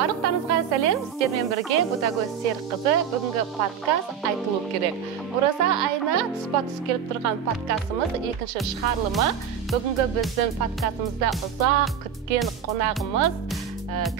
Барлықтарыңызға сәлем, сіздермен бірге Ботагөз Серікқызы. Бүгінгі подкаст айтылу керек. Ораза айына тұспа-тұс келіп тұрған подкастымыз екінші шығарылымы. Бүгінгі біздің подкастымызда ұзақ күткен қонағымыз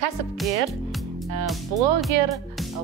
кәсіпкер, блогер,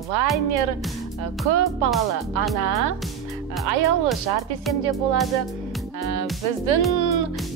вайнер, көп балалы ана, аяулы жар десем де болады. Біздің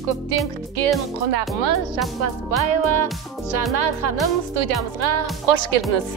көптен күткен қонағымыз Жаппасбаева Жанар ханым студиямызға қош келдіңіз.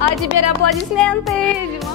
А теперь аплодисменты, Дима.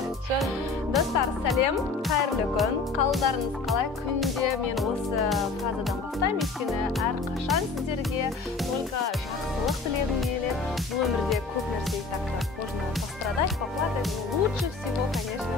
Достар, сәлем, қайырлы күн. Қалдарыңыз қалай? Күнде мен осы фразадан бастаймын, өйткені әрқашан сіздерге только жақсылық тілегім келеді. Бұл өмірде көп нәрсе так можно пострадать, поплакать, но лучше всего, конечно,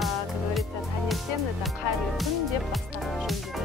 как говорится, таңертең это қайырлы күн деп бастаған жөн деп.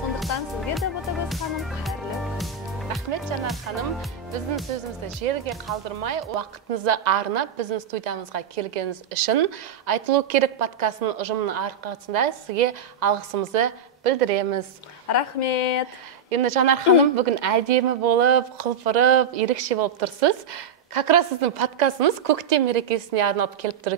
Сондықтан сізге де Ботагөз ханым қайырлы күн. Рахмет, Жанар ханым. Біздің сөзімізді жерге қалдырмай, уақытыңызды арнап, біздің студиямызға келгеніңіз үшін айтылу керек подкастының ұжымының арқасында сізге алғысымызды білдіреміз. Рахмет. Енді Жанар ханым бүгін әдемі болып, құлпырып, ерекше болып тұрсыз. Как раз сіздің подкастыңыз көктем мерекесіне арнап келіп тұр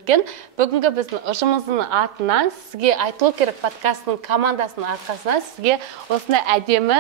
екен. Бүгінгі біздің ұжымымыздың атынан сізге айтылу керек подкастының командасының арқасынан сізге осындай әдемі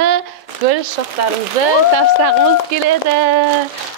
гүл шоқтарыңызды тапсырғымыз келеді.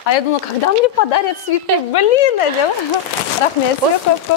А я думала, когда мне подарят цветы? Блин, рахмет, көп.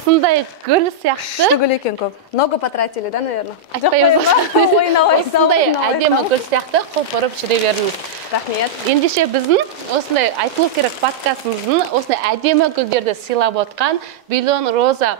Осындай гүл сияқты. Күшті гүл екен көп. Много потратили, да, наверное? Айтпаймыз. Осындай әдемі гүл сияқты құлпырып жүре беріңіз. Рахмет. Ендеше біздің осындай айтылу керек подкастымыздың осындай әдемі гүлдерді сыйлап отқан Миллион Роза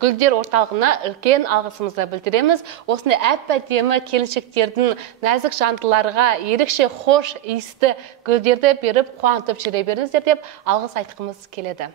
гүлдер орталығына үлкен алғысымызды білдіреміз. Осындай әп-әдемі келіншектердің нәзік жандыларға ерекше хош иісті гүлдерді беріп қуантып жүре беріңіздер деп алғыс айтқымыз келеді.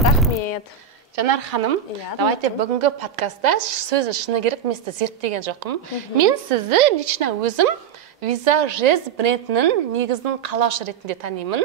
Рахмет. Жанар ханым, давайте бүгінгі подкастта сөзін шыны керек, мен сізді зерттеген жоқпын. Мен сізді лично өзім Визажез брендінің негізін қалаушы ретінде танимын.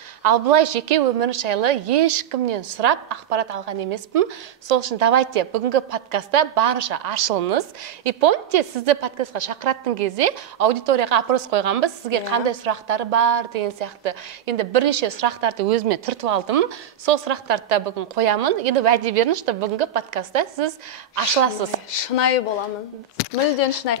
Ал бұлай жеке өмірі жайлы ешкімнен сұрап ақпарат алған емеспін. Сол үшін давайте бүгінгі подкастта барынша ашылыңыз. И помните, сізді подкастқа шақыратын кезде аудиторияға опрос қойғанбыз, сізге қандай сұрақтары бар деген сияқты. Енді бірнеше сұрақтарды өзіме түртіп алдым. Сол сұрақтарды да бүгін қоямын. Енді уәде беріңіз, что бүгінгі подкастта сіз ашыласыз. Шынайы боламын. Мүлден шынайы.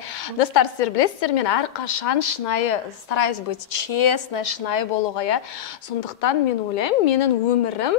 Достар, сіздер білесіздер, мен әрқашан шынайы, стараюсь быть честной, шынайы болуға, я. Сондықтан мен ойлаймын, менің өмірім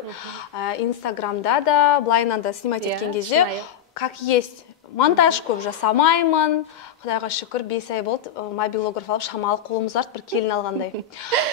Инстаграмда да, блайнан да снимать еткен кезде, как есть. Монтаж көп жасамаймын. Құдайға шүкір, 5 ай болды, мобилограф алып, шамалы қолымыз арт бір келін алғандай.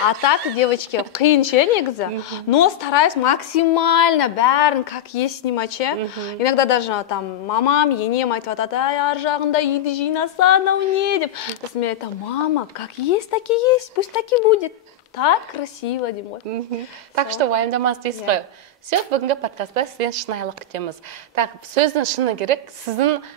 А так, девочки, қиын ше негізі. Но стараюсь максимально бәрін как есть снимать. Иногда даже там мамам, енем айтып атады, ар жағында үйді жинаса, анау не деп. Сосын мен айтамын, мама, как есть, так и есть, пусть так и будет. Так красиво, Димой. Так что уайымдамас дейсіз ғой. Все, бүгінгі подкастта сізден шынайылық күтеміз. Так, сөздің шыны керек, сіздің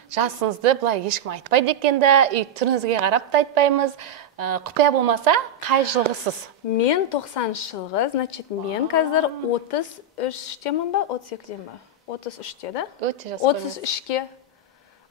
жасыңызды бұлай ешкім айтпайды екенді, и түріңізге қарап та айтпаймыз. Құпия болмаса, қай жылғысыз? Мен 90 жылғы, значит, мен қазір 33-темін ба, 32-ден ба? 33-те, да? Өте жас 33-ке.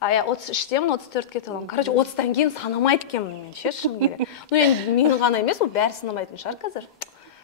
33-темін, 34-ке толамын. Короче, 30-тан кейін санамайды екенмін мен, ше, шын керек. Ну, енді мен ғана емес, ол бәрі санамайтын шығар қазір.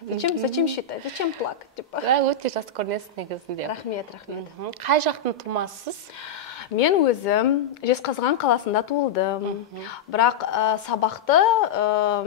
Зачем считать? Зачем плакать? Өте жас көрінесіз негізінде. Рахмет. Қай жақтың тумасыз? Мен өзім Жезқазған қаласында туылдым. Бірақ сабақты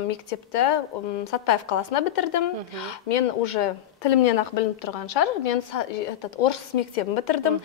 мектепті Сатпаев қаласында бітірдім. Мен уже тілімнен ақ білініп тұрған шығар. Мен орыс мектебін бітірдім.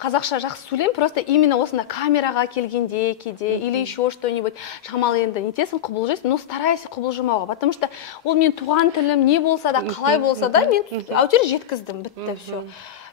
Қазақша жақсы сөйлеймін, просто именно осында камераға келгенде, кейде, или еще что-нибудь. Шамалы енді нетесің, құбылжайсың, но старайся құбылжымауға, потому что ол мен туған тілім не болса да, қалай болса да, мен әйтеуір жеткіздім, бітті, все.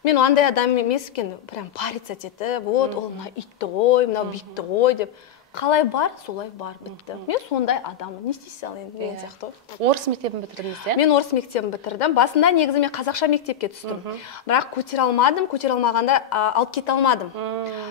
Мен андай адам емес екен, прям париться етті, вот, ол мына үйтті ғой, мына бүйтті ғой деп. Қалай бар, солай бар, бітті. Мен сондай адаммын, не істей сал енді, деген сияқты. Орыс мектебін бітірдіңіз, иә? Мен орыс мектебін бітірдім. Басында негізі мен қазақша мектепке түстім. Бірақ көтер алмағанда алып кете алмадым.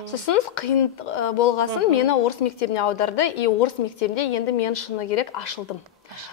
Сосын қиын болғасын мені орыс мектебіне аударды, и орыс мектебінде енді мен шыны керек ашылдым.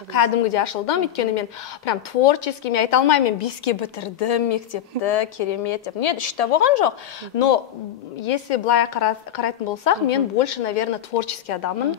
кәдімгідей ашылдым, өйткені мен прям творческий, мен айта алмаймын, мен 5-ке бітірдім мектепті, керемет деп. Нет, 3-те болған жоқ. Но если былай қарайтын болсақ, мен больше, наверное, творческий адаммын.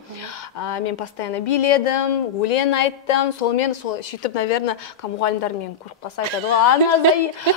Мен постоянно биледім, өлең айттым, солмен сөйтіп, наверное, мұғалімдер мен көріп қалса айтады, она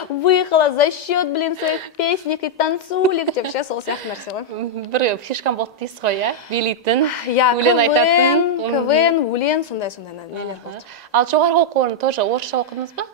выехала за счет, своих песнек и танцулек деп ше, сол сияқты нәрсе ғой. Бір фишкам болды дейсіз ғой, билейтін, өлең айтатын. КВН, өлең, сондай нелер болды. Ал жоғарғы оқу орны тоже орысша оқыдыңыз ба?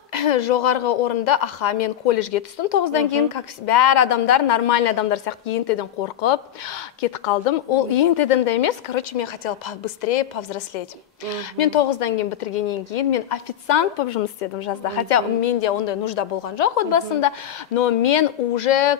Жоғарғы орында, мен колледжге түстім 9-дан кейін, бәр адамдар, нормальный адамдар сияқты ЕНТ-ден қорқып кетіп қалдым. Ол ЕНТ-ден де емес, мен хотела быстрее повзрослеть. Мен 9-дан кейін бітіргеннен кейін, мен официант болып жұмыс істедім жазда. Хотя менде ондай нужда болған жоқ отбасында, но мен уже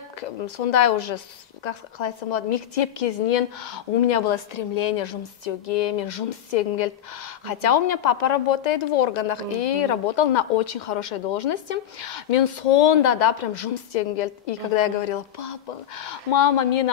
сондай уже қалай айтсам болады, мектеп кезінен у меня было стремление жұмыс істеуге, мен жұмыс істегім келді. Хотя у меня папа работает в органах и работал на очень хорошей должности. Мен сонда да прям жұмыс істегім келді. И когда я говорила, папа, мама, мен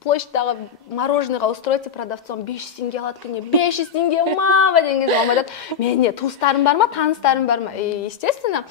площадьтағы мороженыйға устройте продавцом, 500 теңге алады күніне, 500 теңге, мама, деген кезде мама айтады, мен не, туыстарым бар ма, таныстарым бар ма? И естественно,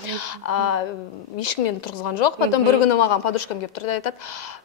ешкім мені тұрғызған жоқ. Потом бір күні маған подружкам келіп тұрды, айтады,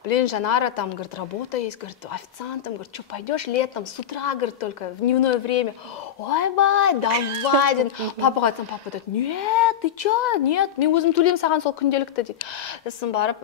блин, Жанара, там, говорит, работа есть, говорит, официантом, говорит, что, пойдешь летом, с утра, говорит, только в дневное время. Ой, бай, давай. Папаға айтсам, папа айтады, нет, ты чё, нет, мен өзім төлеймін саған сол күнделікті дейді. Сосын барып,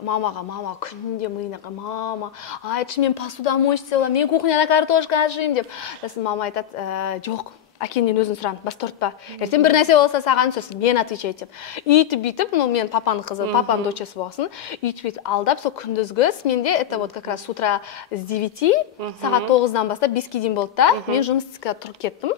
мама, күнде миынаға, мама, айтшы, мен посудомоечный істеп, мен кухняда картошка ашимын деп. Сосын мама айтады, жоқ. Әкеңнен өзін сұран, бас тортпа. Ертең бір нәрсе болса саған сосын мен отвечать деп. Үйтіп, мен папаның қызы, папаның дочасы болсын, үйтіп алдап, сол күндізгі менде, это вот как раз с утра с 9, сағат 9-дан бастап 5-ке дейін болды да, мен жұмысқа тұрып кеттім.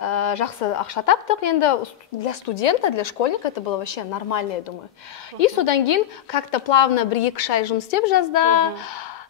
Жақсы ақша таптық, енді для студента, для школьника это было вообще нормально, я думаю. И содан кейін как-то плавно 1-2 ай жұмыс істеп жазда.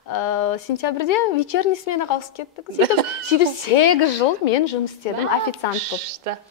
Сентябрьде вечерний сменаға ауысып кеттік. Сөйтіп 8 жыл мен жұмыс істедім, официант болып.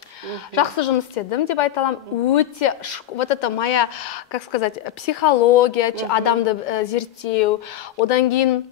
Жақсы жұмыс істедім деп айта аламын. Өте, вот это моя, как сказать, психология, адамды зерттеу, одан кейін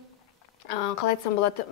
қалай айтсам болады,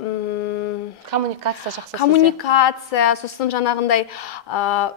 коммуникация жақсы. Коммуникация, сосын жаңағындай,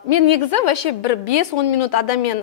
мен негізі вообще бір 5-10 минут адаммен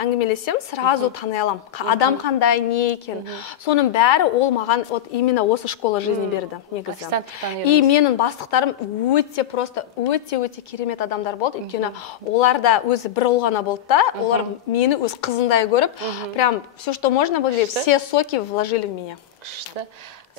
әңгімелесем, сразу тани алам. Адам қандай, не екен. Соның бәрі ол маған именно осы школа жизни берді, негізі. И менің бастықтарым өте керемет адамдар болды. Өйткені олар да өзі бір ұл ғана болды да, олар мені өз қызындай көріп, прям все, что можно было, все соки вложили в меня. Күшті.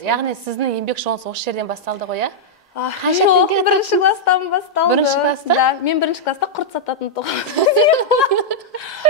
Яғни сіздің еңбек жолыңыз осы жерден басталды ғой, иә? Жоқ, 1-ші класстан басталды. 1-ші класста? Да, мен 1-ші класста құрт сататын тоқтым.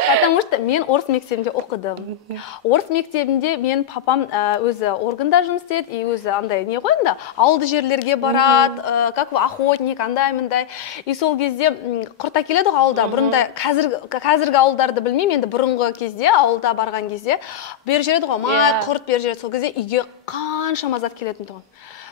Потому что мен орыс мектебінде оқыдым. Орыс мектебінде мен папам өзі органда жұмыс істеді, и өзі андай не қойында, ауылды жерлерге барады, как охотник, андай-мындай. И сол кезде құрт әкеледі ауылда. Бұрында қазіргі ауылдарды білмеймін, енді бұрынғы кезде ауылда барған кезде бер жереді ғой, май құрт бер жереді. Сол кезде үйге қаншама зат келетін тұғын.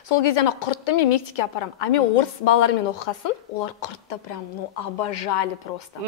Сол кезде құртты мен мектепке апарам. А мен орыс балалармен оқығасын, олар құртты прям, обожали просто.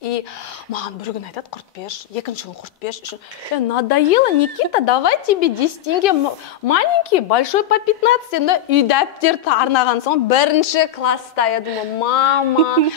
И маған бір күн айтады, құрт берші, екінші күн құрт берші. Надоело, Никита, давай тебе 10 теңге маленький, большой по 15. Но үй дәптерді арнаған соң 1-ші класста. Я думаю, мама.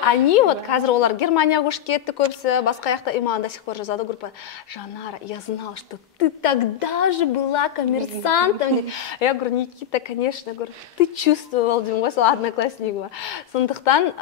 Они, вот қазір олар Германияға көшіп кетті көбісі, басқа жақта, и маған до сих пор жазады группа. Жанара, я знала, что ты тогда же была коммерсантом. Я говорю, Никита, конечно, говорю, ты чувствовал, деймін ғой, сол одноклассник. Сондықтан,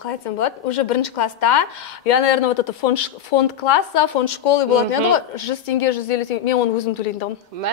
қалай айтсам болады, уже 1-ші класста я, наверное, вот это фонд класса, фонд школы болатын еді ғой, 100 теңге, 150 теңге, мен оны өзім төлейтін тұғым.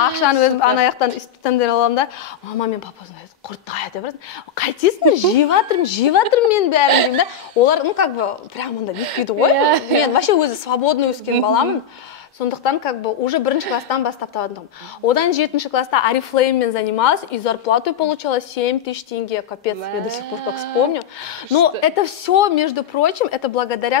Ақшаны өзім анаяқтан үстімдер аламын да, мама мен папасына құртты қайда берді. Қайтесіңдер, жеватырым мен бәрін деймін да. Олар, как бы, прям онда нетпейді ғой. Мен вообще өзі свободный өскен баламын. Сондықтан уже 1-ші класстан бастап табадым. Одан 7-ші класста Арифлейммен занималась, и зарплату получала 7000 тенге. Капец, я до сих пор как вспомню. Но это все, между прочим, это благодаря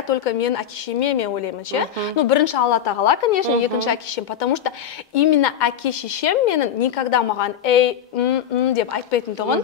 только мен әке-шешеме, мен ойлаймын, ше. Ну, 1-ші Алла тағала, конечно, 2-ші әке-шешем, потому что именно әке-шешем менің никогда маған деп айтпайтын тұғын.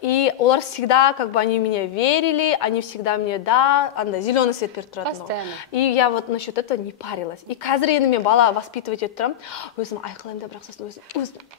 И олар всегда, как бы, они меня верили, они всегда мне, да, зеленый свет беріп тұратын. И я вот насчет этого не парилась. И қазір мен бала воспитывать етіп тұрамын, өзім айқайлаймын да, бірақ сосын өзім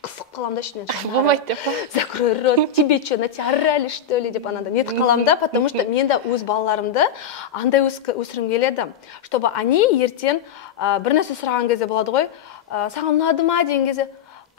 қысып қаламын да ішімнен. Болмайды деп. Закрой рот, тебе что, на тебя орали, что ли, деп анандай нетіп қаламын да, потому что мен де өз балаларымды андай өсіргім келеді, чтобы они ертең бір нәрсе сұраған кезде болады ғой, саған ұнады ма деген кезде,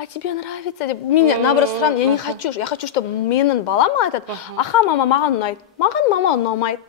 а тебе нравится деп, мен наоборот сұраймын, я не хочу, я хочу, чтобы менің балам айтады, аха, мама, маған ұнайды, маған мама ұнамайды,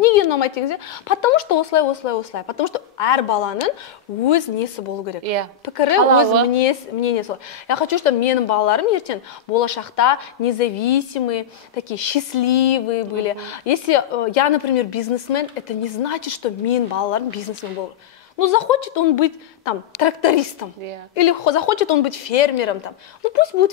неге ұнамайды дегенде, потому что осылай, потому что әр баланың өз несі болу керек, пікірі, өз мнениесі. Я хочу, чтобы менің балаларым ертең болашақта независимые, такие счастливые были. Если я, например, бизнесмен, это не значит, что менің балаларым бизнесмен болу. Ну, захочет он быть там трактористом, или захочет он быть фермером, там. Ну, пусть будет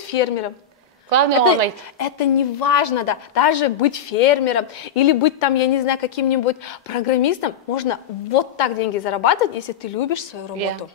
фермером. Главное, это не важно, да. Даже быть фермером или быть там, я не знаю, каким-нибудь программистом, можно вот так деньги зарабатывать, если ты любишь свою работу.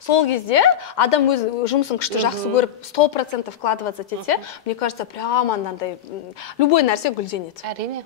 Сол кезде адам өз жұмысын күшті жақсы көріп 100% вкладываться етсе, мне кажется, прямо андай любой нәрсе гүлденеді. Әрине.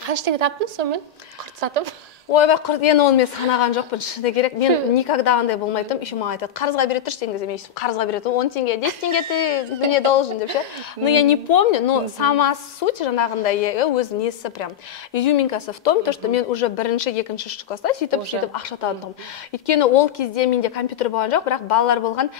Қанша теңге таптыңыз сонымен? Құрт сатып? Ойбай, енді оны мен санаған жоқпын, шыны керек. Мен никогда андай болмайтым. Еще маған айтады, қарызға бере тұршы деген кезде, мен қарызға береді, 10 теңге, 10 теңге ты мне должен деп ше. Но я не помню, но сама суть жаңағындай өз несі прям изюминкасы в том, то, что мен уже бірінші, екінші класста сөйтіп ақша таптым. Өйткені ол кезде менде компьютер болған жоқ, бірақ балалар болған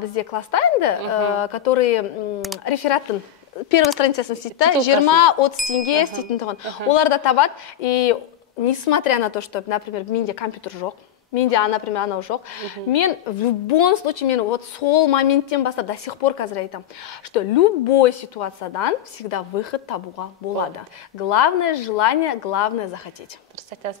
бізде класста енді, которые рефераттың первый страницасын істейді, 20-30 теңге істейтін тұғын. Олар да табады, и несмотря на то, что, например, менде компьютер жоқ, менде, например, анау жоқ, мен в любом случае, мен вот сол моменттен бастап до сих пор қазір айтамын, что любой ситуациядан всегда выход табуға болады. Главное желание, главное захотеть. Дұрыс айтасыз,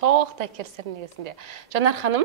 тоқтай келісемін негізінде. Жанар ханым,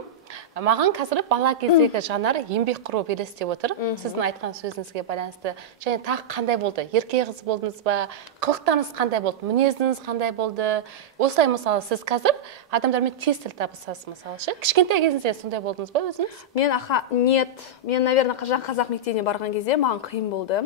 маған қазір бала кездегі Жанар еңбек құру елестеп отыр. Сіздің айтқан сөзіңізге байланысты. Және тағы қандай болды? Ерке қыз болдыңыз ба? Қылықтарыңыз қандай болды? Мінезіңіз қандай болды? Осылай мысалы сіз қазір адамдармен тез тіл табысасыз мысалы ше? Кішкентай кезіңізде сондай болдыңыз ба өзіңіз? Мен, наверное, қазақ мектебіне барған кезде маған қиын болды.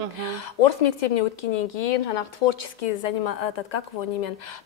Орыс мектебіне өткеннен кейін, жаңағы творческий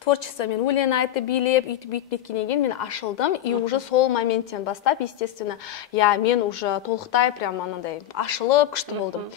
творчествомен өлең айтып, билеп, үйтіп неткеннен кейін мен ашылдым, и уже сол моменттен бастап, естественно, мен уже толықтай прям анандай ашылып, күшті болдым.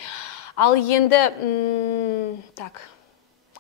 Ал енді,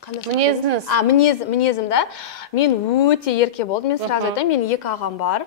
мінезіңіз? Мінезім, да. Мен өте ерке болдым, мен сразу айтайын, мен 2 ағам бар.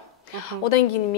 Одан кейін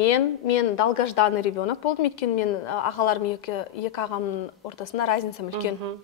мен долгожданный ребенок болдым, өйткені мен ағаларым 2 ағамның ортасында разницам үлкен.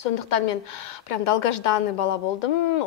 Сондықтан мен прям долгожданный бала болдым.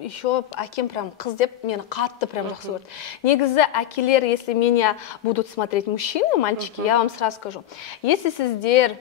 Еще әкем прям қыз деп мені қатты прям жақсы көрді. Негізі әкелер, если меня будут смотреть мужчины, мальчики, я вам сразу скажу, если сіздер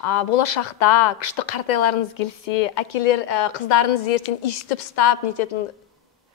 болашақта күшті қартайларыңыз келсе, әкелер қыздарыңыз ертең өйстіп ұстап нететін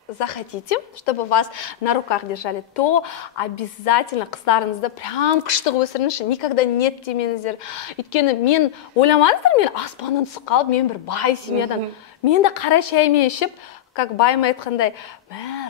захотите, чтобы вас на руках держали, то обязательно қыздарыңызды прям күшті өсіріңізші, никогда нет демеңіздер. Өйткені мен ойламаңыздар, мен аспаннан түсіп қалып, мен бір бай семьядан, мен де қара шаймен ішіп, как байым айтқандай,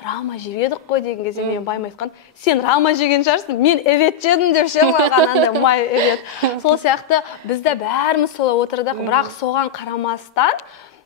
рама жеп едік қой деген кезде мен байым айтқан, сен рама жеген шығарсың, мен evet жедім деп ше қойған, андай май evet. Сол сияқты бізді бәріміз солай отырдық, бірақ соған қарамастан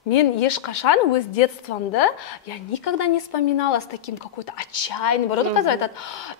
мен ешқашан өз детствомды я никогда не вспоминала с таким какой-то отчаянным. Вроде казалось,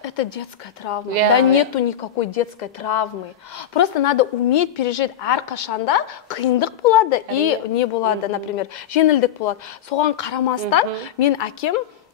это детская травма. Да нету никакой детской травмы. Просто надо уметь пережить әрқашанда қиындық болады и не болады, например, жеңілдік болады. Соған қарамастан мен әкем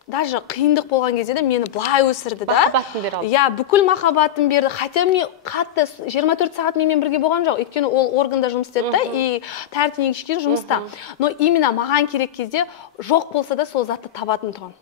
даже қиындық болған кезде де мені былай өсірді да. Махаббатын бере алды. Бүкіл махаббатын берді. Хотя мен қатты 24 сағат менімен бірге болған жоқ. Өйткені ол органда жұмыс істеді да, и таңертеңнен кешке жұмыста. Но именно маған керек кезде жоқ болса да сол затты табатын тұғын.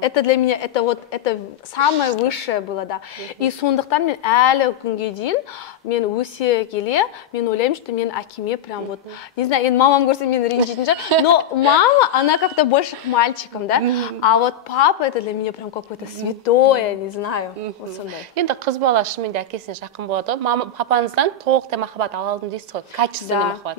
Это для меня, это самое высшее было, да. И сондықтан мен әлі күнге дейін, мен өсе келе, мен ойлаймын, что мен әкеме прям вот, не знаю, енді мамам көрсе мен ренжитін шығар, но мама, она как-то больше к мальчикам, да, а вот папа, это для меня прям какое-то святое, не знаю, вот сондай. Енді қыз бала шынымен де әкесіне жақын болады, папаңыздан толықтай махаббат ала алдым дейсіз ғой, качественный махаббат.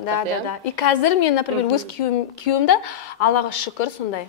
Да. И қазір мен, например, өз күйеуімді, Аллаға шүкір, сондай.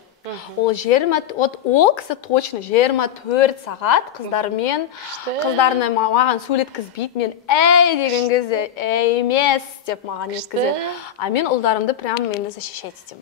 Ол кісі точно 24 сағат қыздарына маған сөйлеткізбейді, мен деген кезде емес деп маған еткізеді. А мен ұлдарымды прям енді защищать етемін.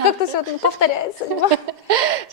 Как-то все повторяется.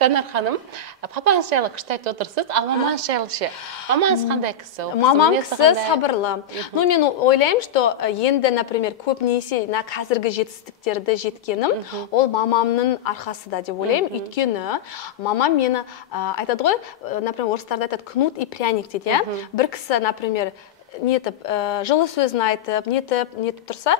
Жанар ханым, папаңыз жайлы күшті айтып отырсыз, ал мамаңыз жайлы ше? Мамаңыз қандай кісі? Мамам кісі сабырлы. Ну, мен ойлаймын, что енді, например, көбінесе қазіргі жетістіктерді жеткенім, ол мамамның арқасында деп ойлаймын. Өйткені мамам мені айтады ғой, например, орыстарда айтады, кнут и пряник дейді, бір кісі, например, нетіп, жылы сөзін айтып, нетіп тұрса,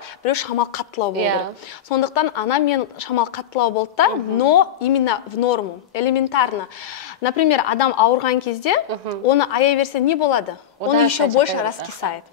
біреу шамал қаттылау болу керек. Сондықтан ана мен шамал қаттылау болды да, но именно в норму, элементарно. Например, адам ауырған кезде, оны аяй берсе не болады? Он еще больше раскисает.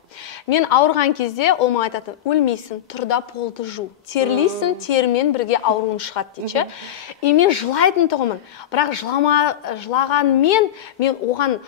Мен ауырған кезде ол маған айтады, өлмейсің, тұрда полды жу, терлейсің, термен бірге ауруын шығады дейді. И мен жылайтын тұғымын, бірақ жылағанмен мен оған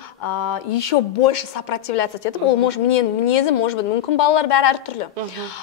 еще больше сопротивляться етіп, ол может мінезі, может быть, мүмкін балалар бәрі әртүрлі.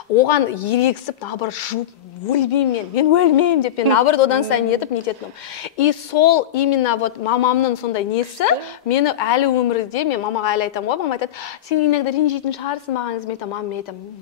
Оған ерегісіп, наоборот, жуып, өлмеймін мен өлмеймін деп, мен наоборот одан сайын етіп нететінім. И сол именно вот мамамның сондай несі, мені әлі өмірде, мен мамаға әлі айтамын ғой, мама айтады, сен иногда ренжитін шығарсың маған, мен айтамын, мама,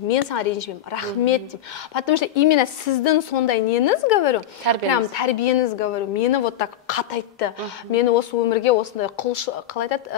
мен саған ренжімеймін, рахмет деймін. Потому что именно сіздің сондай неңіз, говорю, прям тәрбиеңіз, говорю, мені вот так қатайтты. Мені осы өмірге осындай қалай айтады,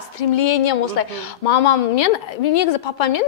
стремлением осылай. Мамам, мен негізі папамен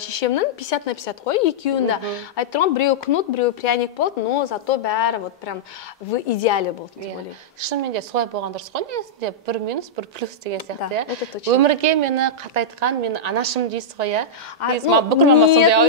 шешемнің 50/50 қой, екеуінде айтып тұрған, біреу кнут, біреу пряник болды, но зато бәрі вот прям в идеале болды деп ойлаймын. Шынымен де солай болған дұрыс қой, негізінде бір минус, бір плюс деген сияқты. Өмірге мені қатайтқан, мені анашым дейсіз ғой, иә? Бүкіл мама сондай ау.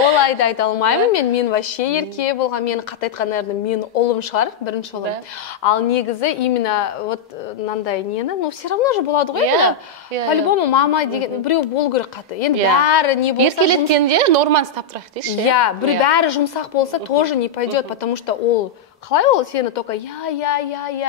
Олайды айта алмаймын, мен вообще ерке болған, мені қатайтқан, наверное, мен ұлым шығар, бірінші ұлым. Ал негізі именно вот мынандай нені, ну все равно же болады ғой, по-любому мама деген біреу болу керек қаты. Енді бәрі не болса еркелеткенде норманы ұстап тұрайық дейші. Иә, бәрі жұмсақ болса тоже не пойдет, потому что ол қалай ол сені только я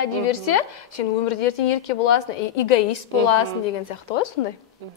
дей берсе, сен өмірде ертең ерке боласың, эгоист боласың деген сияқты ғой,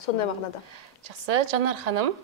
сондай мағынада. Жақсы, Жанар ханым,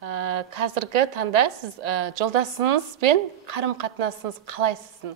қазіргі таңда сіз жолдасыңызбен қарым-қатынасыңыз қалай сіздің?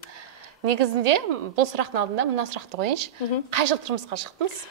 Негізінде бұл сұрақтың алдында мына сұрақты қойыңызшы. Қай жыл тұрмысқа шықтыңыз?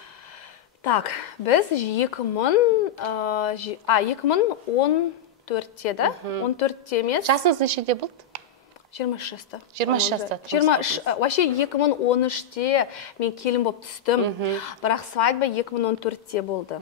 Так, біз 2014-те еді, 14-те емес. Жасыңыз нешеде болды? 23 жаста. 23 жаста. Вообще 2013-те мен келін болып түстім, бірақ свадьба 2014-те болды.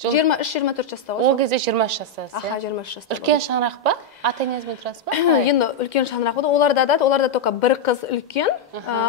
23-24 жаста ғой. Ол кезде 23 жастасыз. Аха, 23 жаста. Үлкен шаңырақ па? Ата-енеңізбен тұрасыз ба? Енді үлкен шаңырақ болды. Оларда только бір қыз үлкен,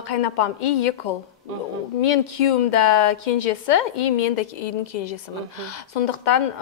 қайнапам, и екі ұл. Мен күйеуімді кенжесі, и мен де үйдің кенжесімін. Сондықтан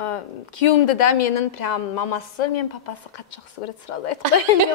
күйеуімді да менің прям мамасы, мен папасы қатты жақсы көреді, сразу айтып қойын.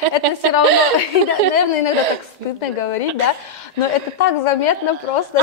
Это все равно, наверное, иногда так стыдно говорить, да, но это так заметно просто.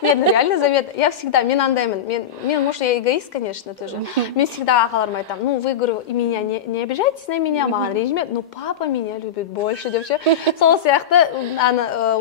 Нет, реально заметно. Я всегда, мен андаймын, мен, может, я эгоист, конечно, тоже. Мен всегда ағаларыма айтам, ну, вы, говорю, и меня не обижайтесь на меня, маған ренжіме, но папа меня любит больше, деп ше. Сол сияқты,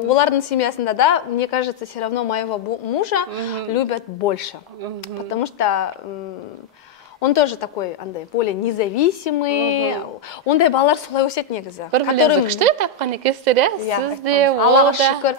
олардың семьясында да, мне кажется, все равно моего мужа любят больше, потому что он тоже такой, андай, более независимый, ондай балалар солай өседі негізі. Бір-бірлеріңізді күшті тапқан екенсіздер, иә? Сіз де, Аллаға шүкір.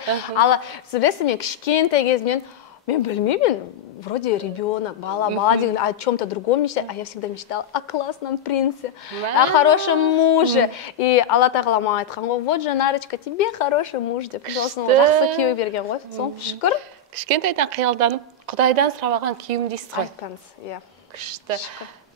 Сіз білесіз, мен кішкентай кезімнен, мен білмеймін, вроде ребенок, бала деген, о чем-то другом мечтаю, а я всегда мечтала о классном принце, о хорошем муже. И Алла тағала маған айтқан ғой, вот, Жанарочка, тебе хороший муж деп. Жақсы күйеу берген ғой. Сол, шүкір. Кішкентайдан қиялданып, Құдайдан сұрап алған күйеуім дейсіз ғой. Айтқаныз, иә. Күшті.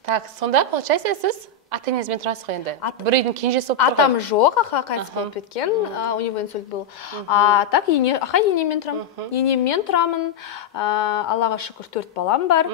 Так, сонда, получается, сіз ата-енеңізбен тұрасыз ғой енді? Бір үйдің кенжесі болып тұрған? Атам жоқ, аха, қайтыс болып кеткен, у него инсульт был. Так, енеммен тұрамын. Енеммен тұрамын, Аллаға шүкір 4 балам бар,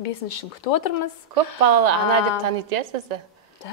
5-шін күтіп отырмыз. Көп балалы ана деп таниды, сізді?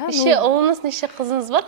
Неше ұлыңыз, неше қызыңыз бар?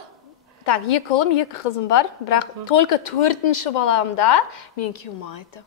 Так, 2 ұлым, 2 қызым бар, бірақ только 4-ші баламда мен күйеуім айтты.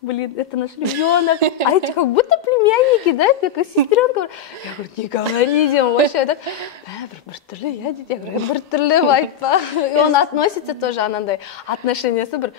Блин, это наш ребенок. А эти как будто племянники, да? Такая сестренка. Я говорю, не говори, Дима, вообще. Так, біртүрлі, я говорю, біртүрлі айтпа. И он относится тоже, анандай отношениесі бір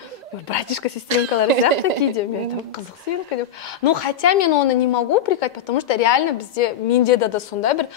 братишка, сестренкалары сияқты кейде. Мен там қызық сенка деп. Ну, хотя мен оны не могу упрекать, потому что реально бізде, менде да сондай бір,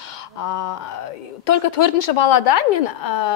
только 4-ші балада мен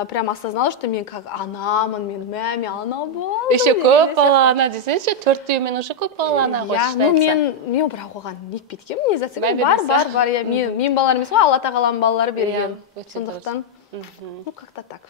прям осознала, что мен как анамын, мен мәме ана болды. Еще көп бала ана десеңші, 4 мен уже көп бала ана ғой. Ну, мен бірақ оған нетпеткенмін, не зацепен. Бар, я мен балалар емес ғой, Алла тағаланың балалары берген. Сондықтан, ну, как-то так.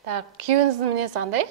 Так, күйеуіңіздің мінезі қандай?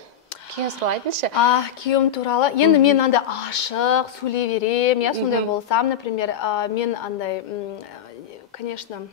Күйеуіңіз туралы айтыңызшы. Күйеуім туралы. Енді мен андай ашық сөйлей беремін, я сондай болсам, например, мен андай, конечно,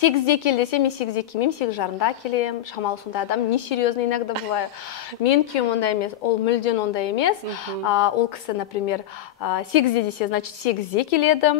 8-де кел десе, мен 8-де келмеймін, 8:30-да келем. Шамалы сондай адам, несерьезный иногда бываю. Мен күйеуім ондай емес, ол мүлден ондай емес. Ол кісі, например, 8-де десе, значит, 8-де келеді.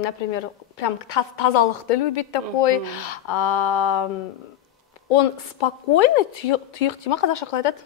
Например, прям тазалықты любит такой. Он спокойный, тұйық дейма, қазақша қалай айтады?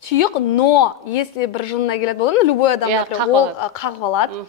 Тұйық, но если бір жынына келеді болады, любой адам, ол қағып алады.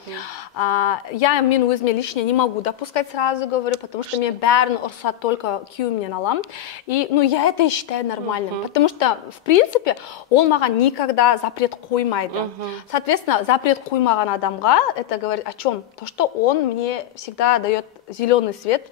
Я мен өзіме лично не могу допускать, сразу говорю, потому что мен бәрін ұрсат только күйеуімнен алам. И, ну, я это и считаю нормальным, потому что, в принципе, он маған никогда запрет қоймайды. Соответственно, запрет қоймаған адамға, это говорит о чем? То, что он мне всегда дает зеленый свет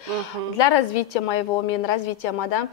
для развития моего, мен развитиема, да.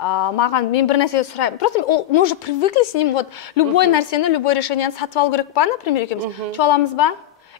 Маған мен бір нәрсе сұраймын. Просто мы уже привыкли с ним, вот, любой нәрсені, любой решение сатып алу керек па, например, екеуміз. Че аламыз ба?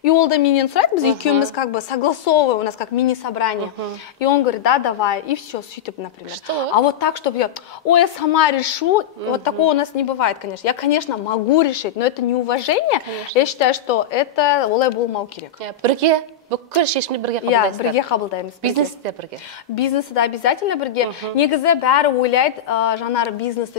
И ол да менен сұрайды, біз екеуміз как бы согласовываем, у нас как мини-собрание. И он говорит, да, давай, и все, сөйтіп, например. А вот так, чтобы я, ой, я сама решу, вот такого у нас не бывает, конечно. Я, конечно, могу решить, но это неуважение. Я считаю, что это олай болмау керек. Бірге бүкіл шешімді бірге қабылдайсыздар. Бірге қабылдаймыз. Бизнесте бірге. Бизнесті да обязательно бірге. Негізі бәрі ойлайды, Жанара бизнесті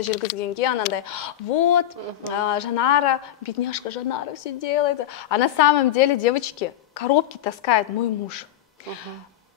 жүргізгенге, анандай, вот, Жанара, бедняжка Жанара все делает. А на самом деле, девочки, коробки таскает мой муж.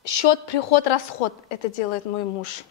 Счет, приход, расход, это делает мой муж.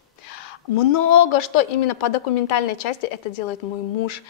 Много что именно по документальной части это делает мой муж.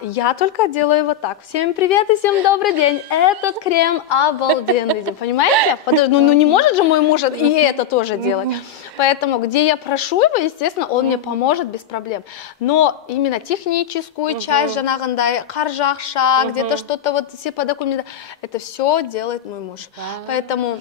Я только делаю вот так. Всем привет и всем добрый день. Этот крем обалденный. Понимаете? Ну не может же мой муж и это тоже делать. Поэтому где я прошу его, естественно, он мне поможет без проблем. Но именно техническую часть, жанағындай, қаржақша, где-то что-то вот все по документам, это все делает мой муж. Поэтому...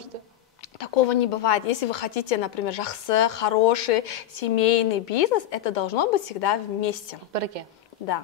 Такого не бывает. Если вы хотите, например, жақсы, хороший, семейный бизнес, это должно быть всегда вместе. Бірге. Да.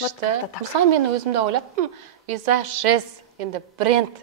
Вот так. Мысалы, мен өзімді ойлаппын, визажез, енді бренд.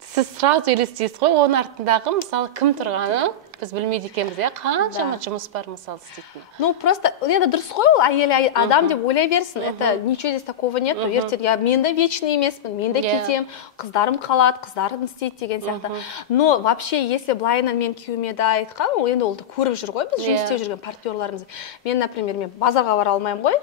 Сіз сразу елестейсіз ғой, оның артындағы, мысалы, кім тұрғаны, біз білмейді екенбіз, қаншама жұмыс бар, мысалы, істейтін. Ну, просто, это дұрыс қой ол, әйел адам деп ойлай берсін. Это ничего здесь такого нету. Ертең, мен де вечный емеспін, мен де кетем, қыздарым қалады, қыздарым істейді деген сияқты. Но вообще, если былайынан мен күйеуіме да айтқан, енді ол көріп жүр ғой, біз жұмыс істеп жүрген партнерларымыз. Мен, например, мен базарға бара алмаймын ғой,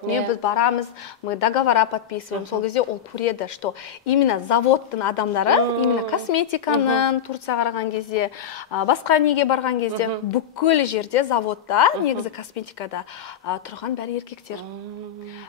біз барамыз, мы договора подписываем. Сол кезде ол көреді, что именно заводтың адамдары, именно косметиканың, Турцияға қараған кезде, басқа неге барған кезде, бүкіл жерде заводта, негізі косметикада тұрған бәрі еркектер.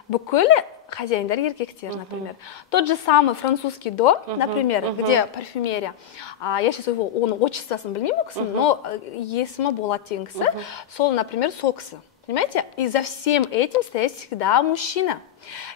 Бүкіл хозяиндар еркектер, например. Тот же самый французский дом, например, где парфюмерия. Я сейчас его, он отчествосын білмеймін кісін, но есімі болады деген кісі. Сол, например, сол кісі. Понимаете? И за всем этим стоит всегда мужчина.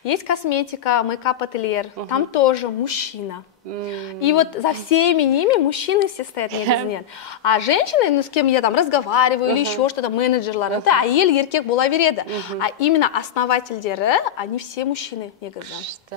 Есть косметика, мейкап-ательер, там тоже мужчина. И вот за всеми ними мужчины все стоят негізінен. А женщины, ну, с кем я там разговариваю или еще что-то, менеджерлар, это әйел еркек бола береді. А именно основательдері, они все мужчины негізі.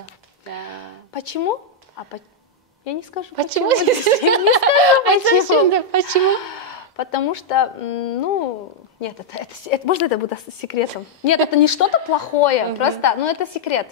Почему? Я не скажу. Почему? Почему? Потому что, ну, нет, может, это будет секретом. Нет, это не что-то плохое, просто, ну, это секрет.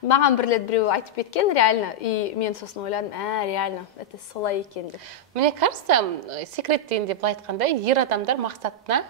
Маған бір рет біреу айтып кеткен, реально, и мен сосын ойладым, реально, это солай екен деп. Мне кажется, секрет дегенде былай айтқанда, ер адамдар мақсатына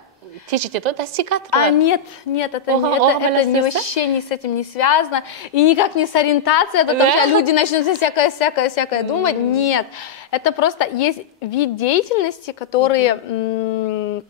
тез жетеді, это достигатор. Нет, это вообще не с этим не связано, и никак не с ориентацией, это тоже люди начнут всякое думать. Нет, это просто есть вид деятельности, которые...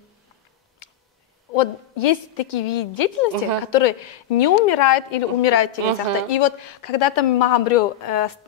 Вот есть такие виды деятельности, которые не умирают или умирают деген сияқты. И вот когда-то маған біреу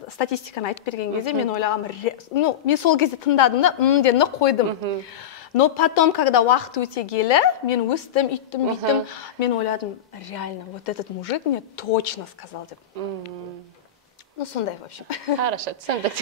статистиканы айтып берген кезде мен ойлағам, ну, мен сол кезде тыңдадым да, дедім, қойдым. Но потом, когда уақыт өте келі, мен өстім, үйттім, мен ойладым, реально, вот этот мужик мне точно сказал деп. Ну, сондай, в общем. Хорошо, түсіндік.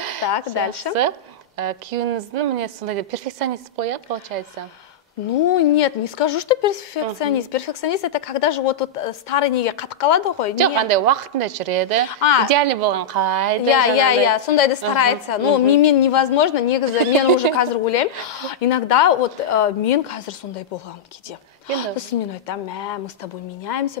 Так, дальше. Күйеуіңіздің, мне сондай перфекционист қой, получается? Ну, нет, не скажу, что перфекционист. Перфекционист это когда же вот старый неге қатып қалады ғой. Жоқ, андай уақытында жүреді, идеальный болған қалайды. Я, сондайды старается. Ну, мен невозможно, негізі мен уже қазір ойлаймын. Иногда вот мен қазір сондай болғам кейде. Сосын мен айтамын, мы с тобой меняемся,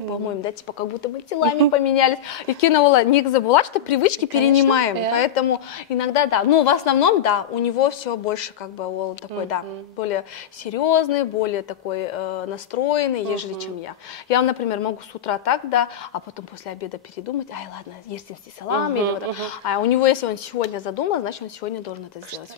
по-моему, да, типа как будто мы телами поменялись. Өйткені ол негізі болады, что привычки перенимаем. Поэтому иногда, да. Но в основном, да, у него все больше как бы он такой, да, более серьезный, более такой настроенный, ежели чем я. Я, например, могу с утра так, да, а потом после обеда передумать, ай, ладно, ертең істей салам, или вот. А у него, если он сегодня задумал, значит, он сегодня должен это сделать.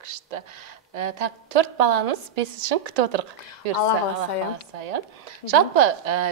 Күшті. Так, 4 балаңыз 5-шін күтіп отырық. Алла қаласа. Жалпы,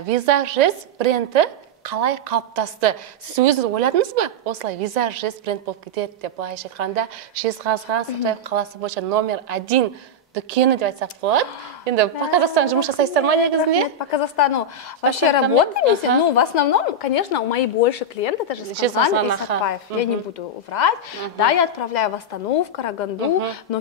Визажез бренді қалай қалыптасты? Сіз өзіңіз ойладыңыз ба? Осылай Визажез бренд болып кетеді деп былайша айтқанда, Жезқазған Сәтпаев қаласы бойынша номер 1 дүкені деп айтсақ болады. Енді по Казахстану жұмыс жасайсыздар ма негізінде? По Казахстану вообще работаем. Ну, в основном, конечно, у моих больше клиентов это Жезқазған и Сәтпаев. Я не буду врать. Да, я отправляю в Астану, в Караганду, но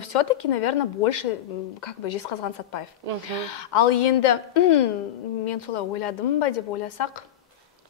все-таки, наверное, больше как бы Жезқазған Сәтпаев. Ал енді мен солай ойладым ба деп ойласақ.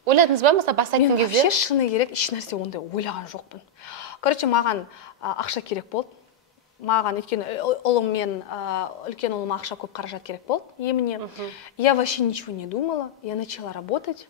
Ойладыңыз ба, мысалы бастайтын кезде? Мен вообще шыны керек, еш нәрсе ондай ойлаған жоқпын. Короче, маған ақша керек болды. Маған өйткені үлкен ұлыма ақша көп қаражат керек болды еміне. Я вообще ничего не думала. Я начала работать.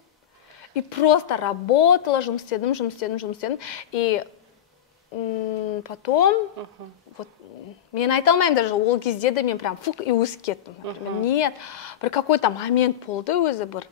И просто работала, жұмыс істедім. И потом, вот, мен айта алмаймын даже, ол кезде де мен прям фук и өсіп кеттім. Нет, бір какой-то момент болды өзі бір.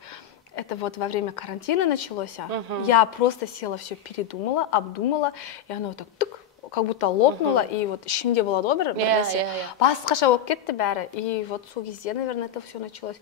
Это вот во время карантина началось. Я просто села, все передумала, обдумала, и оно вот так тык, как будто лопнуло, и вот ішімде болады ғой бір нәрсе. Басқаша болып кетті бәрі. И вот сол кезде, наверное, это все началось.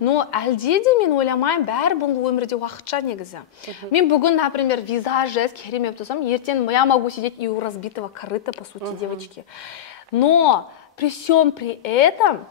Но әлде де мен ойламаймын, бәрі бұл өмірде уақытша негізі. Мен бүгін, например, Визажез керемет болсам, ертең я могу сидеть и у разбитого корыта, по сути, девочки. Но при всем при этом,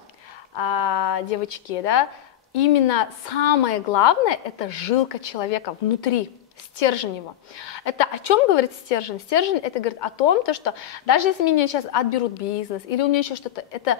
девочки, да, именно самое главное, это жилка человека внутри, стержень его. Это о чем говорит стержень? Стержень это говорит о том, что даже если меня сейчас отберут бизнес, или у меня еще что-то, это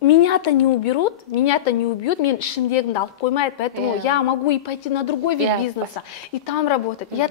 меня-то не уберут, меня-то не убьют, мен ішімдегімді алып қоймайды, поэтому я могу и пойти на другой вид бизнеса, и там работать. Я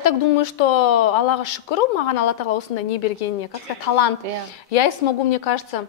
так думаю, что Аллаға шүкір, маған Алла Тағала осындай не бергеніне, как сказать, талант. Я и смогу, мне кажется,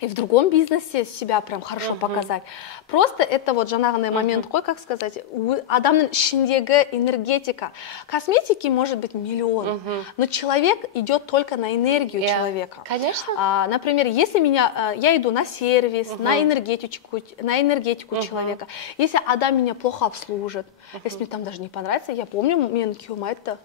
и в другом бизнесе себя прям хорошо показать. Просто это вот жаңағындай момент қой, как сказать, адамның ішіндегі энергетика. Косметики может быть миллион, но человек идет только на энергию человека. Конечно. Например, если я иду на сервис, на энергетику человека. Если адам меня плохо обслужит, если мне там даже не понравится, я помню, мне күйеуім айтты,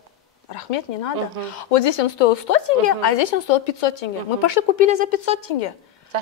рахмет, не надо. Вот здесь он стоил 100 тенге, а здесь он стоил 500 тенге. Мы пошли купили за 500 тенге.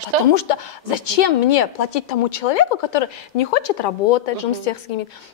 Потому что зачем мне платить тому человеку, который не хочет работать,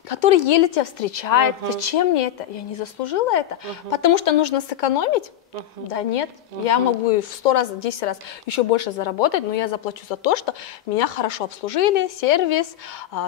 который еле тебя встречает? Зачем мне это? Я не заслужила это. Потому что нужно сэкономить? Да нет. Я могу в 100 раз, 10 раз еще больше заработать, но я заплачу за то, что меня хорошо обслужили, сервис,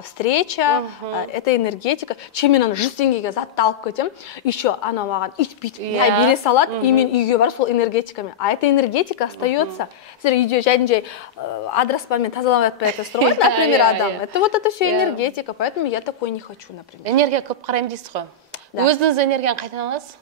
встреча, это энергетика. Чем мен 100 теңгеге затты алып кетем, еще она маған ит-бит бере салады, и мен үйге бар сол энергетикамен. А эта энергетика остается. Сіздер үйде жай адраспанмен тазалап жатпай жатырсыздар ғой, например, адам. Это вот это все энергетика, поэтому я такой не хочу, например. Энергия көп қараймын дейсіз ғой. Өзіңіз энергияны қайдан аласыз?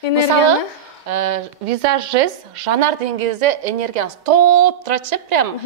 Энергияны? Мысалы, Визажез жанар деген кезде энергияңыз топ тұрады, прям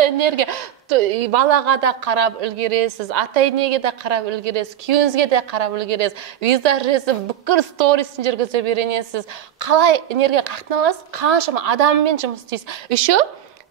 энергия. Балаға да қарап үлгересіз, ата-енеге де қарап үлгересіз, күйеуіңізге де қарап үлгересіз, Визажезді бүкіл сторисін жүргізіп үйренесіз. Қалай энергия қайдан аласыз? Қаншама адаммен жұмыс істейсіз. Еще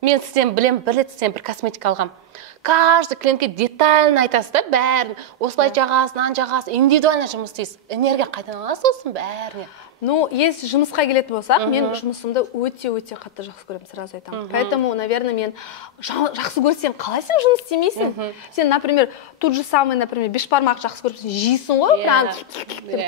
мен сізден білем, бір рет сізден бір косметика алғам. Каждый клиентке детально айтасыз да, бәрін. Осылай жағасыз, мынаны жағасыз, индивидуально жұмыс істейсіз. Энергия қайдан аласыз осының бәріне? Ну, если жұмысқа келетін болсақ, мен жұмысымды өте-өте қатты жақсы көремін, сразу айтамын. Поэтому, наверное, мен жақсы көрсем, қалай сен жұмыс істемейсің? Сен, например, тут же самый, например, бешбармақ жақсы көріпсің, жейсің ғой, прям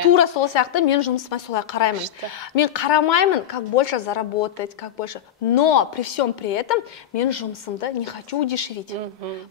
тура сол сияқты мен жұмысыма солай қараймын. Мен қарамаймын, как больше заработать, как больше. Но при всем при этом мен жұмысымды не хочу удешевить.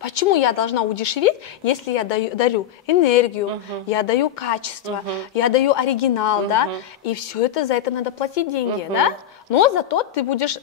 Почему я должна удешевить, если я дарю энергию, я даю качество, я даю оригинал, да, и все. все это, за это надо платить деньги, да? Но зато ты будешь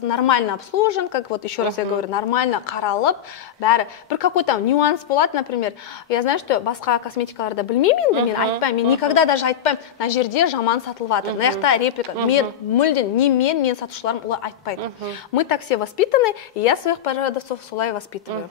нормально обслужен, как вот еще раз я говорю, нормально қаралып, бәрі. Бір какой-то нюанс болады, например, я знаю, что басқа косметикаларда білмеймін енді, мен айтпаймын, мен никогда даже айтпаймын, на жерде жаман сатылып жатыр, мына жақта реплика, мен мүлдем, не мен сатушыларым олар айтпайды. Мы так все воспитаны, и я своих продавцов солай воспитываю.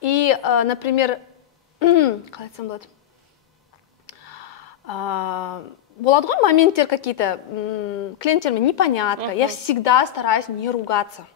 И, например, қалай айтсам болады? Болады ғой моменттер какие-то, клиенттермен непонятно, я всегда стараюсь не ругаться.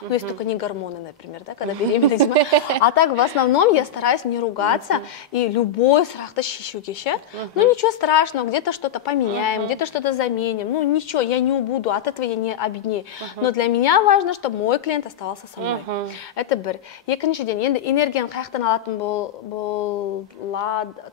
Ну, если только не гормоны, например, да, когда беременна деймін. А так, в основном, я стараюсь не ругаться, и любой сұрақты шешуге ше. Ну, ничего страшного, где-то что-то поменяем, где-то что-то заменим. Ну, ничего, я не убуду, от этого я не обеднею. Но для меня важно, чтобы мой клиент оставался со мной. Это бір. Екіншіден, енді энергияны қаяқтан алатын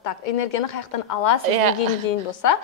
так, энергияны қаяқтан аласыз деген дейін болса,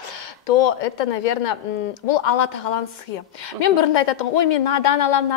то это, наверное, бұл Алла тағаланың сыйы. Мен бұрында айтатын, ой, мен надан алам,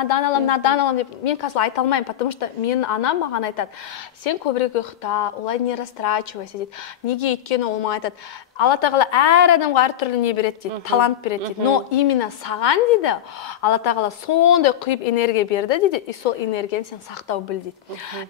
мен қазір айта алмаймын, потому что менің анам маған айтады, сен көбірек ұйықта, олай не растрачивайся дейді. Неге өйткені ол маған айтады, Алла тағала әр адамға әртүрлі не береді дейді, талант береді дейді. Но именно саған дейді, Алла тағала сондай құйып энергия берді дейді, и сол энергияны сен сақтау біл дейді.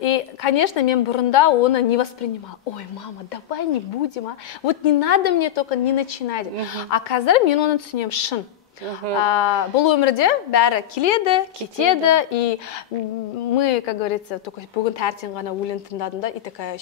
И, конечно, мен бұрында оны не воспринимала. Ой, мама, давай не будем, а? Вот не надо мне только не начинать. А қазір мен оны түсінемін, шын. Бұл өмірде бәрі келеді, кетеді, и мы, как говорится, только бүгін тәртен ғана өлең тыңдадым да, и такая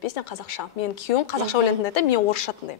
песня қазақша. Мен күйеуім қазақша өлең тыңдайды, мен орысша тыңдаймын.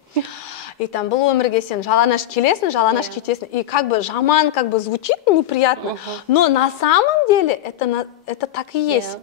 И там бұл өмірге сен жалаңаш келесің, жалаңаш кетесің. И как бы жаман, как бы звучит неприятно, но на самом деле это так и есть.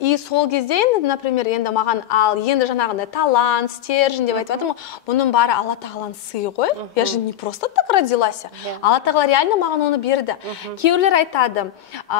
И сол кезде, например, енді маған ал, енді жаңағындай талант, стержень деп айтып жатырмын, бұның бары Алла тағаланың сыйы ғой. Я же не просто так родилась. Алла тағала реально маған оны берді. Кейбіреулер айтады,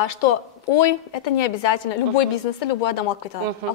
что ой, это не обязательно. Любой бизнесті любой адам алып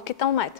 кете алмайды.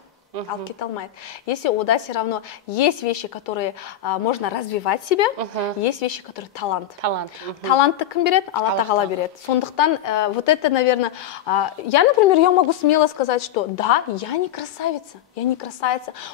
Если ода все равно есть вещи, которые можно развивать себе, есть вещи, которые талант. Талантты кім береді? Алла тағала береді. Сондықтан, вот это, наверное, я, например, я могу смело сказать, что да, я не красавица,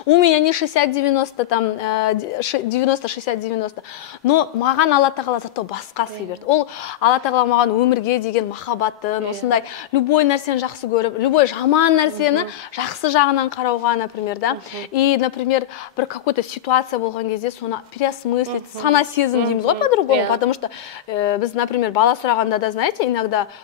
у меня не 60-90, там, 90-60-90, но маған Алла тағала зато басқа сый берді. Ол Алла тағала маған өмірге деген махаббатын, осындай любой нәрсені жақсы көріп, любой жаман нәрсені жақсы жағынан қарауға, например, да, и, например, бір какой-то ситуация болған кезде соны переосмыслить, сана сезім дейміз ғой по-другому, потому что біз, например, бала сұрағанда да, знаете, иногда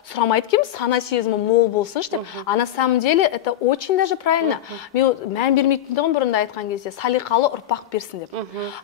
сұрамайды екенбіз, сана сезімі мол болсыншы деп, а на самом деле это очень даже правильно. Мен мән бермейтіндігім бұрында айтқан кезде, салиқалы ұрпақ берсін деп.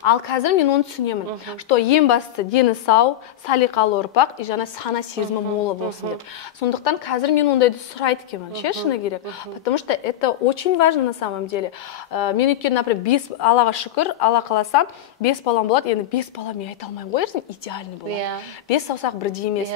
Ал қазір мен оны түсінемін, что ең бастысы дені сау, салиқалы ұрпақ, и жаңа сана сезімі молы болсын деп. Сондықтан қазір мен ондайды сұрайды екенмін, шыны керек, потому что это очень важно на самом деле. Мен өйткені, например, 5, Аллаға шүкір, Алла қаласа, 5 балам болады, енді 5 бала мен айта алмаймын ғой, идеальный болады. 5 саусақ бірдей емес.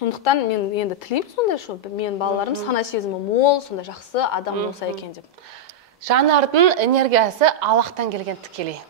Сондықтан мен енді тілеймін сондай, что мен балаларым сана сезімі мол, сондай жақсы адам болса екен деп. Жанардың энергиясы Аллахтан келген тікелей.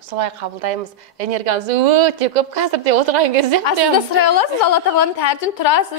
Солай қабылдаймыз. Энергияңыз өте көп қазірде отырған кезде. Сізді сұрай аласыз, Алла тағаланың тәртін тұрасыз,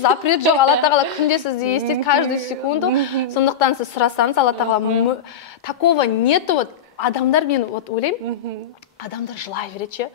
запрет жоқ, Алла тағала күнде сізді естейді каждую секунду. Сондықтан сіз сұрасаңыз, Алла тағала такого нету. Вот адамдар, мен вот ойлаймын, адамдар жылай береді ше.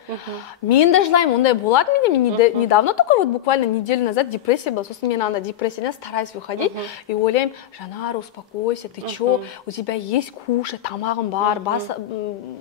Мен де жылаймын, ондай болады менде. Недавно только вот буквально неделю назад депрессия была. Сосын мен анда депрессиядан стараюсь выходить и ойлаймын, Жанар, успокойся, ты чё, у тебя есть кушать, тамағың бар,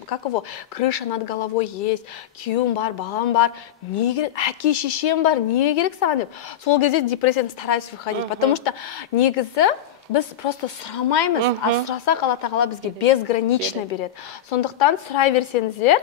как его, крыша над головой есть, күйеуің бар, балам бар, не керек, әке шешем бар, не керек саған деп. Сол кезде депрессиядан стараюсь выходить, потому что негізі біз просто сұрамаймыз, а сұрасақ Алла тағала бізге безгранично береді. Сондықтан сұрай берсеңіздер,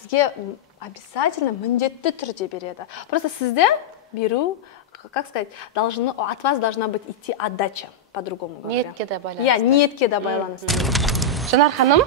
сізге обязательно міндетті түрде береді. Просто сізде беру, как сказать, от вас должна быть идти отдача, по-другому говоря. Ниетке де байланысты. Ниетке де байланысты. Жанар ханым,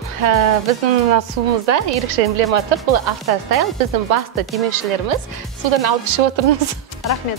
біздің суымызда ерекше эмблема тұр, бұл автостайл, біздің басты демеушілеріміз, судан алып ішіп отырмыз. Рахмет.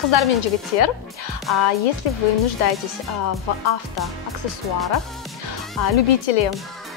Қыздар мен жігіттер, если вы нуждаетесь в автоаксессуарах, любители,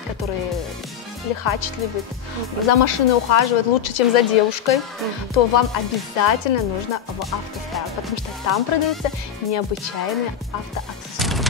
которые лихачат, любят, за машиной ухаживают лучше, чем за девушкой, то вам обязательно нужно в автостайл, потому что там продаются необычайные автоаксессуары.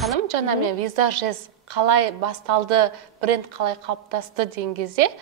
Ханым, жаңа мен визажез қалай басталды, бренд қалай қалыптасты деген кезде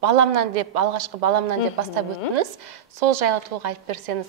баламнан деп, алғашқы баламнан деп бастап өттіңіз. Сол жайлы толық айтып берсеңіз.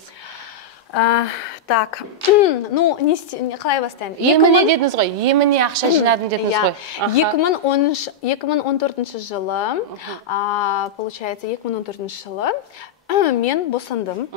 Так, ну, қалай бастайын? Еміне дедіңіз ғой, еміне ақша жинадым дедіңіз ғой. 2014 жылы, получается, 2014 жылы мен босандым.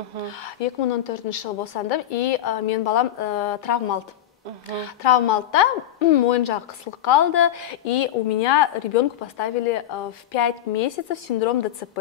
2014 жылы босандым, и мен балам травмалды. Травмалда мойын жағы қысылып қалды, и у меня ребенку поставили в 5 месяцев синдром ДЦП.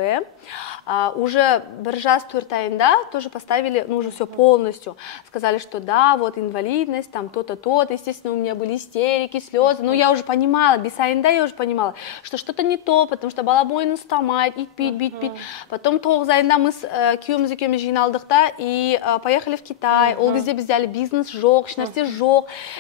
Уже 1 жас 4 айында тоже поставили, ну, уже все полностью. Сказали, что да, вот инвалидность, там то-то, то-то. Естественно, у меня были истерики, слезы. Но я уже понимала, без айында я уже понимала, что что-то не то, потому что бала бойын ұстамайды, ит. Потом 9 айында мы с күйеуіміз екеуміз жиналдық та, и поехали в Китай. Ол кезде бізде әлі бизнес жоқ, ешнәрсе жоқ.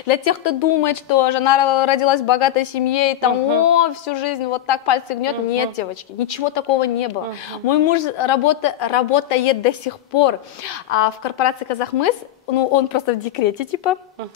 Для тех, кто думает, что жена родилась в богатой семье, и там, всю жизнь вот так пальцы гнет. Нет, девочки, ничего такого не было. Мой муж работает до сих пор в корпорации Казахмыс, ну, он просто в декрете, типа,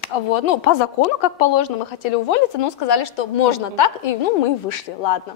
вот, ну, по закону, как положено, мы хотели уволиться, но сказали, что можно так, и, ну, мы вышли, ладно.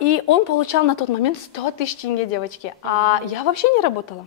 И он получал на тот момент 100 тысяч тенге, девочки, а я вообще не работала.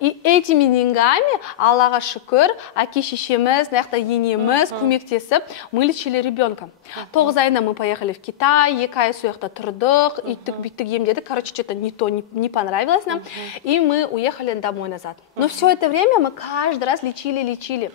И этими деньгами, Аллаға шүкір, әке-шешеміз, енеміз көмектесіп, мы лечили ребенка. 9 айында мы поехали в Китай, 2 ай сояқта тұрдық, иттік емдедік, короче, что-то не понравилось нам, и мы уехали домой назад. Но все это время мы каждый раз лечили.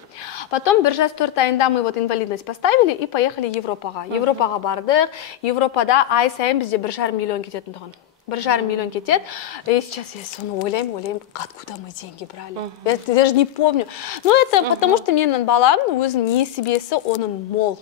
Потом 1 жас 4 айында мы вот инвалидность поставили и поехали Европаға. Европаға бардық, Европада ай сайын бізде 1,5 миллион кететін тұғын. 1,5 миллион кетет, и сейчас я соны ойлаймын, откуда мы деньги брали. Я даже не помню. Ну, это потому что менің балам өзінің несібесі, оның мол.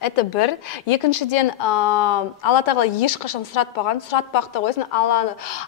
Это бір. Екіншіден, Алла тағала ешқашан сұратпақта қойсын,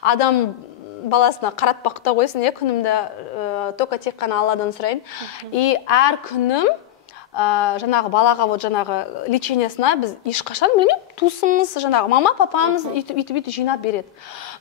адам баласына қаратпақта қойсын, күнімді только тек қана Алладан сұрайын. И әр күнім жаңағы балаға вот жаңағы лечениясына біз ешқашан білмеймін, тусымыз жаңағы мама папамыз үйтіп жинап береді.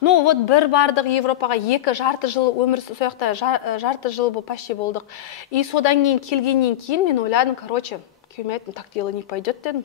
Ну вот бір бардық Европаға, 2 жарты жыл өмір сояқта жарты жыл почти болдық. И содан келгеннен кейін мен ойладым, короче, күйеуіме айттым, так дело не пойдет дедім.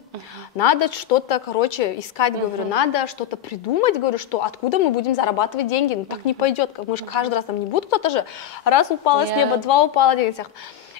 Надо что-то, короче, искать, говорю, надо что-то придумать, говорю, что откуда мы будем зарабатывать деньги. Ну так не пойдет, мы же каждый раз там не будет, кто-то же раз упало с неба, 2 упало, деген сияқты.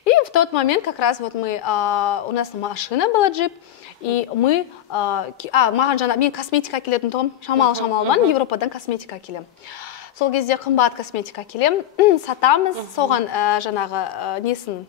И в тот момент как раз вот мы, у нас машина была, джип, и мы, маған жаңа, мен косметика келетін тұғым, шамалы-шамалыдан Европадан косметика келем. Сол кезде қымбат косметика келем, сатамыз, соған жаңағы несін,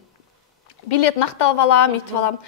билет нақталып алам, үйтіп алам.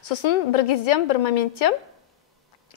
Сосын бір кезден, бір моментте,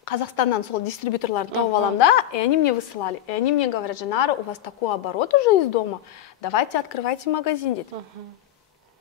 Казахстаннан сол дистрибьюторларды тауып алам да, и они мне высылали. И они мне говорят, Жанара, у вас такой оборот уже из дома, давайте открывайте магазин, дейді.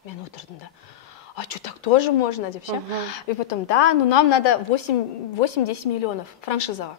Мен отырдым да, а что, так тоже можно, деп все? И потом, да, ну нам надо 8-10 миллионов франшизаға.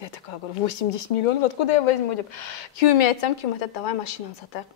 Я такая говорю, 8-10 миллионов, откуда я возьму, деп? Күйеуіме айтсам, күйеуім айтады, давай машинаны сатайық.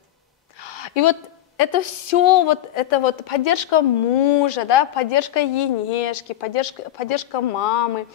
И вот это все, вот это вот поддержка мужа, да, поддержка енешки, поддержка мамы.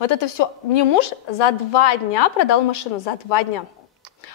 Вот это все. Мне муж за 2 дня продал машину, за 2 дня.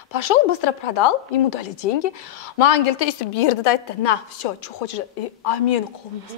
Пошел, быстро продал, ему дали деньги. Маған келді, истер берді, да, айтты, на, все, что хочешь. А мен қолымда,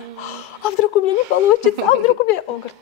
а вдруг у меня не получится, а вдруг у меня... Он говорит,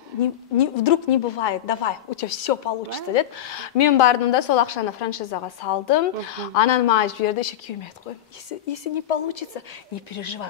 вдруг не бывает, давай, у тебя все получится, деді. Мен бардым да, сол ақшаны франшизаға салдым. Анан маған жіберді, еще күйеуіме айтты, қой, если не получится, не переживай,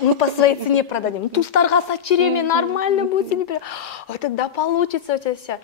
мы по своей цене продадим. Туыстарға сатып жібереме, нормально будет, не переживай. Ой, тогда получится у тебя все.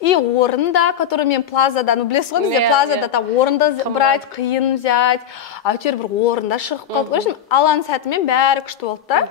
И орында, который мен плазада, ну, білесіз ғой, бізде плазада там орында брать, қиын взять, а өтер бір орында шығып қалды. В общем, алған сәтімен бәрі күшті болды да.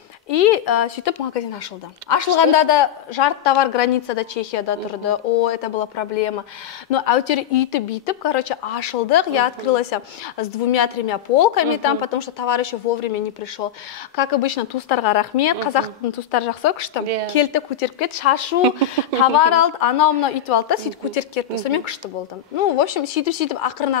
И сөйтіп магазин ашылды. Ашылғанда да жарты товар границада Чехияда тұрды. О, это была проблема. Но әйтеуір үйтіп, короче, ашылдық. Я открылась с 2-3 полками там, потому что товар еще вовремя не пришел. Как обычно, туыстарға рахмет. Қазақтың туыстары жақсы күшті. Келді, көтеріп кетті, шашу, товар алды, анау-мынау үйтіп алды да, сөйтіп көтеріп кетті. Сонымен күшті болды. Ну, в общем, сөйтіп ақырын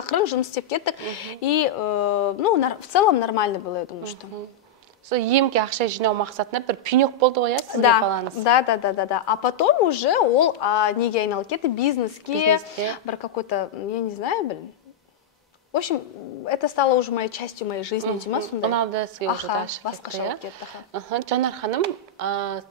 жұмыс істеп кеттік. И, ну, в целом нормально было, я думаю, что... Сол емге ақша жинау мақсатында бір пенек болды ғой, сізде балаңыз? Да. А потом уже ол неге айналып кетті, бизнеске, бір какой-то, я не знаю, блин, В общем, это стало уже моей частью моей жизни, деймін ма сондай. Ұнады сізге уже да басқаша болып кетті. Жанар ханым,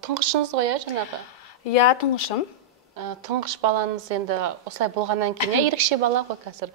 тұңғышыңыз ғой жаңағы? Иә, тұңғышым. Тұңғыш балаңыз енді осылай болғаннан кейін ерекше бала ғой қазір.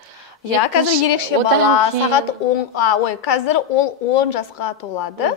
Иә, қазір ерекше бала, сағат 10, қазір ол 10 жасқа толады.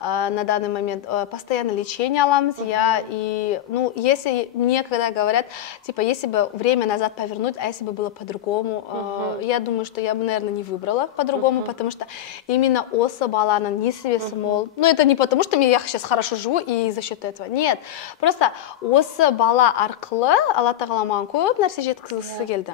На данный момент постоянно лечение аламыз, я, и, ну, если мне когда говорят, типа, если бы время назад повернуть, а если бы было по-другому, я думаю, что я бы, наверное, не выбрала по-другому, потому что именно осы баланың несібесі мол. Ну, это не потому, что я сейчас хорошо живу и за счет этого, нет. Просто осы бала арқылы Алла тағала маған көп нәрсе жеткізгісі келді.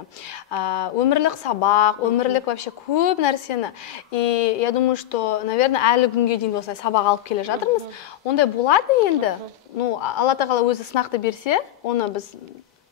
Өмірлік сабақ, өмірлік вообще көп нәрсені. И я думаю, что, наверное, әлі күнге дейін осылай сабақ алып келе жатырмыз. Ондай болады енді. Ну, Алла тағала өзі сынақты берсе, оны біз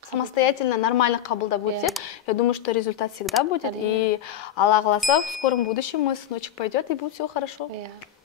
самостоятельно, нормально қабылдап өтсек, я думаю, что результат всегда будет. И Алла қаласа, в скором будущем мой сыночек пойдет, и будет все хорошо.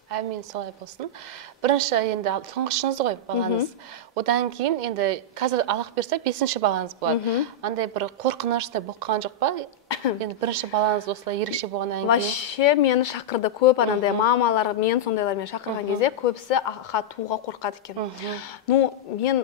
Әмин, солай болсын. Бірінші енді тұңғышыңыз ғой балаңыз. Одан кейін енді қазір Аллах берсе 5-ші балаңыз болады. Андай бір қорқыныштай болып қалған жоқ па? Енді бірінші балаңыз осылай ерекше болғаннан кейін. Вообще мені шақырды көп анандай мамалар, мен сондайлармен шақырған кезде көбісі аға туға қорқады екен. Ну, мен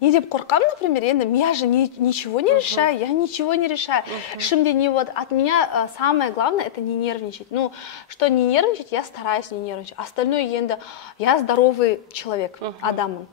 не деп қорқамын, например, енді я же ничего не решаю, я ничего не решаю. Ішімде не вот от меня самое главное это не нервничать. Ну, что не нервничать, я стараюсь не нервничать. Остальное енді я здоровый человек, адаммын.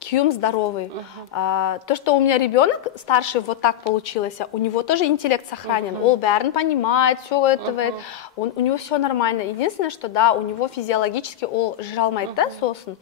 Күйеуім здоровый. То, что у меня ребенок старший вот так получилось, у него тоже интеллект сохранен. Он бәрін понимает, все это, у него все нормально. Единственное, что да, у него физиологически ол жыра алмайды да, сосын.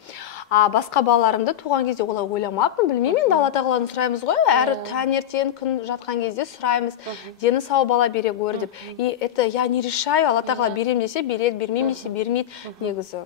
А басқа балаларымды туған кезде олай ойламаппын, білмеймін, енді Алла тағаладан сұраймыз ғой, әрі таңертең күн жатқан кезде сұраймыз, дені сау бала бере гөр деп. И это я не решаю, Алла тағала берем десе береді, бермеймін десе бермейді, негізі.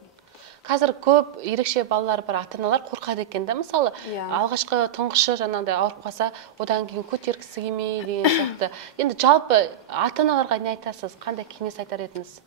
Қазір көп ерекше балалар бар, ата-аналар қорқады екен да, мысалы, алғашқы тұңғышы жаңағыдай ауырып қалса, одан кейін көтергісі келмей деген сияқты. Енді жалпы ата-аналарға не айтасыз, қандай кеңес айтар едіңіз?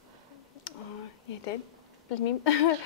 Не айтайын? Білмеймін.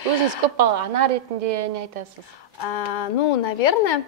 Өзіңіз көп бала ана ретінде не айтасыз? Ну, наверное,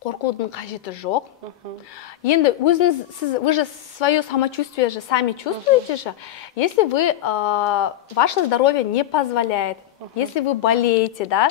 қорқудың қажеті жоқ. Енді өзіңіз, вы же свое самочувствие же сами чувствуете же. Если вы, ваше здоровье не позволяет, если вы болеете, да,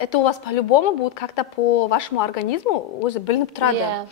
это у вас по-любому будет как-то по вашему организму өзі білініп тұрады.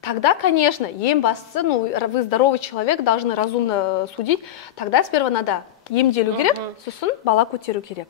Тогда, конечно, ем бастысы, ну, вы здоровый человек, должны разумно судить, тогда сперва надо емделу керек, сосын бала көтеру керек.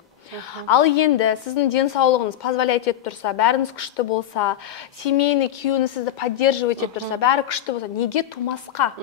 Ал енді сіздің денсаулығыңыз позволяет етіп тұрса, бәріңіз күшті болса, семейный күйеуіңіз сізді поддерживать етіп тұрса, бәрі күшті болса, неге тумасқа?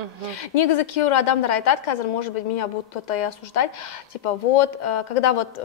Негізі кейбір адамдар айтады, қазір, может быть, меня будут кто-то и осуждать, типа, вот, когда вот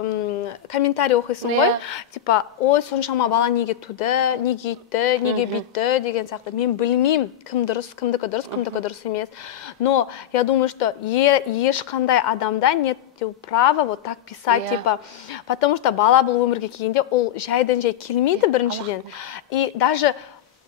комментарий оқисың ғой, типа, ой, соншама бала неге туды, неге үйтті, неге бүйтті, деген сияқты. Мен білмеймін, кім дұрыс, кімдікі дұрыс емес. Но я думаю, что ешқандай адамда нет права вот так писать, типа, потому что бала бұл өмірге келгенде ол жайдан жай келмейді біріншіден. И даже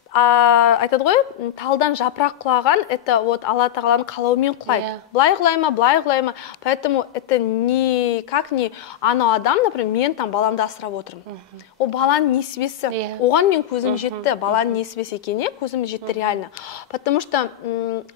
айтады ғой, талдан жапырақ құлаған, это вот Алла тағаланың қалауымен құлайды. Былай құлайма. Поэтому это как не анау адам, например, мен там баламды асырап отырмын. Ол баланың несібесі. Оған мен көзім жетті, баланың несібесі екеніне көзім жетті реально. Потому что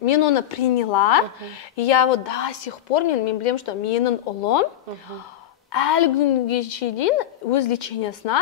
мен оны приняла, и я вот до сих пор, мен білем, что менің ұлым әлі күнге дейін өз лечениесына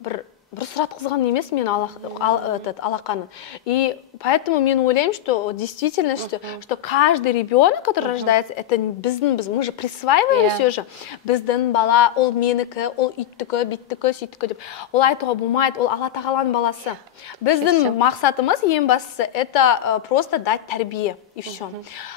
бір сұратқызған емес мен алақанын. И поэтому мен ойлаймын, что действительно, что каждый ребенок, который рождается, это мы же присваиваем все же. Біздің бала, ол менікі, ол иттікі, биттікі, сөйттікі деп. Ол айтуға болмайды, ол Алла тағаланың баласы. Біздің мақсатымыз, ең бастысы, это просто дать тәрбие, и все.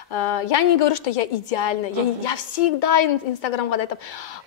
Я не говорю, что я идеальна. Я всегда инстаграмға айтамын,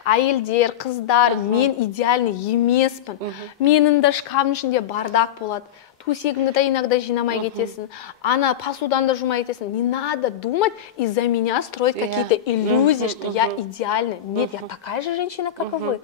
әйелдер, қыздар, мен идеальный емеспін. Менің де шкафның ішінде бардақ болады. Тусегіңді да иногда жинамай кетесің. Ана посудан да жумай кетесің. Не надо думать из-за меня строить какие-то иллюзии, что я идеальна. Нет, я такая же женщина, как и вы.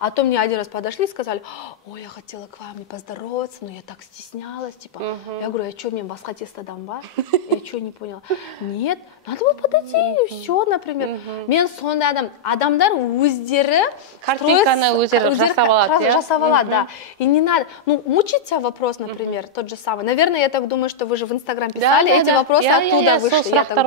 А то мне один раз подошли и сказали, ой, я хотела к вам поздороваться, но я так стеснялась. Типа, я говорю, а что, мне басқа тестадан ба? Я что, не поняла? Нет, надо было подойти, и все, например. Мен сондай адамдар өздері картинканы өздері жасап алады, да. И не надо, ну, мучить тебя вопрос, например. например, тот же самый. Наверное, я так думаю, что вы же в Инстаграм писали, эти вопросы оттуда вышли, я так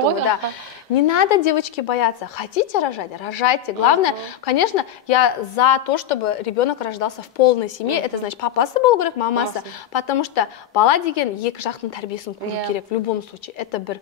думаю, да. Не надо, девочки, бояться. Хотите рожать? Рожайте. Главное, конечно, я за то, чтобы ребенок рождался в полной семье. Это значит, папасы болу керек, мамасы. Потому что бала деген екі жақтың тәрбиесін көру керек в любом случае. Это бір.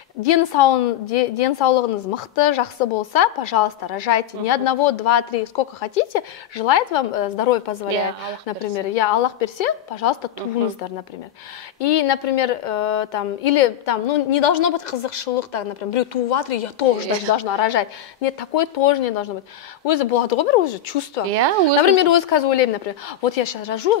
Денсаулығыңыз мықты, жақсы болса, пожалуйста, рожайте. Не одного, два, три, сколько хотите. Желает вам здоровье позволяет, например. Аллах берсе, пожалуйста, туыңыздар, например. И, например, там, или там, ну, не должно быть қызықшылық, так, например, біреу туып жатыр, я тоже должна рожать. Нет, такое тоже не должно быть. Өзі болады ғой, бір өзі чувство. Например, өзі қазір ойлаймын, например, вот я сейчас рожу,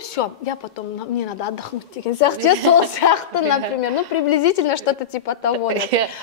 все, я потом, мне надо отдохнуть деген сияқты, сол сияқты, например, ну, приблизительно что-то типа того.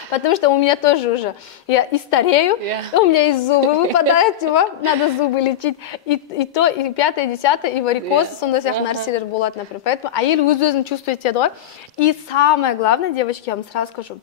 Потому что у меня тоже уже, я и старею, у меня и зубы выпадают, надо зубы лечить, и то, и пятое, и десятое, и варикоз, сондай сияқты нәрселер болады, например. Поэтому әйел өз-өзін чувствует етеді ғой. И самое главное, девочки, я вам сразу скажу,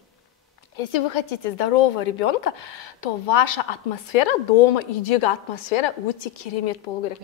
если вы хотите здорового ребенка, то ваша атмосфера дома, үйдегі атмосфера өте керемет болу керек.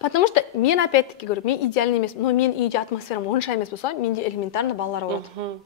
Потому что мен опять-таки говорю, мен идеальный емес, но мен үйде атмосферам онша емес болса, менде элементарно балалар болады.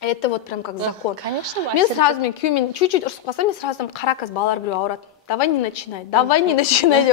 Это вот прям как закон. Конечно, мен сразу, мен күйеумен чуть-чуть ұрысып қалсам, мен сразу қара қыз балалар біреу ауырады. Давай не начинай, давай не начинай.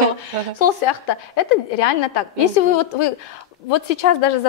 Сол сияқты. Это реально так. Если вы вот сейчас даже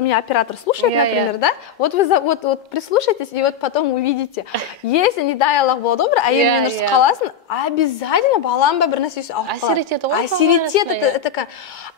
меня оператор слушает, например, да, вот вы вот прислушайтесь и вот потом увидите, если не дай Аллах было добро, а елмен ұрысып қаласын, обязательно балам ба бір нәрсесі ауырып қалады. Әсер это как.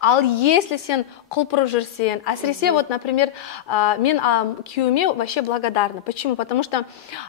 Ал если сен құлпырып жүрсен, әсіресе вот, например, мен күйеуіме вообще благодарна. Почему? Потому что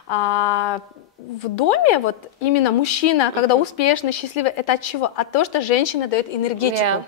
в доме вот именно мужчина, когда успешный, счастливый, это от чего? От того, что женщина дает энергетику.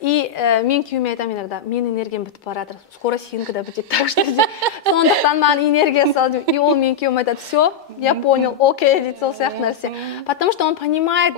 И мен күйеуіме айтамын иногда, мен энергиям бітіп бара жатыр, скоро сенікі да бітеді, так что сондықтан маған энергия сал деп. И ол мен күйеуім айтады, все, я понял, окей, дейді, сол сияқты нәрсе. Потому что он понимает,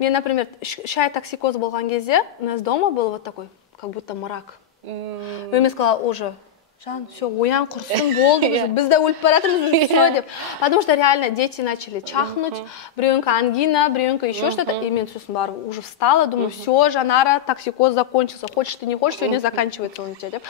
мен, например, шай токсикоз болған кезде, у нас дома был вот такой, как будто мрак. И мен сказала, уже, жан, все, оян құрсын болды, біз де өліп бара жатырмыз, все деп. Потому что реально дети начали чахнуть, біреуінкі ангина, біреуінкі еще что-то, и мен сосын барып уже встала, думаю, все, Жанара, токсикоз закончился, хочешь ты не хочешь, сегодня заканчивается он у тебя деп.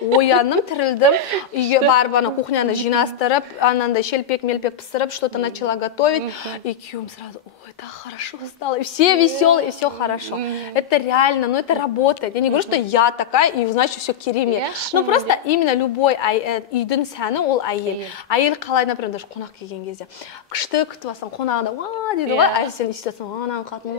Ояным, тірілдім, үйге барып ана кухняны жинастырып, анандай шелпек-мелпек пісіріп, что-то начала готовить, и күйеуім сразу, ой, так хорошо стало, и все веселые, и все хорошо. Это реально, но это работает. Я не говорю, что я такая, и значит все керемет. Ну просто именно любой үйдің сәні ол әйел. Әйел қалай, например, даже қонақ келген кезде. Күшті күтіп алсаң, қонағында, ва, дейді ғой, әй сен істесің, ананың қатыны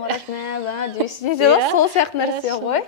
бараш, мә, дейсің, сол сияқты нәрсе ғой.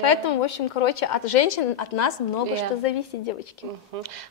Поэтому, в общем, короче, от женщин, от нас много что зависит, девочки.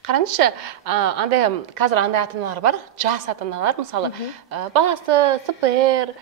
Қараңызшы, қазір андай ата-аналар бар, жас ата-аналар, мысалы, баласы СПР,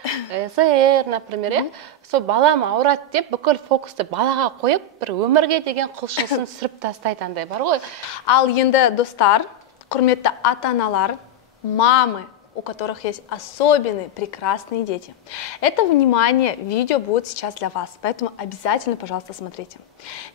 СР, например, сол балам ауырады деп, бүкіл фокусты балаға қойып, бір өмірге деген құлшынысын сүріп тастайды, андай бар ғой. Ал енді достар, құрметті ата-аналар, мамы, у которых есть особенные, прекрасные дети. Это, внимание, видео будет сейчас для вас, поэтому обязательно, пожалуйста, смотрите.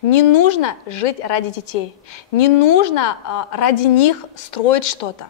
Не нужно жить ради детей, не нужно ради них строить что-то.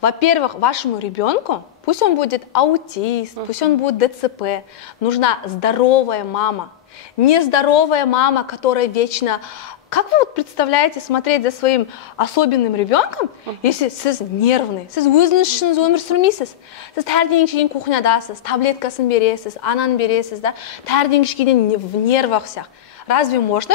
Во-первых, вашему ребенку, пусть он будет аутист, пусть он будет ДЦП, нужна здоровая мама. Нездоровая мама, которая вечно... Как вы вот представляете смотреть за своим особенным ребенком, если сіз нервный, сіз өзіңіз үшін өмір сүрмейсіз? Сіз таңертең кешке дейін кухнядасыз, таблеткасын бересіз, ананы бересіз, да? Таңертең кешке дейін в нервах всех. Разве можно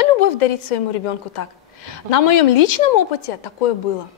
любовь дарить своему ребенку так? На моем личном опыте такое было.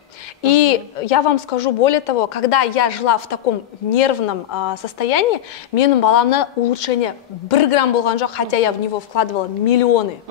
И я вам скажу более того, когда я жила в таком нервном состоянии, менің баламна улучшение 1 грамм болған жоқ, хотя я в него вкладывала миллионы.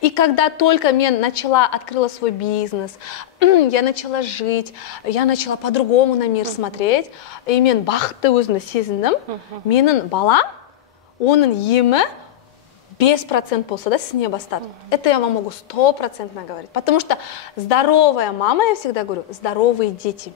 И когда только мен открыла свой бизнес, я начала жить, я начала по-другому на мир смотреть, и мен бақытты өзімді сезіндім, менің балам, оның емі 5% болса, да, сіне бастады. Это я вам могу 100% говорить. Потому что здоровая мама, я всегда говорю, здоровые дети.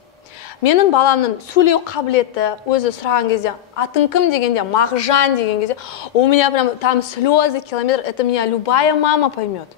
Менің баламның сөйлеу қабілеті, өзі сұраған кезде, атын кім дегенде, Мағжан деген кезде, у меня прям там слезы, километр, это меня любая мама поймет.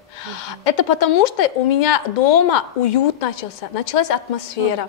Это потому, что у меня дома уют началась атмосфера.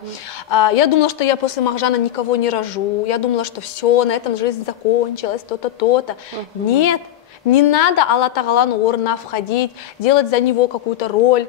Я думала, что я после Мағжана никого не рожу, я думала, что все, на этом жизнь закончилась, то-то, то-то. Нет. Не надо Алла Тағаланың орнына входить, делать за него какую-то роль.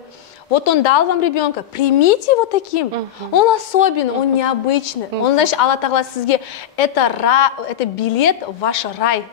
Вот он дал вам ребенка, примите его таким. Он особенный, он необычный. Он, значит, Алла Тағала сізге это билет в ваш рай.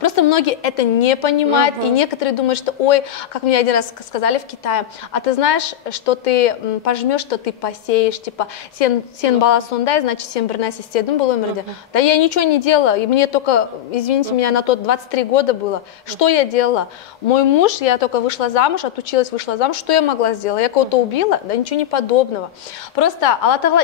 Просто многие это не понимают, и некоторые думают, что, ой, как мне один раз сказали в Китае, а ты знаешь, что ты пожмешь, что ты посеешь, типа, сен бала сондай, значит, сен бір нәрсе істедің бұл өмірде. Да я ничего не делала, и мне только, извините меня, на тот 23 года было. Что я делала? Мой муж, я только вышла замуж, отучилась, вышла замуж, что я могла сделать? Я кого-то убила? Да ничего не подобного. Просто Алла Тағала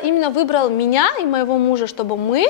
именно выбрал меня и моего мужа, чтобы мы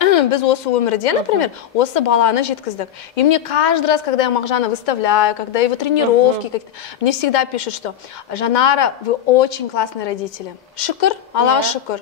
без осы өмірде, например, осы баланы жеткіздік. И мне каждый раз, когда я Мағжана выставляю, когда его тренировки, мне всегда пишут, что Жанара, вы очень классные родители. Шүкір, Аллаға шүкір.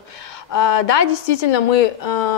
Да, действительно, мы,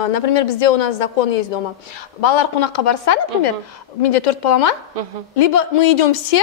например, бізде у нас закон есть дома. Балалар қонаққа барса, например, менде 4 балама, либо мы идем все,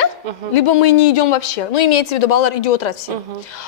либо мы не идем вообще. Ну, имеется в виду, балалар идет раз все.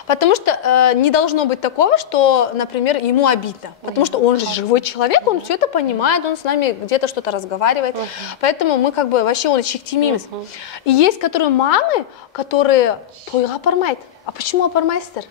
Потому что не должно быть такого, что, например, ему обидно. Потому что он же живой человек, он все это понимает, он с нами где-то что-то разговаривает. Поэтому мы как бы вообще он шектимиміз. И есть которые мамы, которые тойға апармайды. А почему апармайсыздар?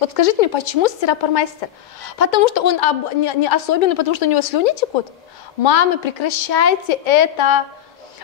Вот скажите мне, почему сіздер апармайсыздар? Потому что он не особенный, потому что у него слюни текут. Мамы, прекращайте это.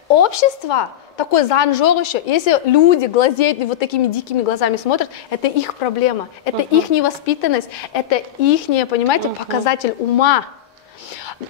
Общество, такой заң жоқ еще. Если люди глазеют и вот такими дикими глазами смотрят, это их проблема, это их невоспитанность, это их, понимаете, показатель ума.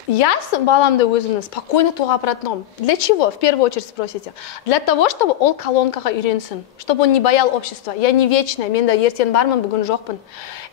Я с баламды өзімді спокойно туға апаратыным. Для чего? В первую очередь спросите. Для того, чтобы ол колонкаға үйренсін, чтобы он не боял общества. Я не вечная, мен да ертең бармын, бүгін жоқпын.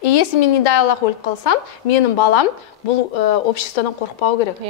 И если мен не дай Аллах өліп қалсам, менің балам бұл обществодан қорықпау керек.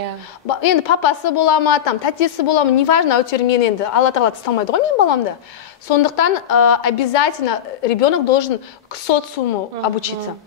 Енді папасы бола ма, там, тәтесі бола ма, неважно, әйтеуір мен енді Алла Тағала тастамайды ғой мен баламды. Сондықтан обязательно ребенок должен к социуму обучиться.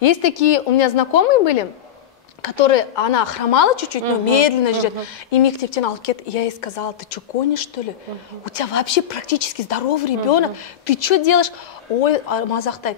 Есть такие, у меня знакомые были, которые, она хромала чуть-чуть, но медленно жрет. И мектептен алып кетті. Я ей сказала, ты что, гонишь, что ли? У тебя вообще практически здоровый ребенок. Ты что делаешь? Ой, мазақтайды.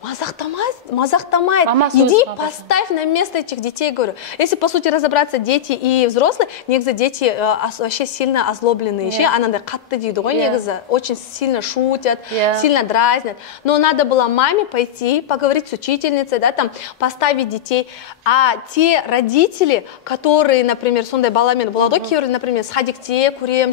Мазақтамает. Иди поставь на место этих детей, говорю. Если, по сути, разобраться, дети и взрослые, негізі дети вообще сильно озлобленные. Анандай қатты дейді ғой, негізі. Очень сильно шутят, сильно дразнят. Но надо было маме пойти, поговорить с учительницей, да, там, поставить детей. А те родители, которые, например, сондай баламен болады, например, садикте көрем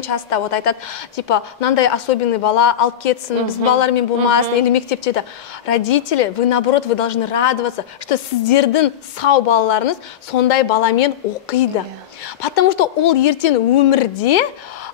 часто, вот айтады, типа, нандай особенный бала, алып кетсін, біз балалармен болмасын, или мектепте. Родители, вы наоборот, вы должны радоваться, что сіздердің сау балаларыңыз сондай баламен оқиды. Потому что ол ертең өмірде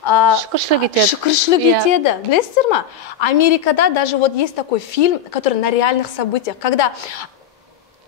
шүкіршілік етеді. Білесіздер ма? Америкада даже вот есть такой фильм, который на реальных событиях, когда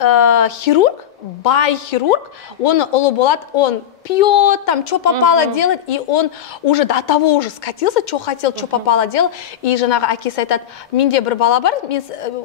хирург, бай-хирург, он ұлы болады, он пьет, там, что попало делать, и он уже до того уже скатился, что хотел, что попало делать, и жаңағы әкесі айтады, менде бір бала бар, мен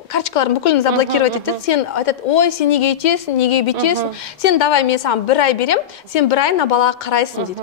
карточкаларын бүкілін заблокировать етеді, сен айтады, ой, сен неге үйтесің, неге бүйтесің, сен давай мен саған бір ай берем, сен бір ай на балаға қарайсың дейді.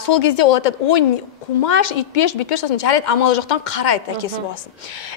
Сол кезде ол айтады, ой, қумаш, үйтпеш, бүйтпеш, сосын жарайды, амалы жоқтан қарайды әкесі боласын.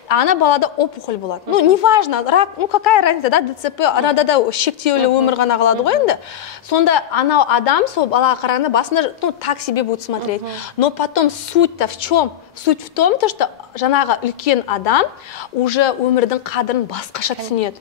Ана балада опухоль болады. Ну, неважно, рак, ну, какая разница, да, ДЦП, арада да шектеулі өмір ғана қалады ғой енді. Сонда анау адам сол балаға қарағанда басында, ну, так себе будет смотреть. Но потом суть-то в чем? Суть в том, что жаңағы үлкен адам уже өмірдің қадірін басқаша түсінеді.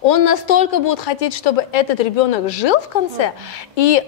Он настолько будет хотеть, чтобы этот ребенок жил в конце, и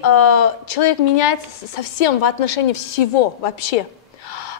человек меняется совсем в отношении всего вообще.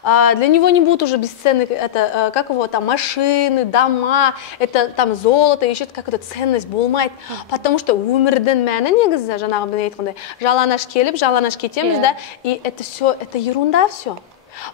Для него не будут уже бесценны, это, как его, там, машины, дома, это там золото, еще какая-то ценность болмайды. Потому что өмірдің мәні негізі, жаңағы мен айтқандай, жалаңаш келіп, жалаңаш кетеміз, да, и это все, это ерунда все.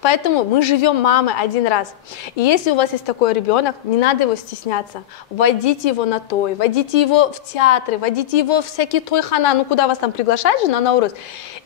Поэтому мы живем мамой один раз. И если у вас есть такой ребенок, не надо его стесняться. Водите его на той, водите его в театры, водите его в всякие тойхана, ну куда вас там приглашают же на Наурыз.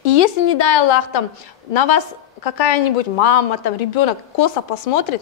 И если, не дай Аллах, там, на вас какая-нибудь мама, там, ребенок косо посмотрит,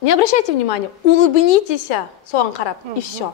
не обращайте внимания, улыбнитесь, соған қарап, и все.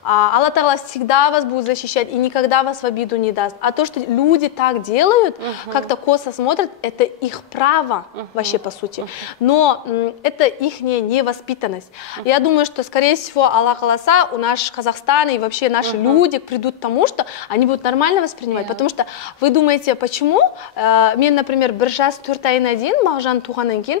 Аллах Тағала всегда вас будет защищать и никогда вас в обиду не даст. А то, что люди так делают, как-то косо смотрят, это их право вообще по сути. Но это их невоспитанность. Я думаю, что, скорее всего, Аллах Алласа, у наш Казахстан и вообще наши люди придут к тому, что они будут нормально воспринимать. Потому что вы думаете, почему? Мен, например, бір жас 4 айын один, Мағжан туғаннан кейін,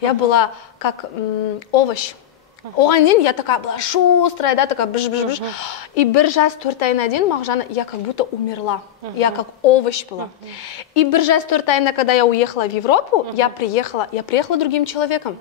я была как овощ. Оған дейін я такая была шустрая, да, такая бж-бж-бж. И 1 жас 4 айына дейін Мағжан, я как будто умерла. Я как овощ была. И 1 жас 4 айына, когда я уехала в Европу, я приехала другим человеком.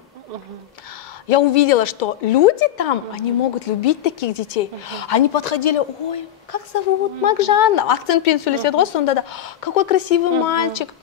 Я увидела, что люди там, они могут любить таких детей. Они подходили, ой, как зовут Мағжан? Акцентпен сөйлеседі ғой сонда да. Какой красивый мальчик.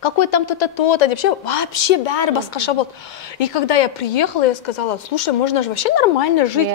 Какой там то-то, то-то. Вообще бәрі басқаша болды. И когда я приехала, я сказала, слушай, можно же вообще нормально жить.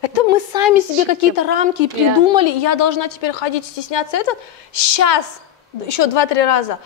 Это мы сами себе какие-то рамки придумали, и я должна теперь ходить, стесняться. Сейчас, еще 2-3 раза.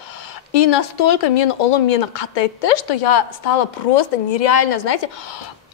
И настолько ұлым мені қатайтты, что я стала просто нереально, знаете,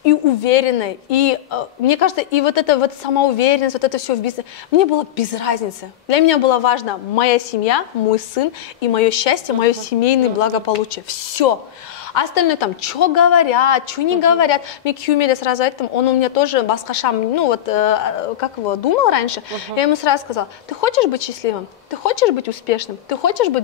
и уверенной. И мне кажется, и вот эта вот самоуверенность, вот это все в бизнесе, мне было без разницы. Для меня было важно моя семья, мой сын и мое счастье, мое семейное благополучие. Все. А остальное там, что говорят, что не говорят. Мне Кюмеле сразу айтым, он у меня тоже басқаша, ну вот, как его, думал раньше. Я ему сразу сказала, ты хочешь быть счастливым? Ты хочешь быть успешным? Ты хочешь быть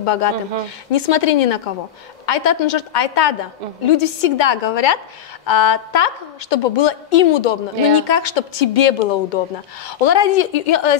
богатым? Не смотри ни на кого. Айтатын жұрт айтады. Люди всегда говорят так, чтобы было им удобно, но не как, чтобы тебе было удобно. Олар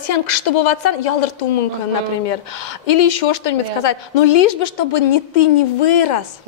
сен күшті болватсаң, ялдырту мүмкін, например. Или еще что-нибудь сказать. Но лишь бы, чтобы ты не вырос.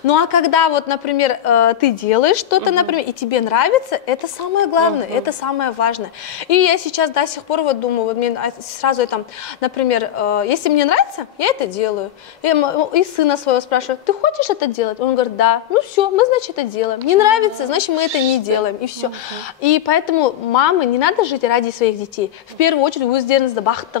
Ну а когда вот, например, ты делаешь что-то, например, и тебе нравится, это самое главное, это самое важное. И я сейчас до сих пор вот думаю, вот мне сразу там, например, если мне нравится, я это делаю. И сына своего спрашиваю, ты хочешь это делать? Он говорит, да. Ну все, мы, значит, это делаем. Не нравится, значит, мы это не делаем. И все. И поэтому мамы, не надо жить ради своих детей. В первую очередь, өздеріңізді бақытты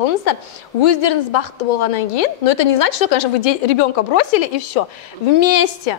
қылыңыздар. Өздеріңіз бақытты болғаннан кейін, но это не значит, что, конечно, вы ребенка бросили и все. Вместе.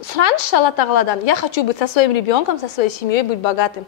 Сұраңызшы Алла Тағаладан, я хочу быть со своим ребенком, со своей семьей, быть богатым,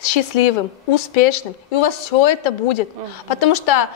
счастливым, успешным. И у вас все это будет. Потому что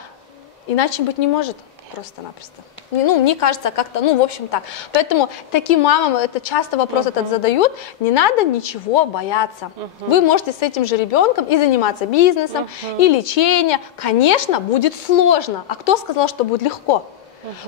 иначе быть не может. Просто-напросто. Ну, мне кажется, как-то, ну, в общем, так. Поэтому таким мамам это часто вопрос этот задают. Не надо ничего бояться. Вы можете с этим же ребенком и заниматься бизнесом, и лечением. Конечно, будет сложно. А кто сказал, что будет легко?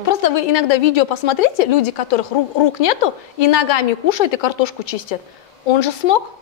Просто вы иногда видео посмотрите, люди, которых рук нету, и ногами кушают, и картошку чистят. Он же смог?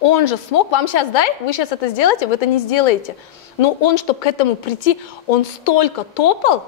Он же смог. Вам сейчас дай, вы сейчас это сделаете, вы это не сделаете. Но он, чтобы к этому прийти, он столько топал,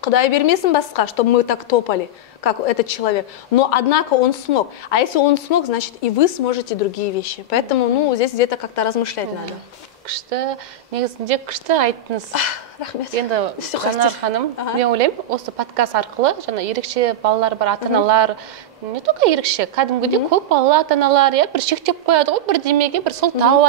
Құдай бермесін басқа, чтобы мы так топали, как этот человек. Но, однако, он смог. А если он смог, значит, и вы сможете другие вещи. Поэтому, ну, здесь где-то как-то размышлять надо. Күшті, негізінде күшті айттыңыз. Рахмет. Енді Жанар ханым, мен ойлаймын, осы подкаст арқылы жаңа ерекше балалар бар, ата-аналар, не только ерекше, кәдімгідей көп балалы ата-аналар, бір шектеп қояды ғой, бірдемеге бір сылтау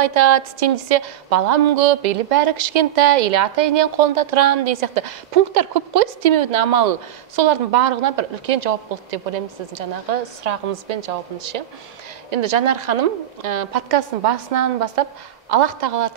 айтады, істейін десе, балам көп, или бәрі кішкентай, или ата-ененің қолында тұрамын деген сияқты пункттар көп қой, істемеудің амалы. Солардың барлығына бір үлкен жауап болды деп ойлаймын сіздің жаңағы сұрағыңыз бен жауабыңыз ше. Енді Жанар ханым подкасттың басынан бастап Аллах Тағала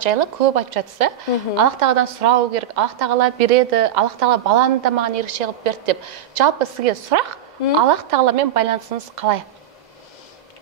жайлы көп айтып жатса, Аллах Тағаладан сұрау керек, Аллах Тағала береді, Аллах Тағала баланы да маған ерекше қылып берді деп. Жалпы сізге сұрақ, Аллах Тағаламен байланысыңыз қалай?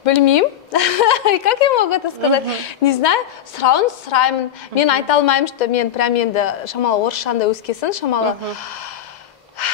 Білмеймін. Как я могу это сказать? Не знаю, сұраймын. Мен айта алмаймын, что мен прям енді шамалы орысшанда өскесін, шамалы.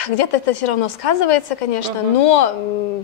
Где-то это все равно сказывается, конечно, но,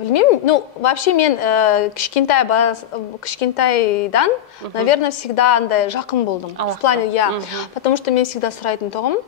білмеймін, ну, вообще мен кішкентайдан, наверное, всегда андай жақын болдым. В плане, я, потому что мен всегда сұрайтын тұғым,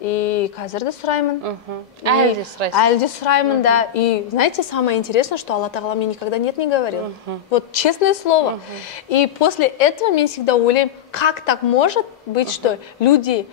и қазір де сұраймын. Әлі де сұрайсыз. Әлі де сұраймын, да. И, знаете, самое интересное, что Алла Тағала мне никогда нет не говорил. Вот честное слово. И после этого мен всегда ойлаймын, как так может быть, что люди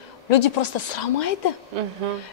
просто сұрамайды.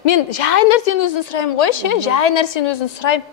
Мен жай нәрсені өзін сұраймын ғой, жай нәрсені өзін сұраймын.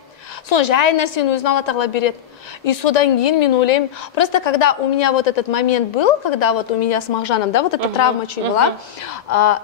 Сол жай нәрсені өзін Алла Тағала береді. И содан кейін мен ойлаймын, просто когда у меня вот этот момент был, когда вот у меня с Мағжаном, да, вот эта травма чуть была,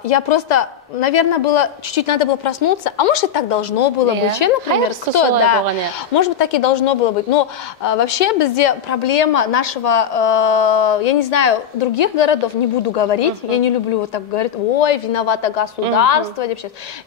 я просто, наверное, было, чуть-чуть надо было проснуться, а может и так должно было быть, например, кто, да, может быть так и должно было быть, но вообще безде проблема нашего, я не знаю, других городов, не буду говорить, я не люблю вот так говорить, ой, виновато государство,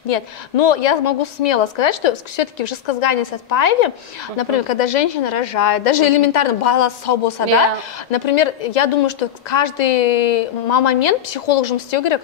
нет, но я могу смело сказать, что все-таки в Жезказгане Сатпаеве, например, когда женщина рожает, даже элементарно баласы сау болса, да, например, я думаю, что каждый момент психолог жұмыс істеу керек.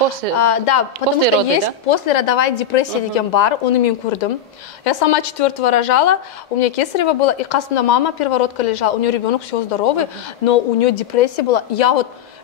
Да, потому что есть послеродовая депрессия деген бар, оны мен көрдім. Я сама 4-го рожала, у меня кесарево было, и қасымда мама первородка лежала, у нее ребенок все здоровый, но у нее депрессия была.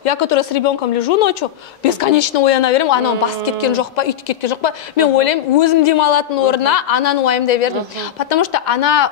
Я, которая с ребенком лежу ночью, бесконечно ояна берем, анау басып кеткен жоқ па, үйтіп кеткен жоқ па, мен ойлаймын, өзім демалатын орнына ананы уайымдай бердім. Потому что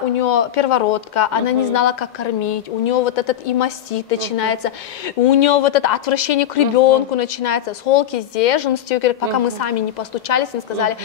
у нее первородка, она не знала, как кормить, у нее вот этот и мастит начинается, у нее вот это отвращение к ребенку начинается. Сол кезде жұмыс істеу керек, пока мы сами не постучались, не сказали,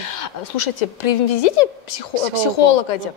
слушайте, привезите психолога деп.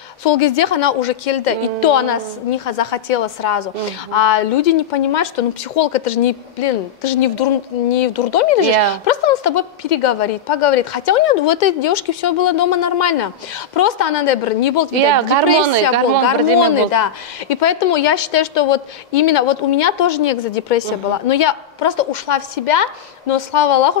Сол кезде она уже келді, и то она не захотела сразу. А люди не понимают, что психолог это же не, ты же не в дурдоме лежишь, просто он с тобой переговорит, поговорит. Хотя у нее, у этой девушки все было дома нормально. Просто она, не был, депрессия была, гормоны, да. И поэтому я считаю, что вот именно, вот у меня тоже негзодепрессия была, но я просто ушла в себя, но слава Аллаху,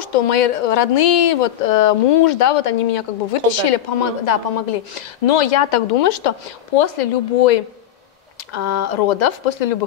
что мои родные, вот муж, да, вот они меня как бы вытащили, помогли. Но я так думаю, что после любых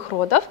родов,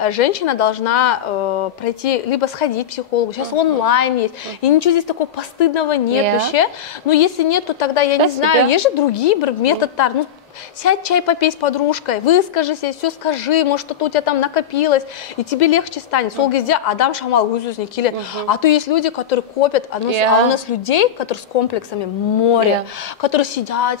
женщина должна пройти, либо сходить к психологу, сейчас онлайн есть, и ничего здесь такого постыдного нет вообще, но если нет, то тогда, я не знаю, есть же другие методы, сядь чай попей с подружкой, выскажись, все скажи, может что-то у тебя там накопилось, и тебе легче станет. Сол кезде адам шамал өз-өзіне келеді. А то есть люди, которые копят, а у нас людей, которые с комплексами море, которые сидят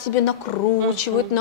себе накручивают.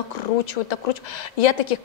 И я таких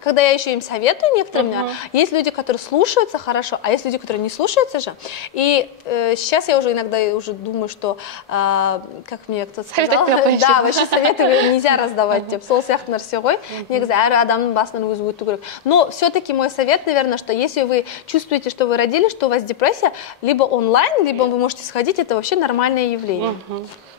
когда я еще им советую некоторым, есть люди, которые слушаются хорошо, а есть люди, которые не слушаются же. И сейчас я уже иногда думаю, что, как мне кто-то сказал, да, вообще советы нельзя раздавать, типа, сияқты нәрсе ғой, негізі әр адамның басынан өзі өту керек. Но все-таки мой совет, наверное, что если вы чувствуете, что вы родили, что у вас депрессия, либо онлайн, либо вы можете сходить, это вообще нормальное явление.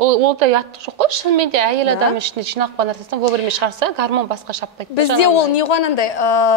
Ол да ұяттық жоқ қой, шынымен де әйел адам ішінде жинақ бар нәрсесін вовремя шығарса, гормон басқа шаппайды. Бізде ол не ғой анандай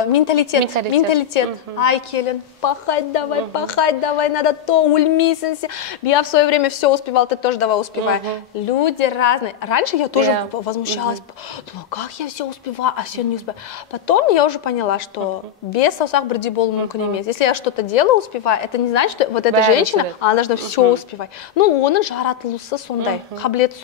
менталитет. Ай, келін, пахать давай, надо то, ульмейсің сен. Я в свое время все успевал, ты тоже давай успевай. Люди разные. Раньше я тоже возмущалась, думала, как я все успеваю, а все не успеваю. Потом я уже поняла, что без саусақ бірдей болу мүмкін емес. Если я что-то делаю, успеваю, это не значит, что вот эта женщина, она должна все успевать. Ну, оның жаратылысы сондай. Қабілеті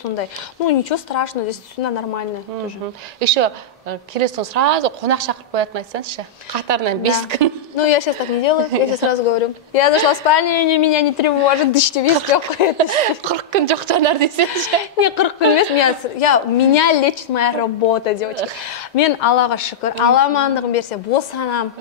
сондай. Ну, ничего страшного, здесь все нормально. Еще келесін сразу қонақ шақырып қоятын айтсаңызшы, қатарынан 5 күн. Ну, я сейчас так не делаю, я тебе сразу говорю. Я зашла в спальню, меня не тревожит, дышите весь какой-то. 40 күн жоқ жанар десеңші. Не, 40 күн емес, меня лечит моя работа, девочка. Мен Аллаға шүкір, Алла амандығын берсе, босанам.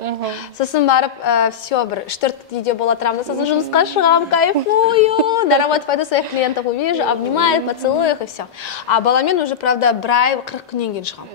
Сосын барып, все, бір 4 үйде бола тұрамын, сосын жұмысқа шығам, кайфую, на работе пойду своих клиентов увижу, обнимаю, поцелую их и все. А баламен уже, правда, 40 күннен кейін шығам.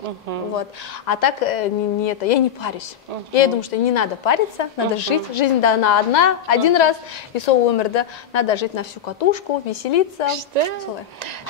Вот. А так я не парюсь. Я думаю, что не надо париться, надо жить. Жизнь дана один раз, и сол өмірді надо жить на всю катушку, веселиться.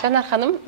Жанар ханым,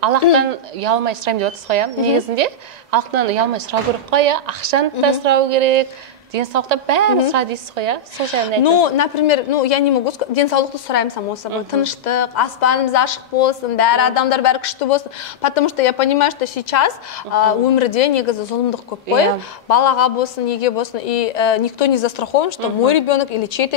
Аллахтан ұялмай сұрайым деп отырсыз ғой, негізінде Аллахтан ұялмай сұрау керек қой, ақшаны да сұрау керек. Денсаулықта бәрін сұра дейсіз ғой, сол жайында айтыңыз. Ну, например, я не могу сказать, денсаулықты сұраймын само собой. Тыныштық, аспанымыз ашық болсын, бәрі адамдар бәрі күшті болсын. Потому что я понимаю, что сейчас өмірде негізі зұлымдық көп қой. Балаға болсын, неге болсын. И никто не застрахован, что мой ребенок или чей-то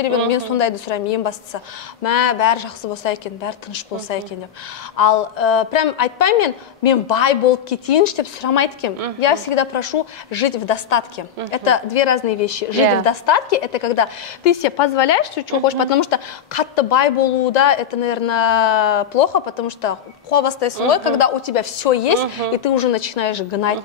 ребенок, мен сондайды сұраймын, ең бастысы. Бәрі жақсы болса екен, бәрі тыныш болса екен деп. Ал прям айтпаймын, мен бай болып кетейінші деп сұрамайды екенмін. Я всегда прошу жить в достатке. Это две разные вещи. Жить в достатке, это когда ты себе позволяешь все, что хочешь, потому что қатты бай болу, да, это, наверное, плохо, потому что хвастайся слой, когда у тебя все есть, и ты уже начинаешь гнать,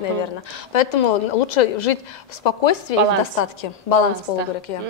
наверное. Поэтому лучше жить в спокойствии и в достатке. Баланс болу керек, я.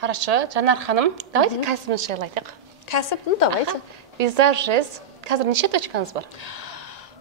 Хорошо, Жанар ханым, давайте кәсібіңіз жайлы айтайық. Кәсіп, ну давайте. Визажист. Қазір неше точкаңыз бар?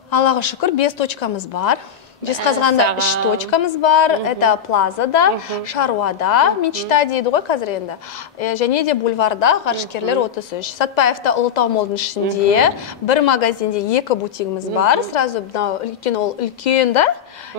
Аллаға шүкір, 5 точкамыз бар. Жезқазғанда 3 точкамыз бар, это Плазада, Шаруада, Мечта дейді ғой қазір енді. Және де бульварда, Ғарышкерлер 33. Сатпаевта Ұлытау молдың ішінде, бір магазинде 2 бутигіміз бар, сразу үлкен да,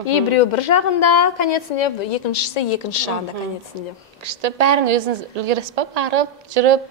и біреу бір жағында конецінде, екіншісі екінші жағында конецінде. Күшті, бәрін өзіңіз үлгересіз ба, барып, жүріп?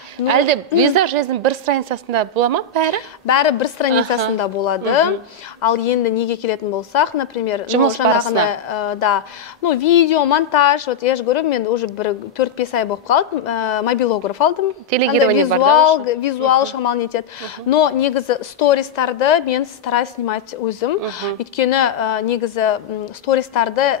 Әлде визажездің бір страницасында бола ма бәрі? Бәрі бір страницасында болады. Ал енді неге келетін болсақ, например, жұмыс барысына. Да, видео, монтаж, вот я же говорю, мен уже бір 4-5 ай болып қалды, мобилограф алдым. Делегирование бар да? Визуал шамал нетеді. Но негізі стористарды мен стараюсь снимать өзім. Өйткені негізі стористарды,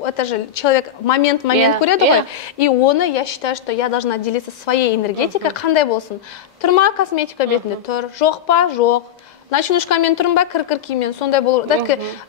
это же человек момент көреді ғой. И оны, я считаю, что я должна делиться своей энергетикой, қандай болсын. Тұрма косметика бетінде тұр, жоқ па, жоқ. Ночнушкамен тұрмын ба, кір-кір киіммен, сондай болу.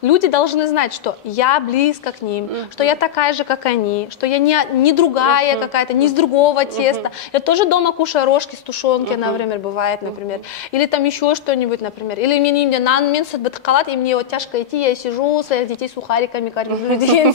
Люди должны знать, что я близко к ним, что я такая же, как они, что я не другая какая-то, не из другого теста. Я тоже дома кушаю рожки с тушенки, например, бывает, например. Или там еще что-нибудь, например. Или мне нан сүт бітіп қалады, и мне вот тяжко идти, я сижу, своих детей сухариками кормлю, например.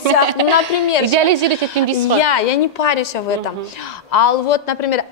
Идеализировать этим дейсіз. Я не парюсь в этом. А вот, например,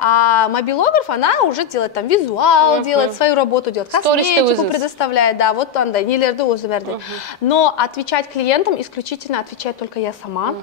мобилограф, она уже делает там визуал, делает свою работу, делает косметику, предоставляет, да, вот андай нелерді өзі берді. Но отвечать клиентам исключительно отвечает только я сама.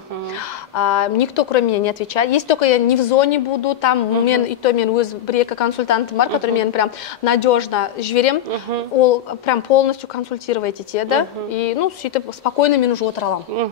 Никто кроме меня не отвечает. Если только я не в зоне буду, там мен өз бір-екі консультантым бар, который мен прям надежно жіберем, ол прям полностью консультировать етеді. И, сөйтіп спокойно мен уже отыра аламын.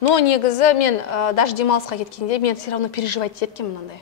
Но негізі мен даже демалысқа кеткенде мен все равно переживать еткем мынандай.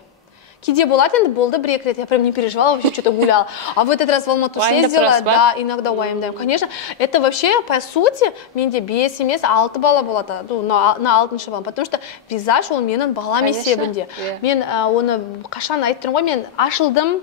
Кейде болады, енді болды бір-екі рет, я прям не переживала, вообще что-то гуляла. А в этот раз в Алмату съездила, да, иногда уайымдаймын. Конечно, это вообще, по сути, менде 5 емес, 6 бала болады, на 6-шы балам. Потому что визаж ол менің балам есебінде. Мен оны қашан айттым ғой, мен ашылдым,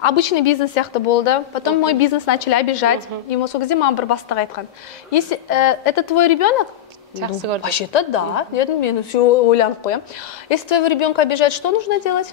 обычный бизнес сияқты болды. Потом мой бизнес начали обижать. И сол кезде маған бір бастық айтқан. Если это твой ребенок, вообще-то да, мен все ойланып қоям. Если твоего ребенка обижать, что нужно делать?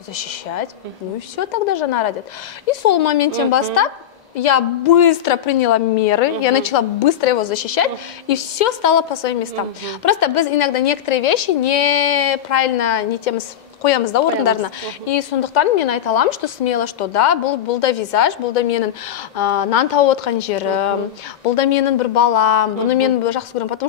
Защищать. Ну и все, тогда жена родит. И сол моменттен бастап я быстро приняла меры, я начала быстро его защищать, и все стало по своим местам. Просто без иногда некоторые вещи неправильно, не тем қоямыз да орындарына. И сондықтан мен айта аламын, что смело, что да, бұл да визаж, бұл да менің нан тауып отқан жерім, бұл да менің бір балам, бұны мен жақсы көремін, потому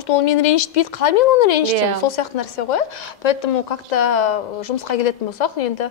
что ол мені ренжітпейді, қалай мен оны ренжітемін, сол сияқты нәрсе ғой. Поэтому как-то жұмысқа келетін болсақ, енді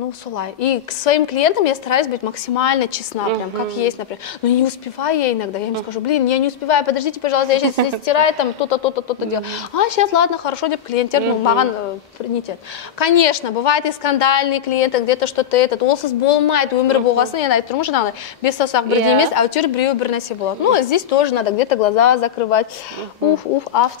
солай. И к своим клиентам я стараюсь быть максимально честна, прям как есть, например. Но не успеваю я иногда, я им скажу, блин, я не успеваю, подождите, пожалуйста, я сейчас стираю, там, то-то, то-то, то-то делаю. Сейчас, ладно, хорошо, деп клиенттер, маған принесет. Конечно, бывают и скандальные клиенты, где-то что-то олсыз болмайды, өмір болғасын, я айтып тұрмын жаңағыдай, бес саусақ бірдей емес, әйтеуір біреу бір нәрсе болады. Здесь тоже надо где-то глаза закрывать, аф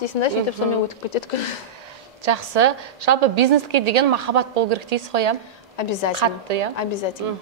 дейсің да, сөйтіп сонымен өтіп кетеді. Жақсы, жалпы бизнеске деген махаббат болу керек дейсіз ғой, иә? Обязательно. Қатты, иә? Обязательно.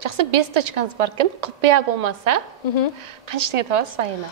Жақсы, 5 точкаңыз бар екен, құпия болмаса, қанша теңге табасыз айына?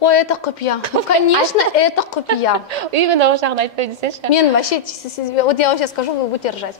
Ой, это құпия. Конечно, это құпия. Именно ол жағын айтпай десеңші. Мен вообще, вот я вообще скажу, вы будете ржать.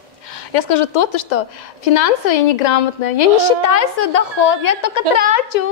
Я скажу то, что финансово я неграмотная, я не считаю свой доход, я только трачу.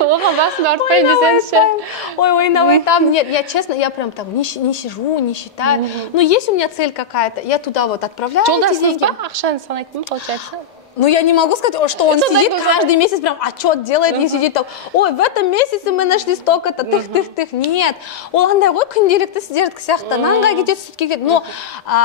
Оған басын артпай десеңші. Ой, давай там. Нет, я честно, я прям там не сижу, не считаю. Но есть у меня цель какая-то, я туда вот отправляю эти деньги. Жолдасыңыз ба? Ақшаны санайтын, получается? Я не могу сказать, что он сидит каждый месяц прям отчет делает и сидит там, ой, в этом месяце мы нашли столько-то, тых. Нет, ол андай ғой, күнделікті сіздердікі сияқты, нанға кетеді, сүтке кетеді. Но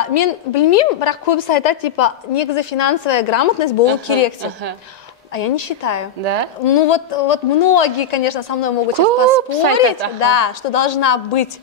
мен білмеймін, бірақ көбісі айтады, типа, негізі финансовая грамотность болу керек деп. А я не считаю. Да? Вот многие, конечно, со мной могут сейчас поспорить, да, что должна быть.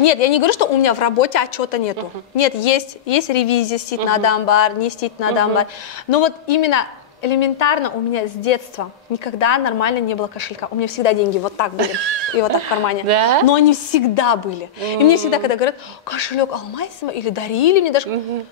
Нет, я не говорю, что у меня в работе отчета нету. Нет, есть ревизия, стит на дамбар, не стит на дамбар. Но вот именно элементарно у меня с детства никогда нормально не было кошелька. У меня всегда деньги вот так были и вот так в кармане. Да? Но они всегда были. И мне всегда, когда говорят, кошелек алмайсың, или дарили мне даже...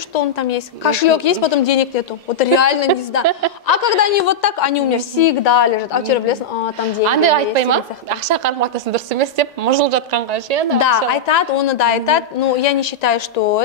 что он там есть? Кошелек есть, потом денег нету. Вот реально не знаю. А когда они вот так, они у меня всегда лежат. А вчера білесің, там деньги есть. Андай айтпай ма? Ақша қарым-қатасын дұрыс емес деп, мұжыл жатқанға ше? Да, айтат, оны да айтат. Но я не считаю, что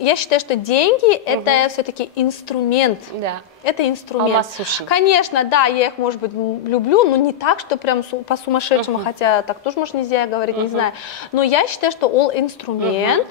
я считаю, что деньги это все-таки инструмент. Да. это инструмент. Алмасу. Конечно, да, я их, может быть, люблю, но не так, что прям по-сумасшедшему, хотя так тоже, может, нельзя говорить, не знаю. Но я считаю, что ол инструмент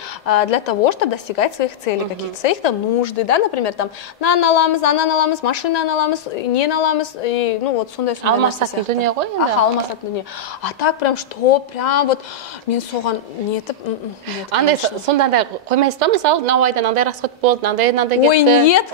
для того, чтобы достигать своих целей, каких-то своих там нужды, да, например, там, нан аламыз, машина аламыз, не аламыз, и, ну, вот, сондай алмасатын дүние ғой енді. Алмасатын дүние. А так прям, что прям вот, мен соған нетіп, нет. Андай, сонда андай қоймайсыз ба, мысалы, науайдан андай расход болды, нандай кетті. Ой, нет,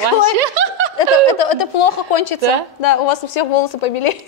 это плохо кончится. Да, у вас у всех волосы побелеют.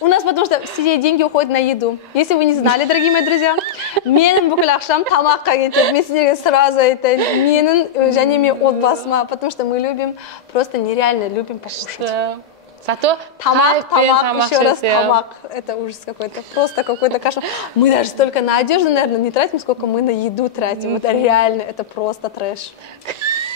У нас потому что все деньги уходят на еду. Если вы не знали, дорогие мои друзья, менің бүкіл ақшам тамаққа кетеді. Мен сіздерге сразу айтайын, менің және мен отбасыма, потому что мы любим, просто нереально любим покушать. Зато тамақ, еще раз тамақ. Это ужас какой-то, просто какой-то кошмар. Мы даже столько на одежду, наверное, не тратим, сколько мы на еду тратим. Это реально, это просто трэш.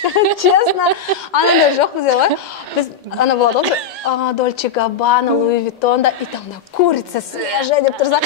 Честно, она жоқ бізде ғой. Она была тоже Дольче Габбана, Луи Виттон, да, и там на курица свежая деп тұрса.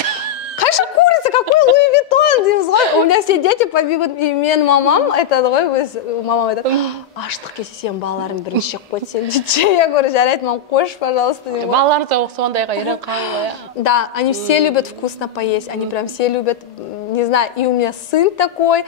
Конечно, курица, какой Луи Виттон дейміз ғой. У меня все дети побегут, и мен мамам айтады ғой, мамам айтады, аштық келсе сен балаларың бірінші жеп қойды сен дейді. Я говорю, жарайды, мам, қойшы, пожалуйста. Балаларың сондайға үйрен қалың ғой. Да, они все любят вкусно поесть, они прям все любят, не знаю, и у меня сын такой,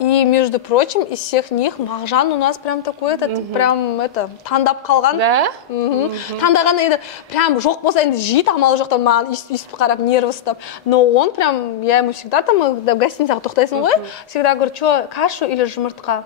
и, между прочим, из всех них Мағжан у нас прям такой, прям, таңдап қалған. Да? Таңдаған еді, прям жоқ болса енді жей тамалы жоқтан маған үстіп қарап, нервы ұстап. Но он прям, я ему всегда там, в гостиницах тоқтайсың ғой, всегда говорю, что, кашу или жұмыртқа?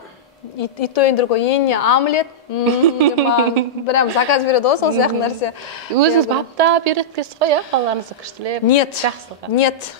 И то, и другое. Ені омлет, прям заказ береді ғой, сол сияқты нәрсе. Өзіңіз баптап үйреткенсіз ғой, иә, балаларыңызды күштілеп? Нет,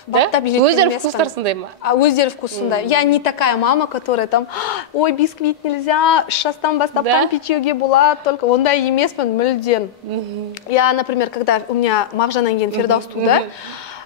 баптап үйреткен өздері вкустары сондай ма? Өздері вкусында. Я не такая мама, которая там, ой, бисквит нельзя, шастан бастап, там печеуге болады, только ондай емеспін, мүлден. Я, например, когда у меня Мағжаннан кейін Фирдаус туды,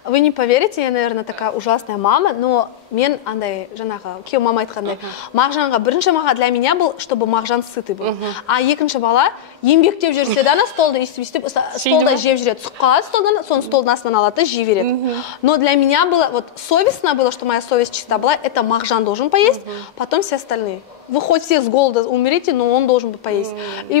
вы не поверите, я, наверное, такая ужасная мама, но мен андай жаңағы күйеу мама айтқандай, Мағжанға бірінші маға для меня был, чтобы Мағжан сытый был. А екінші бала еңбектеп жүрсе де ана столды өйстіп столда жеп жүреді. Сұққа алады столдан, соны столдың астынан алады, жей береді. Но для меня было, вот совестно было, что моя совесть чиста была, это Мағжан должен поесть, потом все остальные. Вы хоть все с голода умрите, но он должен поесть. И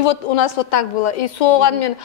вот у нас вот так было. И соған мен,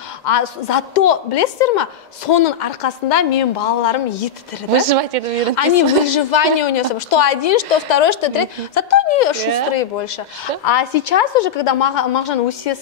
зато, білесіздер ма, соның арқасында мен балаларым еті тірі. Выживать это үйренесіз. Они выживание унесут. Что один, что второй, что третий. Зато они шустрые больше. А сейчас уже, когда Мағжан өткен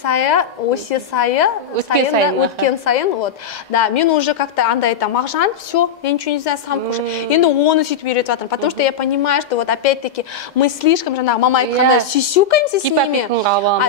сайын, вот, да, мен уже как-то андай там, Мағжан, все, я ничего не знаю, сам кушай. Енді оны сөйтіп үйретіп жатырмын. Потому что я понимаю, что вот опять-таки мы слишком, жаңағы мама айтқандай, сюсюкаемся с ними.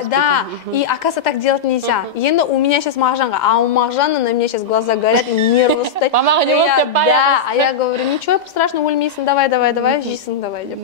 Да, и оказывается так делать нельзя. Енді у меня сейчас Мағжанға, а у Мағжана на меня сейчас глаза горят, и нервы стоят. Мамаға не болды деп Да, а я говорю, ничего страшного, өлмейсің, давай, жейсің, давай деп.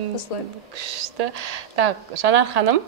Күшті. Так, Жанар ханым,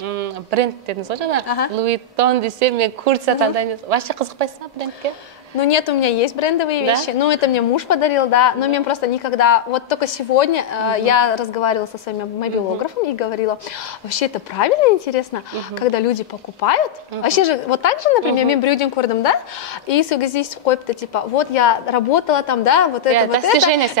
бренд дедіңіз ғой жаңа, Луи Виттон десе, мен курица таңдаймын. Вообще қызықпайсыз ба брендке? Ну нет, у меня есть брендовые вещи, ну это мне муж подарил, да, но мне просто никогда, вот только сегодня я разговаривала со своими мобилографом и говорила, вообще это правильно интересно, когда люди покупают, вообще же, вот так же, например, мен біреуден көрдім, да, и здесь қойыпты, типа, вот я работала там, да, вот это, вот это,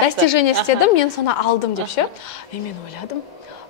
достижение істедім, мен соны алдым деп ше, и мен ойладым,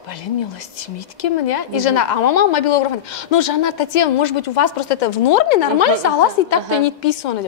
блин, не ластимит кемін, я. И жена, а мама мобилограф, ну, Жанар, Татьяна, может быть, у вас просто это в норме, нормально, согласна, и так-то не писано.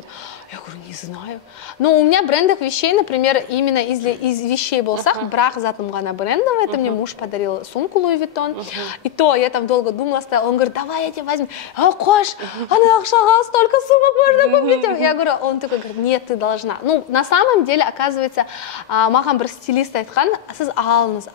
Я говорю, не знаю. Но у меня брендовых вещей, например, именно из вещей болсақ, бірақ затым ғана брендовый, это мне муж подарил сумку Луи Виттон. И то я там долго думала, он говорит, давай я тебе возьму. Қош, ана ақшаға столько сумок можно купить. Я говорю, он такой говорит, нет, ты должна. Ну, на самом деле, оказывается, маған бір стилист айтқан, сіз алыңыз.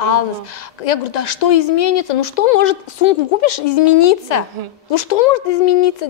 Я говорю, да что изменится? Ну, что может, сумку купишь, измениться? Ну, что может измениться?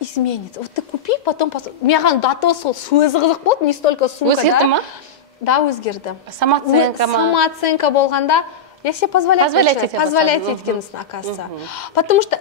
Изменится. Вот ты купи, потом маған даты сол сөзі қызық болды, не столько сумка. Өзгерді ма? Да, өзгерді. Самооценка ма? Самооценка болғанда, я себе позволять еткенсің, оказывается. Потому что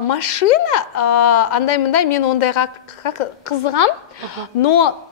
машина, андай-мындай, мен ондайға қызығам, но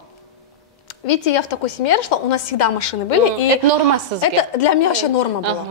видите, я в такой семье росла, у нас всегда машины были. Это норма сізге? Это для меня вообще норма была.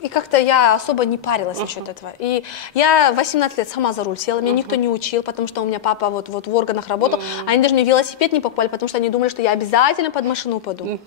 И как-то я особо не парилась насчет этого. И я 18 лет сама за руль села, меня никто не учил, потому что у меня папа вот в органах работал. Они даже мне велосипед не покупали, потому что они думали, что я обязательно под машину упаду.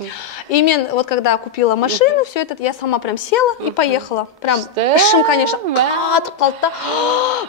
И мен, вот когда я купила машину, все это, я сама прям села и поехала. Прям ішім, конечно, қатып қалды да.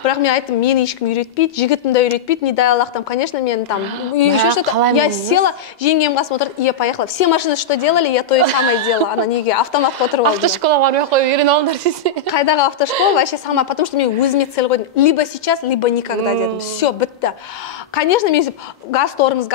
Бірақ мен айттым, мені ешкім үйретпейді, жігітім де үйретпейді, не дай Аллах, там, конечно, мен там, еще что-то. Я села, жеңгем қасыма отырды, и я поехала. Все машины, что делали, я то и самое делала. Она неге автоматқа отырып алды. Автошкола бармай қойып үйреніп алыңдар десе. Қайдағы автошкола вообще сама, потому что мен өзіме цель қойдым. Либо сейчас, либо никогда дедім. Все, бітті. Конечно, мен газ тормоз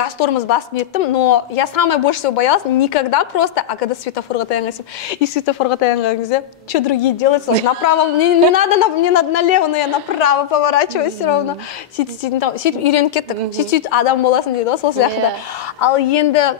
басып неттім, но я самое больше всего боялась никогда просто, а когда светофорға таянған, и светофорға таянған кезде, что другие делают? Направо, мне надо налево, но я направо поворачиваюсь все равно. Сөйтіп үйреніп кеттік. Сөйтіп адам боласың дейді ғой, сол сияқты. Ал енді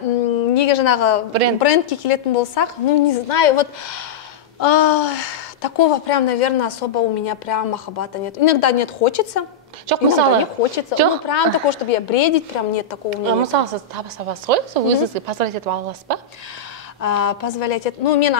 неге жаңағы брендке келетін болсақ, ну не знаю, вот такого прям, наверное, особо у меня прям махаббата нет. Иногда нет, хочется. Иногда не хочется. Ну, прям такого, чтобы я бредить, прям нет такого у меня. Мысалы, сіз табыс аласыз ғой, сол өзіңізге позволять етіп ала аласыз ба? Позволять это. Ну, мен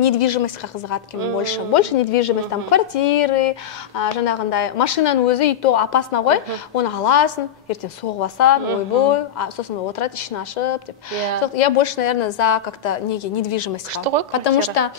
недвижимостьқа қызығады больше недвижимость, там квартиры, жаңағындай машинаның өзі и то опасно ғой, оны аласың, ертең соғып алсаң, ойбой, сосын отырады ішін ашып деп. Я больше, наверное, за как-то неге недвижимостьқа, потому что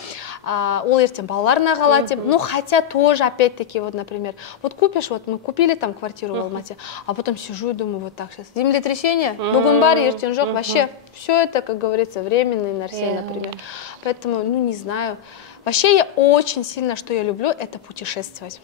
ол ертең балаларына қалады деп. Ну, хотя тоже опять-таки, вот, например, вот купишь, вот мы купили там квартиру в Алмате, а потом сижу и думаю, вот так сейчас, землетрясение, бүгін бар, ертең жоқ, вообще все это, как говорится, временный например. Поэтому, ну, не знаю. Вообще, я очень сильно, что я люблю, это путешествовать.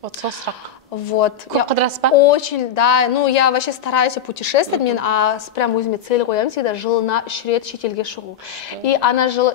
Вот сосрак. Вот. Я очень, да. Ну, я вообще стараюсь путешествовать, мен прям өзіме цель қоямын, всегда жылына 3 рет шетелге шығу. И она жила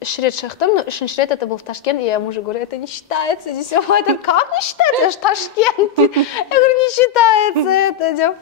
3 рет шықтым, но 3-ші рет это был в Ташкент, и я мужу говорю, это не считается здесь. Он говорит, как не считается? Это же Ташкент. Я говорю, не считается это, деп.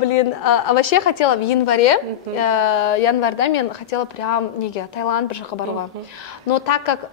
Блин, а вообще я хотела в январда мен хотела прям неге Таиланд бір жаққа баруға. Но так как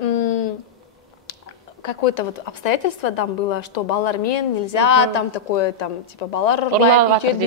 какое-то вот обстоятельство там было, что балалармен нельзя, там такое, там, типа, балалар ұрлайды,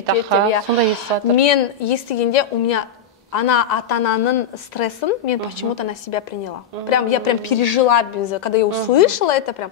мен естігенде у меня она ата-ананың стрессін мен почему-то на себя приняла. Прям, я прям пережила, когда я услышала это прям.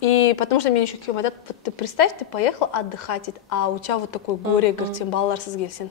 И потому что мне еще күйеуім айтады, вот ты представь, ты поехал отдыхать, а у тебя вот такое горе, говорит, сен балаларсыз келсең.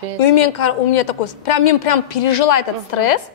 И у меня такой, прям пережила этот стресс,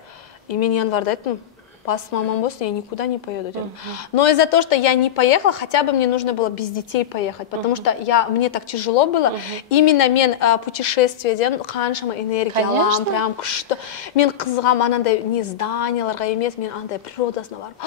и мен январда айттым, пас мамам болсын, я никуда не поеду. Но из-за того, что я не поехала, хотя бы мне нужно было без детей поехать, потому что мне так тяжело было. Именно мен путешествиеден қаншама энергия алам, прям күшті. Мен қызығам анандай не зданияларға емес, мен андай природасына барып.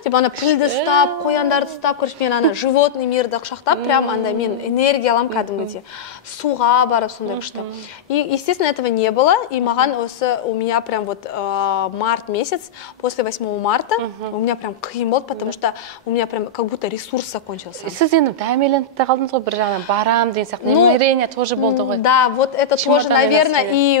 Типа ана пілді ұстап, қояндарды ұстап, көріш мен ана животный мирді құшақтап, прям андай мен энергия алам кәдімгідей. Суға барып сондай күшті. И, естественно, этого не было, и маған осы у меня прям вот март месяц, после 8 марта у меня прям қиын болды, потому что у меня прям как будто ресурс закончился. Сіз енді дәмеленіп те қалдыңыз ғой, бір жағынан барам деген сияқты, намерение тоже болды ғой. Да, вот это тоже, наверное, и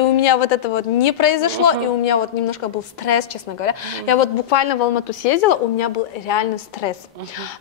у меня вот это вот не произошло, и у меня вот немножко был стресс, честно говоря. Я вот буквально в Алмату съездила, у меня был реальный стресс.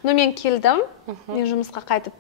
Но мен келдім, мен жұмысқа қайтып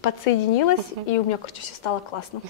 подсоединилась, и у меня, короче, все стало классно.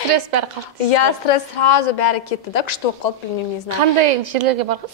Стресс бәрі қалды. Я стресс сразу бәрі кетті, да, күшті болып қалды, білмеймін, не знаю. Қандай жерлерге барғыз?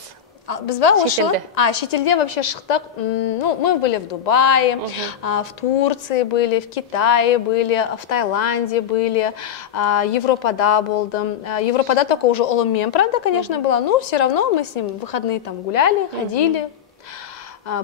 Біз ба, шетелде? Шетелде вообще шықтық. Ну, мы были в Дубае, в Турции были, в Китае были, в Таиланде были, Европада болдым. Европада только уже ұлыммен, правда, конечно, была, но все равно мы с ним в выходные там гуляли, ходили.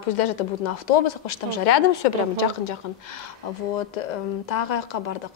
Пусть даже это будет на автобусах, потому что там же рядом все прям жақын-жақын. Вот, тағы жаққа бардық.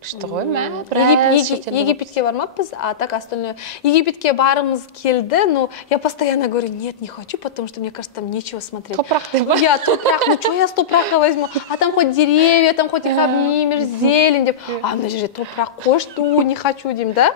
Что ғой, Египетке бармаппыз, а так остальное. Египетке барымыз келді, но я постоянно говорю, нет, не хочу, потому что мне кажется, там нечего смотреть. Топрақ деп. Я топрақ, ну что я с топрака возьму? А там хоть деревья, там хоть их обнимешь, зелень деп. А мына жерде топрақ қой, что не хочу деймін, да?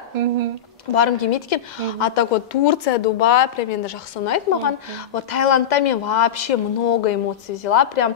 Барым келмейді екен. А так вот Турция, Дубай, прям енді жақсы ұнайды маған. Вот Таиландта мен вообще много эмоций взяла. Прям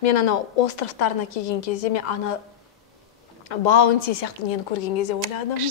мен ана островтарына келген кезде мен ана Баунти сияқты нені көрген кезде ойладым, это же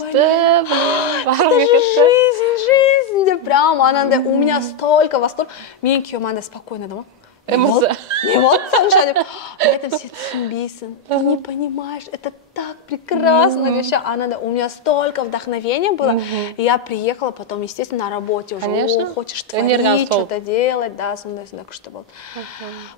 жизнь деп, прям анандай, у меня столько восторг. Мен күйеуім андай спокойно, да ма? Эмоция. Не болды, сонша деп мен айтамын сен түсінбейсің, ты не понимаешь, это так прекрасно, вообще, у меня столько вдохновения было, и я приехала потом, естественно, на работе уже, хочешь творить, что-то делать, да, сондай күшті болды.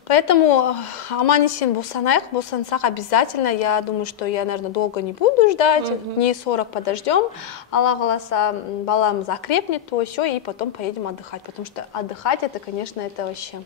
Поэтому аман есен босансақ обязательно, я думаю, что я, наверное, долго не буду ждать, дней 40 подождем, Алла қаласа, балам закрепнет, то все, и потом поедем отдыхать, потому что отдыхать, это, конечно, это вообще...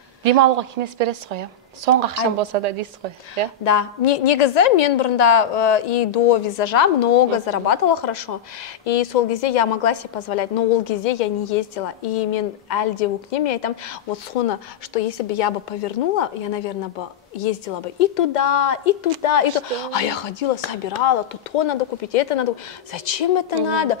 Демалуға кеңес бересіз ғой, соңғы ақшам болса да дейсіз ғой, иә? Да, негізі мен бұрында и до визажа много зарабатывала хорошо, и сол кезде я могла себе позволять, но ол кезде я не ездила, и мен әлі де өкінемін, я айтамын, вот соны, что если бы я бы повернула, я, наверное, бы ездила бы и туда, и туда, и туда. А я ходила, собирала, то надо купить, это надо. Зачем это надо?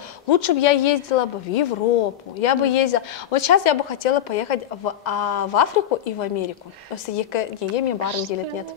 Лучше бы я ездила бы в Европу, я бы ездила. Вот сейчас я бы хотела поехать в Африку и в Америку. Мне барым делать нет.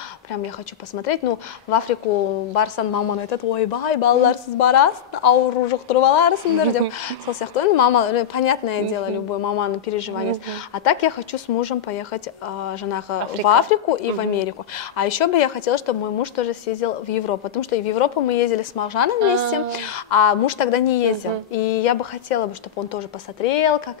Прям я хочу посмотреть, ну, в Африку барсан маман айтады, ойбай, балаларсыз барасың, ауру жұқтырып аларсыңдар деп. Сол сияқты, мама, понятное дело, любой маманың переживания. А так я хочу с мужем поехать в Африку и в Америку. А еще бы я хотела, чтобы мой муж тоже съездил в Европу, потому что и в Европу мы ездили с Маржаной вместе, а муж тогда не ездил. И я бы хотела, чтобы он тоже посмотрел, как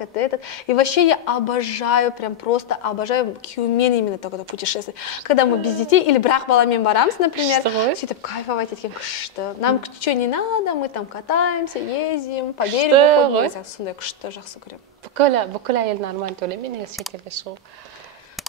это. И вообще я обожаю, прям просто обожаю күйеумен именно такое путешествие. Когда мы без детей или бірақ баламен барамыз, например, сөйтіп кайфовать еткен күшті. Нам ничего не надо, мы там катаемся, ездим, по берегу ходим, сондай күшті, жақсы көремін. Бүкіл әйел нормально төлеймін, мен негізі шетелге шығу.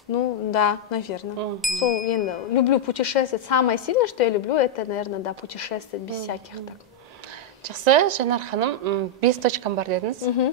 Ну, да, наверное. Енді люблю путешествовать. Самое сильное, что я люблю, это, наверное, да, путешествовать без всяких так. Жақсы, Жанар ханым, 5 точкам бар дедіңіз.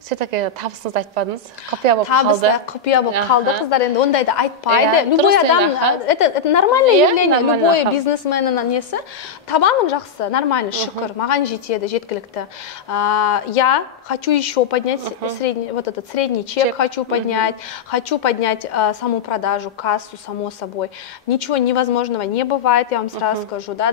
Все-таки табысыңызды айтпадыңыз, құпия болып қалды. Табысы құпия болып қалды, қыздар енді ондайды айтпайды. Любой адам, это нормальное явление, любой бизнесменнің несі. Табамын жақсы, нормально, шүкір, маған жетеді, жеткілікті. Я хочу еще поднять средний чек, хочу поднять саму продажу, кассу, само собой. Ничего невозможного не бывает, я вам сразу скажу, да.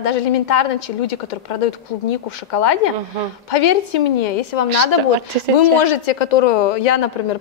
Даже элементарно люди, которые продают клубнику в шоколаде, поверьте мне, если вам надо будет, вы можете, которую я, например,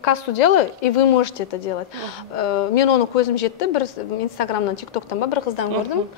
кассу делаю, и вы можете это делать. Мен оны көзім жетті, бір инстаграмнан, тиктоктан бір қыздан көрдім.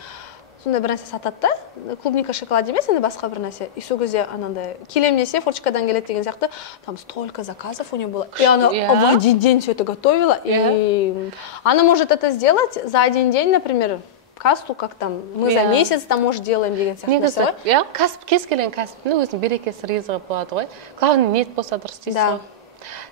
Сондай бір нәрсе сатады да, клубника шоколад емес, енді басқа бір нәрсе. И сол кезде анандай келем десе, форчикадан келеді деген сияқты, там столько заказов у нее было. И она в один день все это готовила. И она может это сделать за один день, например, кассу, как там, мы за месяц там, может, делаем деген сияқты. Негізі, кәсіп, кез келген кәсіптің өзінің берекесі, ризығы болады ғой. Главное, ниет болса дұрыс дейсіз ғой.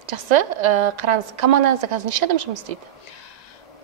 Жақсы, қараңыз, командаңызда қазір неше адам жұмыс істейді?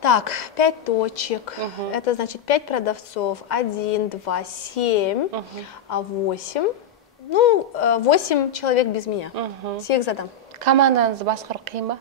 Так, 5 точек, это значит 5 продавцов, 1, 2, 7, 8, ну, 8 человек без меня, всех задам. Командаңызды басқару қиын ба?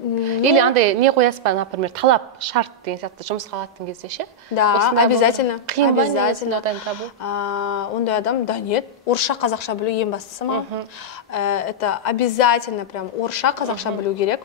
Или андай не қоясыз ба, например, талап, шарт деген сияқты жұмысқа алатын кезде ше? Да, обязательно. Қиын ба негізінде одан табу? Ондай адам, да нет, орысша қазақша білу ең бастысы маған. Это обязательно прям орысша қазақша білу керек.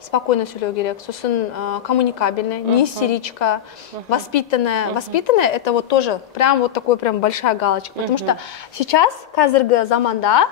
Спокойно сөйлеу керек, сосын коммуникабельная, не истеричка, воспитанная. Воспитанная это вот тоже прям вот такой прям большая галочка, потому что сейчас, қазіргі заманда,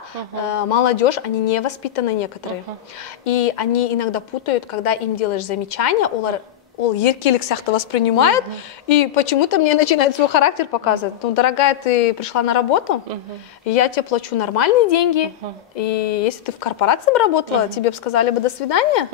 молодежь, они не воспитаны некоторые, и они иногда путают, когда им делаешь замечания, ол еркелік сияқты воспринимает, и почему-то мне начинает свой характер показывать. Ну, дорогая, ты пришла на работу, и я тебе плачу нормальные деньги, и если ты в корпорации бы работала, тебе бы сказали бы до свидания,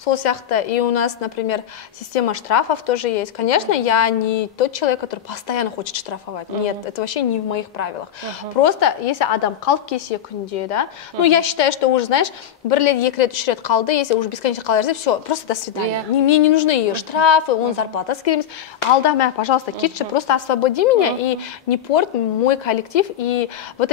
сол сияқты. И у нас, например, система штрафов тоже есть. Конечно, я не тот человек, который постоянно хочет штрафовать. Нет, это вообще не в моих правилах. Просто, если адам қалып келсе күнде, да, ну, я считаю, что уже, знаешь, бір рет, екі рет, үш рет қалды, если уже бесконечно қала берсе, все, просто до свидания. Мне не нужны ее штрафы, он зарплатасы келемес. Алдама, пожалуйста, кетші, просто освободи меня и не порт мой коллектив. И вот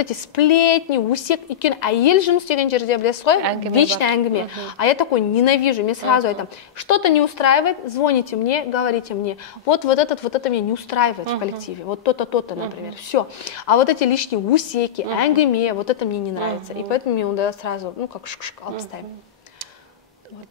эти сплетни, усек, өйткені әйел жұмыс деген жерде білесіз ғой, вечный әңгіме. А я такой ненавижу, мен сразу айтам, что-то не устраивает, звоните мне, говорите мне, вот это меня не устраивает в коллективе, вот то-то, то-то, например, все. А вот эти лишние усеки, әңгіме, вот это мне не нравится. И поэтому мне надо сразу, ну, как шк-шк, алып тастаймын.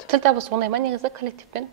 Тіл табысы оңай ма негізі коллективпен?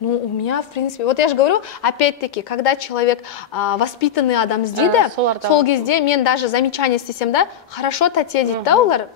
Ну, у меня, в принципе, вот я же говорю, опять-таки, когда человек воспитанный адам іздейді, сол кезде мен даже замечание істесем, да, хорошо тәте дейді да олар,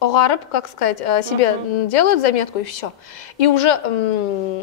оғарып, как сказать, себе делают заметку и все. И уже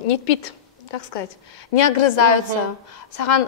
нетпейт, как сказать, не огрызаются. Саған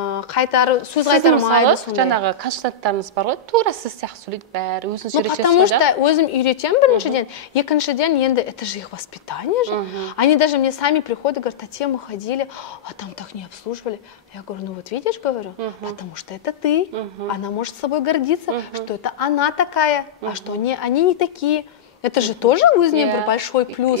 қайтары, сөз қайтармайды. Жаңағы консультанттарыңыз бар ғой, тура сіз сияқты сөйлейді бәрі, өзіңіз үйретесіз ғой. Потому что өзім үйретемін біріншіден, екіншіден енді это же их воспитание же. Они даже мне сами приходят, говорят, Татьяна, мы ходили, а там так не обслуживали. Я говорю, ну вот видишь, говорю, потому что это ты. Она может с собой гордиться, что это она такая, а что они не такие. Это же тоже вызовет большой плюс.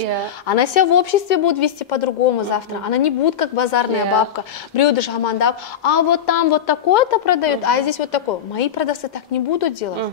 Она себя в обществе будет вести по-другому завтра. Она не будет как базарная бабка. Брюда жамандав, а вот там вот такое-то продают, а здесь вот такое. Мои продавцы так не будут делать.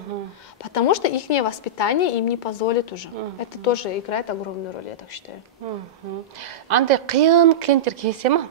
Потому что их воспитание им не позволит уже. Это тоже играет огромную роль, я так считаю. Андай қиын клиенттер келсе ма?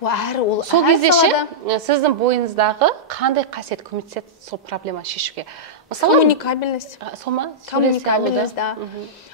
Сол кезде сіздің бойыңыздағы қандай қасиет көмектеседі сол проблеманы шешуге? Коммуникабельность. Коммуникабельность, да.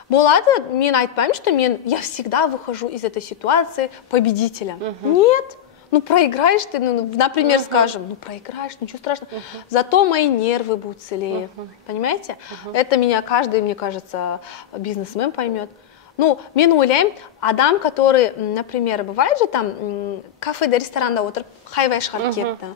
Болады, мен айтпаймын, что я всегда выхожу из этой ситуации победителем. Нет. Ну, проиграешь ты, например, скажем, ну, проиграешь, ничего страшного. Зато мои нервы будут целее. Понимаете? Это меня каждый, мне кажется, бизнесмен поймет. Ну, мен ойлаймын, адам, который, например, бывает же там кафеде, ресторанда отырып, хайвай шығарып кетті.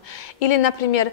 Или, например,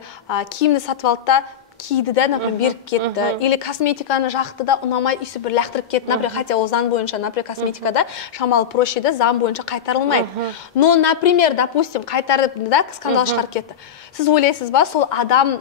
киімді сатып алды да, киді да, например, беріп кетті. Или косметиканы жақты да, ұнамай үйсі бір лақтырып кетті. Например, хотя ол заң бойынша, например, косметикада шамалы проще да, заң бойынша қайтарылмайды. Но, например, допустим, қайтарып да, скандал шығарып кетті. Сіз ойлайсыз ба, сол адам,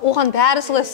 оған бәрі солай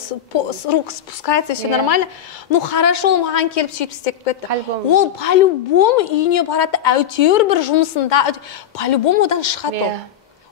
рук спускается, все нормально. Ну, хорошо, ол маған келіп сөйтіп істеп кетті. Ол по-любому үйіне барады, әйтеуір бір жұмысында, по-любому одан шығады ол.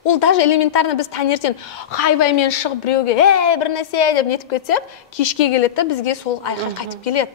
Ол даже элементарно біз таңертең хайваймен шығып біреуге бір нәрсе деп нетіп кетсек, кешке келеді, бізге сол айқай қайтып келеді.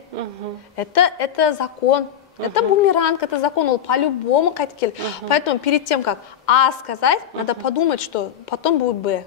Это закон. Это бумеранг, это закон, он по-любому қайтып келеді. Поэтому перед тем, как А сказать, надо подумать, что потом будет Б.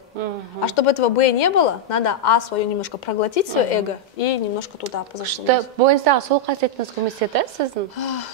А чтобы этого Б не было, надо А свое немножко проглотить, свое эго, и немножко туда позашивать. Бойыңыздағы сол қасиетіңіз көмектеседі, сіздің?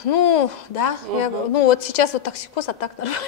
Ну, да. Ну, вот сейчас вот токсикоз, а так нормально.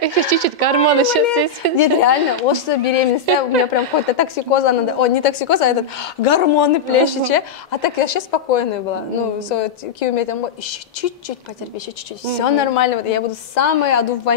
Чуть-чуть гормоны сейчас. Нет, реально, вот что беременность, у меня прям какой-то токсикоз, не токсикоз, а этот гормоны плещут. А так я вообще спокойная была. Ну, киуме там, еще чуть-чуть потерпи, еще чуть-чуть, все нормально, я буду самый одуванчик.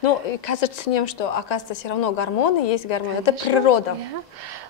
Ну, қазір түсінемін, что, оказывается, все равно гормоны, есть гормоны, это природа.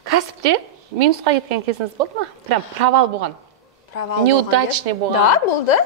Кәсіпте минусқа кеткен кезіңіз болды ма? Прям провал болған. Неудачный болған. Да, болды.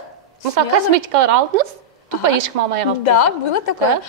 Мысалы, косметикалар алдыңыз, тупо ешкім алмай қалды. Да, было такое.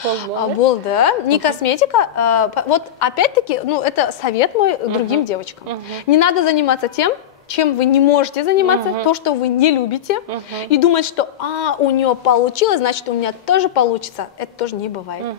Болды. Не косметика. Вот опять-таки, ну, это совет мой другим девочкам. Не надо заниматься тем, чем вы не можете заниматься, то, что вы не любите, и думать, что у нее получилось, значит, у меня тоже получится. Это тоже не бывает.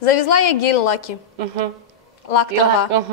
Завезла я гель-лаки, лак-трава.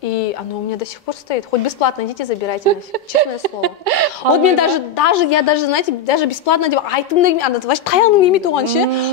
И оно у меня до сих пор стоит. Хоть бесплатно идите, забирайте, честное слово. Вот мне я даже, знаете, даже бесплатно делала,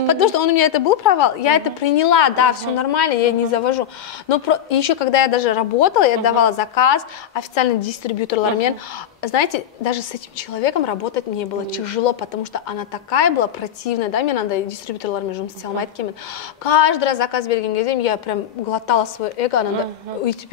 потому что у меня это был провал, я это приняла, да, все нормально, я не завожу. Но еще когда я даже работала, я давала заказ официально дистрибьюторлармен, знаете, даже с этим человеком работать мне было тяжело, потому что она такая была противная, да, мне надо дистрибьюторлармен жұмыс істей алмайды екенмін. Каждый раз заказ берген кезде я прям глотала свое эго, надо уйти,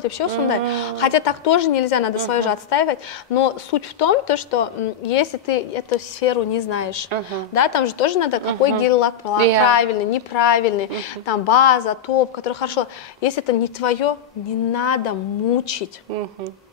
деп все сондай. Хотя так тоже нельзя, надо свое же отстаивать. Но суть в том, что если ты эту сферу не знаешь, да, там же тоже надо, какой гель-лак правильный, неправильный, там база, топ, который хорошо. Если это не твое, не надо мучить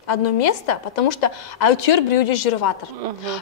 одно место, потому что әйтеуір біреуде жүріп жатыр.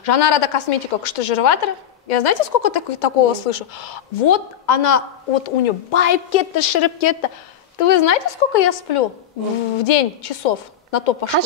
Жанарада косметика күшті жүріп жатыр. Я знаете, сколько такого слышу? Вот она, вот у нее байып кетті, шіріп кетті. Вы знаете, сколько я сплю в день, часов на то пошло?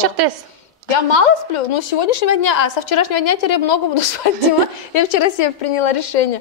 Я мало сплю, но с сегодняшнего дня, а со вчерашнего дня теперь много буду спать, Дима. Я вчера себе приняла решение,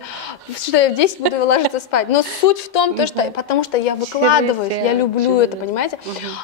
что я в 10 буду ложиться спать. Но суть в том, что, потому что я выкладываюсь, я люблю это, понимаете?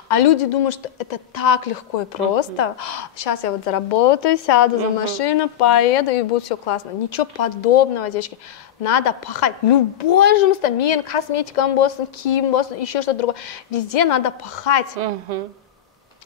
А люди думают, что это так легко и просто. Сейчас я вот заработаю, сяду за машину, поеду, и будет все классно. Ничего подобного, девочки. Надо пахать. Любой жұмыста, мен косметикам болсын, киім болсын, еще что-то другое. Везде надо пахать.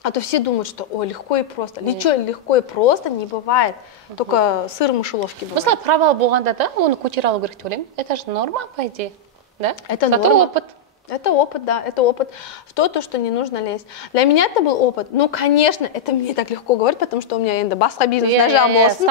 А то все думают, что легко и просто. Ничего легко и просто не бывает. Только сыр в мышеловке бывает. Мысалы, провал болғанда да, оны көтере алу керек деп ойлаймын. Это же норма, по идее. Да? Это норма. Опыт. Это опыт, да, это опыт в то, что не нужно лезть. Для меня это был опыт. Ну, конечно, это мне так легко говорить, потому что у меня енді басқа бизнес нажал болсын.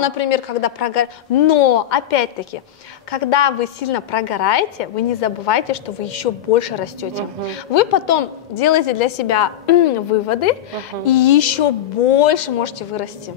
Например, когда прогораете. Но, опять-таки, когда вы сильно прогораете, вы не забывайте, что вы еще больше растете. Вы потом делаете для себя выводы и еще больше можете вырасти.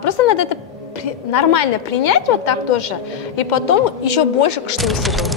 Просто надо это нормально принять вот так тоже, и потом еще больше күшті өседі.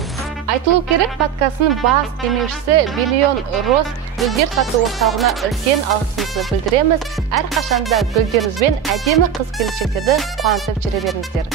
Айтылу керек, подкастының бас демеушісі Биллион Роз гүлдер сату орталығына үлкен алғысымызды білдіреміз. Әрқашанда гүлдеріңізбен әдемі қыз-келіншектерді қуантып жүре беріңіздер.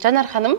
Жанар ханым,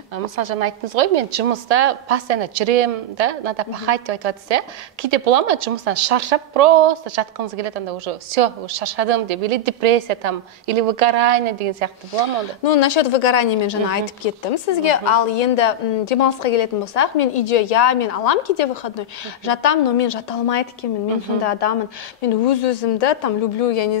мысалы жаңа айттыңыз ғой, мен жұмыста постоянно жүрем, да, надо пахать деп айтып жатсыз, кейде бола ма жұмыстан шаршап, просто жатқыңыз келеді, анда уже все, шаршадым деп, или депрессия там, или выгорание деген сияқты бола ма онда? Ну, насчет выгорания мен жаңа айтып кеттім сізге, ал енді демалысқа келетін болсақ, мен үйде, мен алам кейде выходной, жатам, но мен жата алмайды екенмін, мен сондай адаммын, мен өз-өзімді там люблю, я не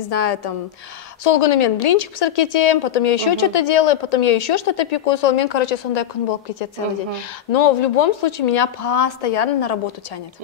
знаю, там, сол күні мен блинчик пісіріп кетем, потом я еще что-то делаю, потом я еще что-то пеку, сол мен, короче, сондай күн болып кетеді целый день. Но в любом случае меня постоянно на работу тянет.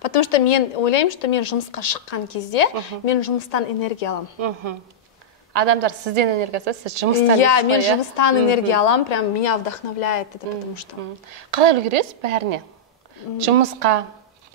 Потому что мен ойлаймын, что мен жұмысқа шыққан кезде, мен жұмыстан энергия алам. Адамдар сізден энергия алса, сіз жұмыстан. Мен жұмыстан энергия алам, прям меня вдохновляет это, потому что. Қалай үлгересіз бәріне? Жұмысқа,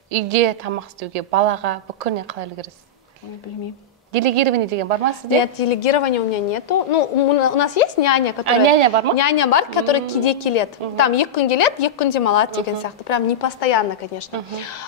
үйде тамақ істеуге, балаға, бүкіліне қалай үлгересіз? Білмеймін. Делегирование деген бар ма сізде? Нет, делегирования у меня нету. Ну, у нас есть няня, которая... няня бар ма? Няня бар, которая кейде келеді. Там 2 күн келеді, 2 күн демалады деген сияқты. Прям не постоянно, конечно.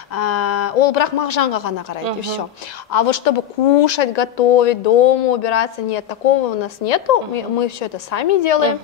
Ол бірақ мағжанға ғана қарайды, и все. А вот чтобы кушать, готовить, дома убираться, нет, такого у нас нету. Мы все это сами делаем.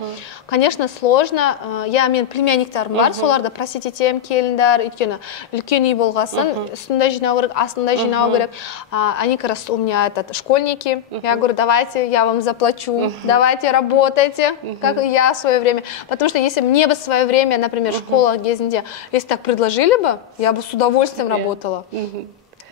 Конечно, сложно. Мен племянниктарым бар, соларды просить етем, келіңдер, өйткені үлкен үй болғасын, үстінде жинау керек, астында жинау керек. Они как раз у меня школьники, я говорю, давайте я вам заплачу, давайте работайте, как я в свое время. Потому что если мне бы в свое время, например, школа кезінде, если так предложили бы, я бы с удовольствием работала.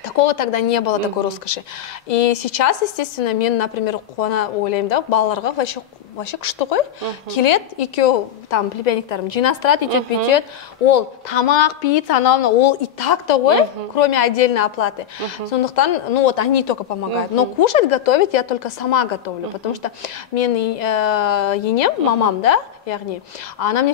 Такого тогда не было, такой роскоши. И сейчас, естественно, мен, например, қуана ойлаймын да, балаларға вообще күшті ғой. Келеді, екеу там племянниктарым жинастырады, үйтеді, бүйтеді. Ол тамақ, пицца, анау, ол и так-то ғой, кроме отдельной оплаты. Сондықтан, ну вот они только помогают. Но кушать, готовить я только сама готовлю, потому что мен енем, мамам, да, яғни, она мне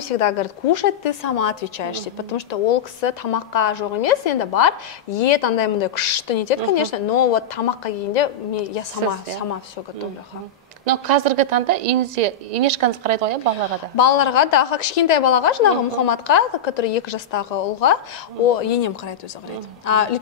всегда говорит, кушать ты сама отвечаешь, потому что ол кісі тамаққа жоқ емес, енді бар, ет андай мындай күшті нетеді, конечно, но вот тамаққа келгенде я сама все готовлю. Но қазіргі таңда үйіңізде енешкаңыз қарайды ғой, балаларға да? Балаларға да, кішкентай балаға, жаңағы Мұхаммадқа, который 2 жастағы ұлға, енем қарайды, өзі қарайды.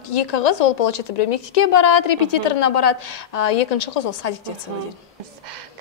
2 қыз, ол, получается, біреу мектепке барады, репетиторына барады, 2-ші қыз ол садикте целый день.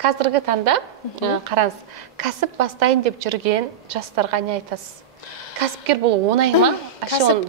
Қазіргі таңда, қараңыз, кәсіп бастайын деп жүрген жастарға не айтасыз? Кәсіпкер болу оңай ма?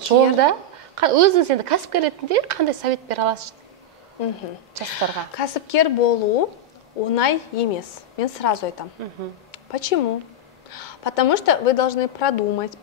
Жолда? Өзіңіз енді кәсіпкер ретінде қандай совет бере аласыз жастарға? Кәсіпкер болу оңай емес. Мен сразу айтам. Почему? Потому что вы должны подумать.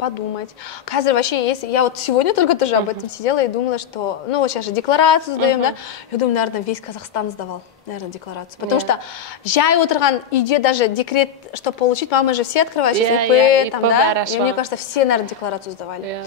Казір вообще, если я вот сегодня только тоже об этом сидела и думала, что, ну вот сейчас же декларацию сдаем, да? Я думаю, наверное, весь Казахстан сдавал, наверное, декларацию. Потому что жай отырған үйде даже декрет, чтобы получить, мамы же все открывают, сейчас ИП, там, да? И мне кажется, все, наверное, декларацию сдавали.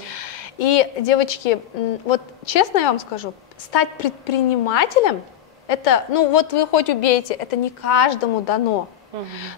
И, девочки, вот честно я вам скажу, стать предпринимателем, это, ну вот вы хоть убейте, это не каждому дано.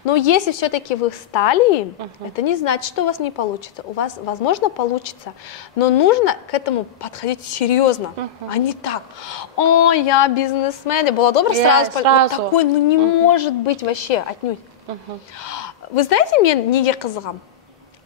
Но если все-таки вы стали им, это не значит, что у вас не получится. У вас, возможно, получится, но нужно к этому подходить серьезно, а не так. О, я бизнесмен, была добра, сразу. Вот такой, ну не может быть вообще, отнюдь. Вы знаете, мен неге қызығам?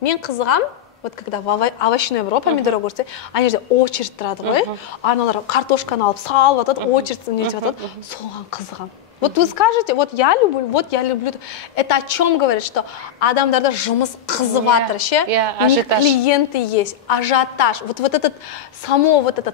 Мен қызығам, вот когда в овощной Европе помидоры көрсе, они же очередь тұрады ғой, аналар картошканы алып салып атады, очередь нетіп атады, соған қызығам. Вот вы скажете, вот я люблю. Это о чем говорит, что адамдарда жұмыс қызып жатыр, ше? У них клиенты есть, ажиотаж. Вот этот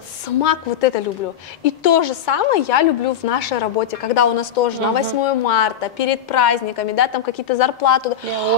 смак, вот это люблю. И то же самое я люблю в нашей работе, когда у нас тоже на 8 марта, перед праздниками, да, там какие-то зарплаты,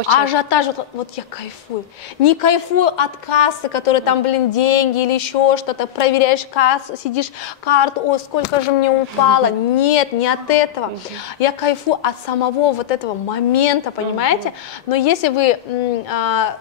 ажиотаж, вот я кайфую. Не кайфую от кассы, которые там, деньги или еще что-то, проверяешь кассу, сидишь, карту, о, сколько же мне упало. Нет, не от этого. Я кайфую от самого вот этого момента, понимаете? Но если вы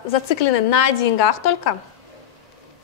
зациклены на деньгах только,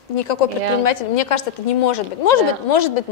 никакой предприниматель, мне кажется, это не может быть. Может быть,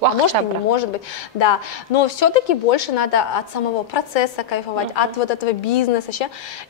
а может и не может быть. Да. Но все-таки больше надо от самого процесса кайфовать, от вот этого бизнеса.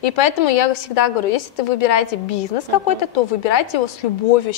И поэтому я всегда говорю, если ты выбираете бизнес какой-то, то выбирайте его с любовью.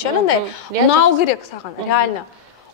Реально.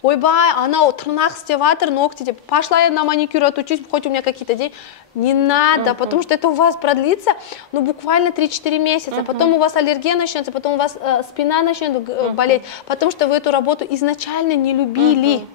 Ойбай, она тырнақ істеп жатыр, ногти деп, пошла я на маникюр отучусь, хоть у меня какие-то деньги. Не надо, потому что это у вас продлится, ну, буквально 3-4 месяца, потом у вас аллергия начнется, потом у вас спина начнет болеть, потому что вы эту работу изначально не любили.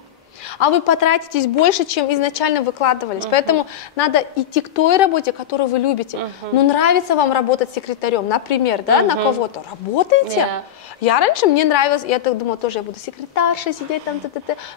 А вы потратитесь больше, чем изначально выкладывались. Поэтому надо идти к той работе, которую вы любите. Ну, нравится вам работать секретарем, например, да, на кого-то. Работаете. Я раньше, мне нравилось, я так думала, тоже я буду секретаршей сидеть там,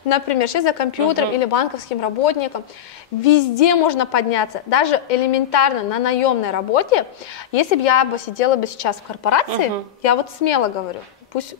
например, сейчас за компьютером или банковским работником. Везде можно подняться, даже элементарно на наемной работе. Если бы я сидела бы сейчас в корпорации, я вот смело говорю, пусть...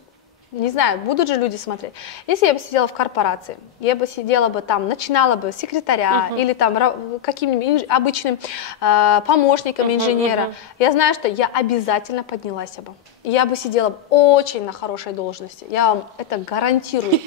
Не знаю, будут же люди смотреть. Если я бы сидела в корпорации, я бы сидела бы там, начинала бы секретаря или там каким-нибудь обычным помощником инженера, я знаю, что я обязательно поднялась бы. Я бы сидела очень на хорошей должности. Я вам это гарантирую.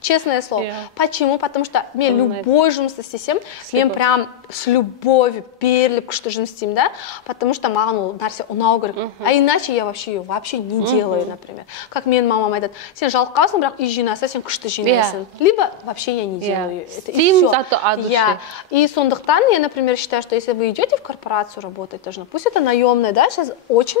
Честное слово. Почему? Потому что мне любой жұмыс істесем, мен прям с любовью переліп күшті жұмыс істеймін, да? Потому что маған ол нәрсе ұнау керек. А иначе я вообще ее не делаю, например. Как менің мамам айтады, сен жалыққансың, бірақ үй жинаса, сен күшті жинайсың. Либо вообще я не делаю. Стим зато от души. И сондықтан я, например, считаю, что если вы идете в корпорацию работать, тоже, пусть это наемная, да, сейчас очень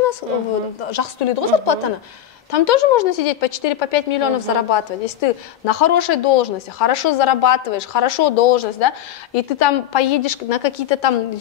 жақсы төлейді ғой зарплатаны. Там тоже можно сидеть по 4-5 миллионов зарабатывать. Если ты на хорошей должности, хорошо зарабатываешь, хорошо должность, да, и ты там поедешь на какие-то там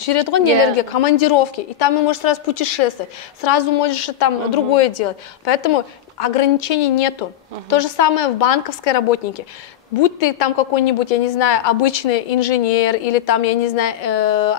командировки, и там можешь сразу путешествовать, сразу можешь там другое делать. Поэтому ограничений нету. То же самое в банковской работнике. Будь ты там какой-нибудь, я не знаю, обычный инженер, или там, я не знаю,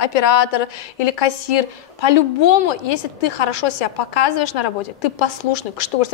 оператор, или кассир, по-любому, если ты хорошо себя показываешь на работе, ты послушный, что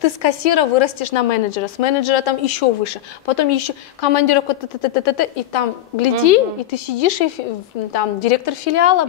ты с кассира вырастешь на менеджера, с менеджера там еще выше, потом еще командировку, и там гляди, и ты сидишь, и там директор филиала,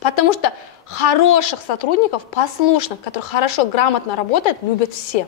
потому что хороших сотрудников, послушных, которые хорошо, грамотно работают, любят все.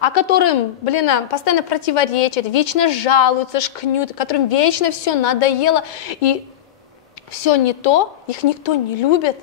А которым, постоянно противоречат, вечно жалуются, шкнют, которым вечно все надоело, и все не то, их никто не любит.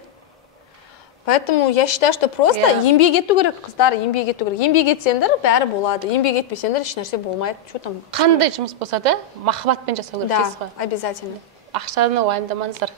Поэтому я считаю, что просто еңбек ету керек, қыздар, еңбек ету керек. Еңбек етсеңдер, бәрі болады. Еңбек етпесеңдер, ешнәрсе болмайды. Что там? Қандай жұмыс болса да, махаббатпен жасау керек дейсіз ғой? Да, обязательно. Ақшаны уайымдамаңыздар.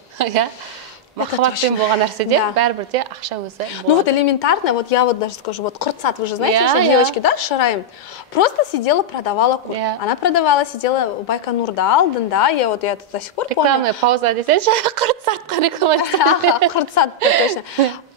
Махаббатпен болған нәрседе бәрібір де ақша өзі болады. Ну вот элементарно, вот я вот даже скажу, вот Курцат, вы же знаете, все девочки, да, Шараим, просто сидела, продавала курс. Она продавала, сидела у Байконурда алдында, я до сих пор помню. Рекламная пауза десеңші, Курцатқа реклама. Курцат, точно.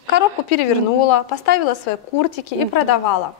Коробку перевернула, поставила свои куртики и продавала.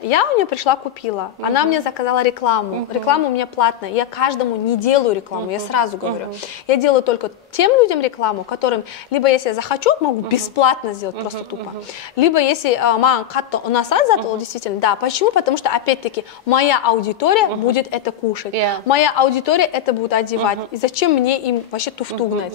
Я у нее пришла, купила. Она мне заказала рекламу. Реклама у меня платная. Я каждому не делаю рекламу, я сразу говорю. Я делаю только тем людям рекламу, которым, либо если я захочу, могу бесплатно сделать, просто тупо. Либо если маған қатты ұнаса зат, ол действительно, да. Почему? Потому что, опять-таки, моя аудитория будет это кушать. Моя аудитория это будет одевать. И зачем мне им вообще туфту гнать?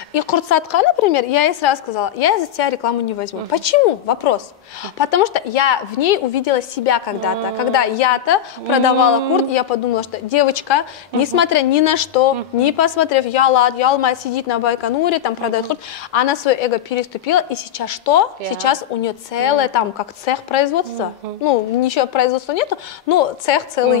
И Курцатқа, например, я ей сразу сказала, я за тебя рекламу не возьму. Почему? Вопрос. Потому что я в ней увидела себя когда-то. Когда я-то продавала курт, я подумала, что девочка, несмотря ни на что, не посмотрев, ялма сидит на Байконуре, там продает курт, она свое эго переступила, и сейчас что? Сейчас у нее целое, там, как цех производства. Ну, ничего производства нету, но цех целый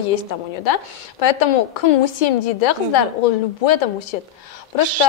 есть там у нее, да? Поэтому кім өсем дейді, қыздар, ол любой адам өсет. Просто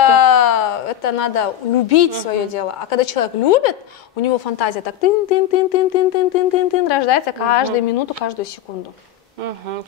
это надо любить свое дело. А когда человек любит, у него фантазия так тын-тын-тын-тын-тын-тын-тын-тын рождается каждую минуту, каждую секунду.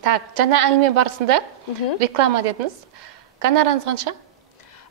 Так, жаңа әңгіме барысында реклама дедіңіз. Гонорарыңыз қанша?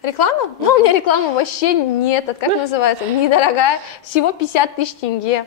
Реклама? Ну, у меня рекламы вообще нет, это как называется, недорогая, всего 50 тысяч тенге.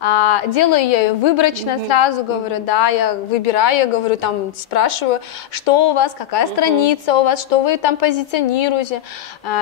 Делаю я ее выборочно, сразу говорю, да, я выбираю, я говорю, там, спрашиваю, что у вас, какая страница у вас, что вы там позиционируете.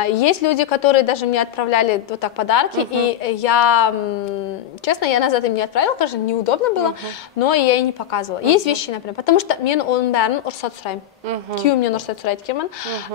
Есть люди, которые даже мне отправляли вот так подарки, и я, честно, я назад им не отправила, потому что неудобно было, но я и не показывала. Есть вещи, например, потому что мен оның бәрін ұрсат сұраймын. күйеуімнен рұқсат сұрайды екенмін.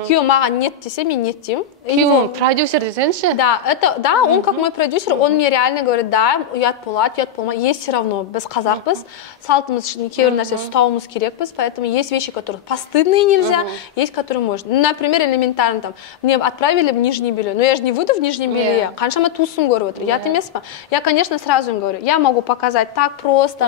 Күйеуім маған нет десе, мен нет деймін. Күйеуім продюсер десеңші? Да, он как мой продюсер, он мне реально говорит, да, ұят болады, ұят болмайды. Есть все равно, біз қазақпыз, салтымыз кейбір нәрсе ұстауымыз керекпіз, поэтому есть вещи, которые постыдные нельзя, есть, которые можно. Например, элементарно там, мне отправили в нижнее белье, но я же не выйду в нижнем белье, қаншама туысым көріп отыр, ұят емес па? Я, конечно, сразу им говорю, я могу показать так просто,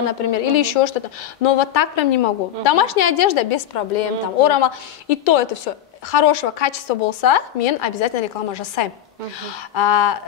например, или еще что-то, но вот так прям не могу. Домашняя одежда без проблем, там, орамал, и то это все хорошего качества болса, мен обязательно реклама жасаймын.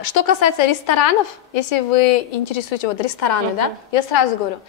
Что касается ресторанов, если вы интересуете вот рестораны, да, я сразу говорю,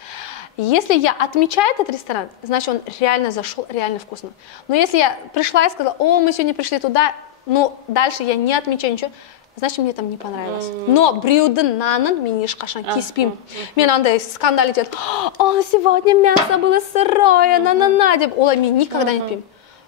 если я отмечаю этот ресторан, значит он реально зашел, реально вкусно. Но если я пришла и сказала, о, мы сегодня пришли туда, но дальше я не отмечаю ничего, значит мне там не понравилось. Но біреудің нанын мен ешқашан кеспеймін. Мен андай скандалить етіп, о, сегодня мясо было сырое, на-на-на, деп, олай мен никогда не етпеймін.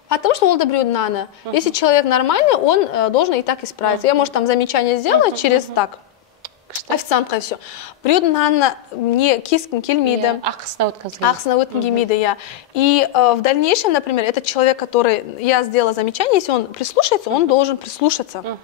Потому что ол да біреудің наны. Если человек нормальный, он должен и так исправиться. Я, может, там замечание сделать через так. Официантқа все. Біреудің наны не кескім келмейді. Ақысына өткім келмейді, я. И в дальнейшем, например, этот человек, который я сделала замечание, если он прислушается, он должен прислушаться.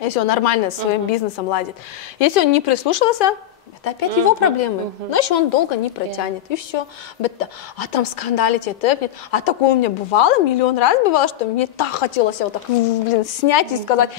Если он нормально своим бизнесом ладит. Если он не прислушался, это опять его проблемы. Значит, он долго не протянет. И все. А там скандалить это нет. А такое у меня бывало, миллион раз бывало, что мне так хотелось вот так, блин, снять и сказать,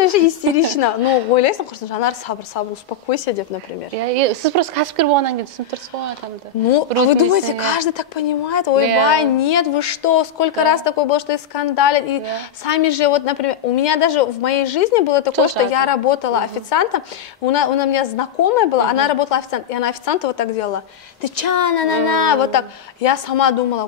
даже истерично. Но ойлайсың, құрсын, Жанар, сабыр, успокойся, деп, например. Сіз просто кәсіпкер болғаннан кейін түсініп тұрсыз ғой адамды. Ну, вы думаете, каждый так понимает? Ой, бай, нет, вы что? Сколько раз такое было, что и скандалит. И сами же, вот, например, у меня даже в моей жизни было такое, что я работала официантом, у меня знакомая была, она работала официантом, и она официанта вот так делала. Ты ча, на-на-на, вот так. Я сама думала,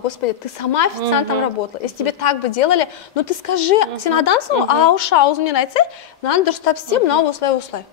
господи, ты сама официантом работала. Если тебе так бы делали, ну ты скажи, сен адамсың, аузымен айтсай, мынаны дұрыстап істе, мынау осылай.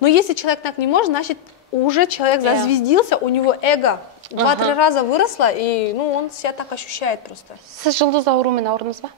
Но если человек так не может, значит, уже человек зазвездился, у него эго 2-3 раза выросло, и ну, он себя так ощущает просто. Сіз жұлдыз ауруымен ауырдыңыз ба?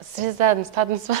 Звезданы стадыңыз ба?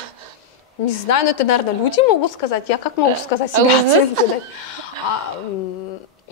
Не знаю, но это, наверное, люди могут сказать. Я как могу сказать себе оценку дать?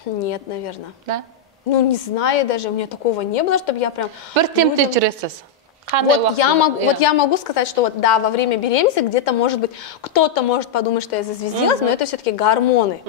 Нет, наверное. Да? Ну, не знаю даже, у меня такого не было, чтобы я прям... Бір темпте жүресіз. Вот я могу сказать, что вот, да, во время беременности где-то, может быть, кто-то может подумать, что я зазвездилась, но это все-таки гормоны.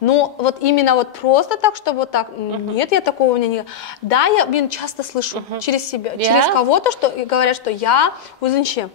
Но вот именно вот просто так, чтобы вот так, нет, я такого у меня не... Да, я часто слышу через себя, через кого-то, что говорят, что я өзінше.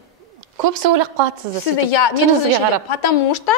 Көбісі ойлап қалатсыз. Потому что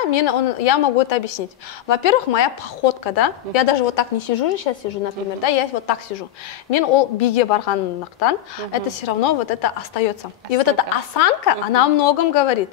я могу это объяснить. Во-первых, моя походка, да, я даже вот так не сижу, сейчас сижу, например, да, я вот так сижу. Мен ол биге барғандықтан, это все равно вот это остается. И вот эта осанка, она о многом говорит.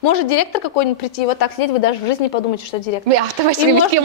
Может директор какой-нибудь прийти и вот так сидеть, вы даже в жизни не подумаете, что директор. Автоматически.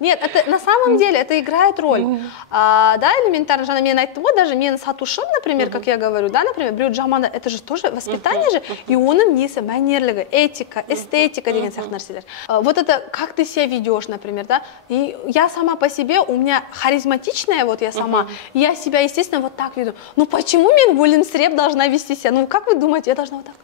Нет, это на самом деле это играет роль. Да, элементарно, Жанна, мен айтты ғой, даже мен сатушым, например, как я говорю, да, например, біреу жаманда, это же тоже воспитание же, и оның несі, мәнерлігі, этика, эстетика деген сияқты нәрселер. Вот это, как ты себя ведешь, например, да, и я сама по себе, у меня харизматичная, вот я сама, я себя, естественно, вот так веду. Ну почему мен Өлімсіреп должна вести себя? Ну как вы думаете, я должна вот так?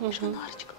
Жанарочка.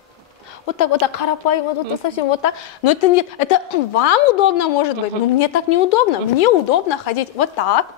Вот так, карапай, вот совсем вот так. Но это нет, это вам удобно может быть, но мне так неудобно. Мне удобно ходить вот так,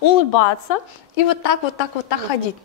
улыбаться и вот так ходить.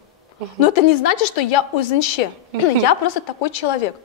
Но это не значит, что я өзінше. Я просто такой человек.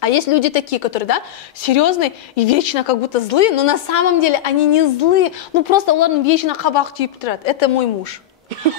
А есть люди такие, которые, да, серьезные и вечно как будто злые, но на самом деле они не злые, ну просто олардың вечно қабақ түйіп тұрады. Это мой муж.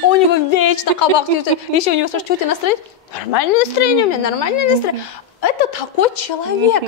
У него вечно қабақ түйіп тұрады. Еще у него спрашивают, что у тебя настроение? Нормальное настроение у меня, нормальное настроение. Это такой человек.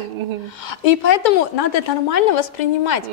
И поэтому надо нормально воспринимать.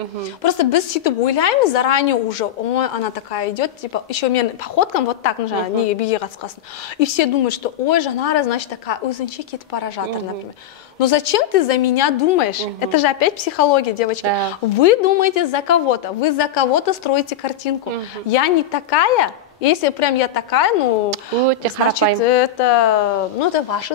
Просто без сөйтіп ойлаймыз заранее уже, ой, она такая идет, типа, еще мен походкам вот так, не биге қатысқасын. И все думают, что, ой, Жанара, значит, такая, өзінше кетіп бара жатыр, например. Но зачем ты за меня думаешь? Это же опять психология, девочки. Вы думаете за кого-то, вы за кого-то строите картинку. Я не такая. Если прям я такая, ну, значит, это ваши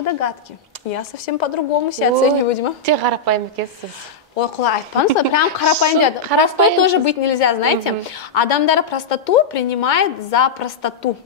догадки. Я совсем по-другому себя оцениваю, Дима. Те қарапайым екенсіз. Ой, құлай айтпаңыз, прям қарапайым деді. Простой тоже быть нельзя, знаете. Адамдар простоту принимает за простоту.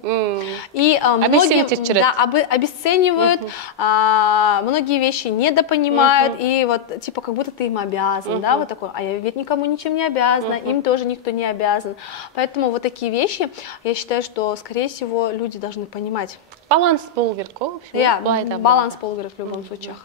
И многие да, обесценивают, многие вещи недопонимают, и вот типа как будто ты им обязан, да, вот такой, а я ведь никому ничем не обязана, им тоже никто не обязан. Поэтому вот такие вещи, я считаю, что, скорее всего, люди должны понимать. Баланс болу керек қой. Иә, баланс болу керек в любом случае.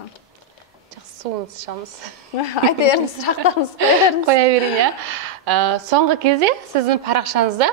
Суыңыз ішамыз. Айта беріңіз, сұрақтарыңыз қоя берейін, иә. Соңғы кезде сіздің парақшаңызда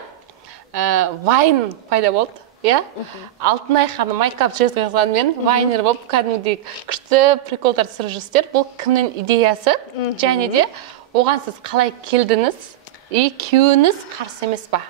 вайн пайда болды, иә? Алтынай ханым майкап жазғанмен вайнер болып кәдімгідей күшті приколдар түсіріп жүрсіздер. Бұл кімнің идеясы? Және де оған сіз қалай келдіңіз? И күйеуіңіз қарсы емес па?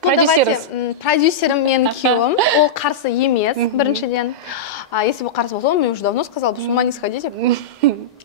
Продюсерім менің күйеуім, ол қарсы емес, біріншіден. Если бы қарсы болса, он мне уже давно сказал, с ума не сходите.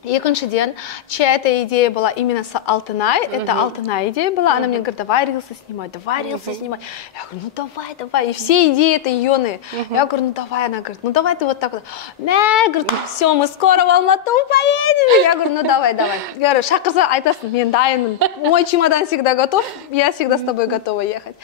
Екіншіден, чья эта идея была именно с Алтынай, это Алтынай идея была, она мне говорит, давай рилсы снимать, давай рилсы снимать. Я говорю, ну давай, давай. И все идеи это Йоны. Я говорю, ну давай, она говорит, ну давай ты вот так вот. Говорит, все, мы скоро в Алмату поедем. Я говорю, ну давай, давай. Я говорю, шақырса айтасың, мен дайынмын. Мой чемодан всегда готов, я всегда с тобой готова ехать.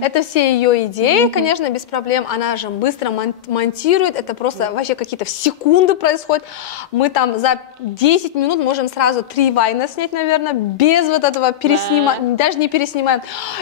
Это все ее идеи, конечно, без проблем. Она же быстро монтирует, это просто вообще какие-то в секунды происходит. Мы там за 10 минут можем сразу 3 вайна снять, наверное, без вот этого переснимания, даже не переснимаем.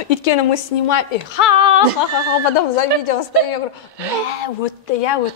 Иткена мы снимаем, и ха-ха-ха, потом за видео стоим, я говорю, вот я, вот,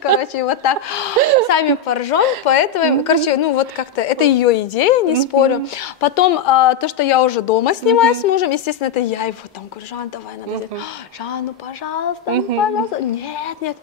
короче, вот так. Сами поржем, поэтому, короче, ну вот как-то, это ее идея, не спорю. Потом, то, что я уже дома снимаю с мужем, естественно, это я его там говорю, Жан, давай, надо сделать. Жан, ну пожалуйста, нет, нет,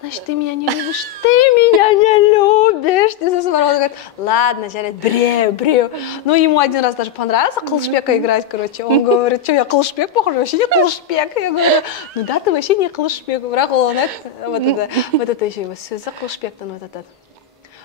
значит, ты меня не любишь, ты меня не любишь. Он говорит, ладно, жарит, брею. Ну, ему один раз даже понравился Кылышбека играть, короче. Он говорит, что я Кылышбек похож, вообще не Кылышбек. Я говорю, ну да, ты вообще не Кылышбек. Вот это еще его сөзі Кылышбектен вот этот.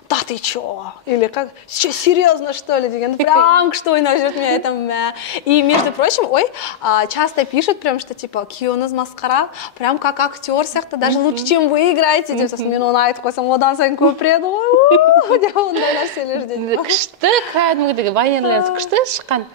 Да ты чё? Или как? Что, серьезно, что ли? Прям что и нажрет меня это. И, между прочим, часто пишут прям, что типа, күйеуіңіз масқара, прям как актер сияқты, даже лучше, чем вы играете. Мен оны айтып қойсам, одан сайын көпіреді ғой. Деп ондай нәрселер дейді. Күшті кәдімгідегі вайнерлеріңіз күшті шыққан.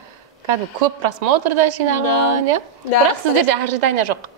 Кәдімгі көп просмотрда жинаған, иә? Бірақ сіздерде ожидания жоқ.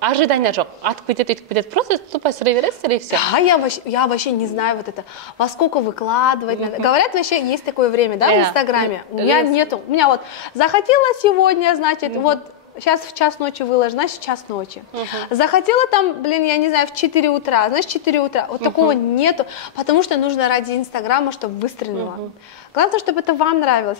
Ожидания жоқ. Атып кетеді, өйтіп кетеді. Просто тупо сұрай бересіздер и все. Да, я вообще не знаю вот это, во сколько выкладывать надо. Говорят, вообще есть такое время, да, в Инстаграме. У меня нету. У меня вот захотела сегодня, значит, вот сейчас в час ночи выложу, значит, в час ночи. Захотела там, блин, я не знаю, в 4 утра, значит, 4 утра. Вот такого нету, потому что нужно ради Инстаграма, чтобы выстрелило. Главное, чтобы это вам нравилось.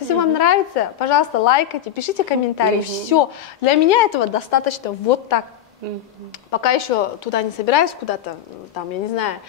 Если вам нравится, пожалуйста, лайкайте, пишите комментарии. Все. Для меня этого достаточно вот так. Пока еще туда не собираюсь куда-то, там, я не знаю,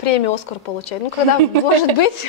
премию Оскар получать. Ну, когда, может быть,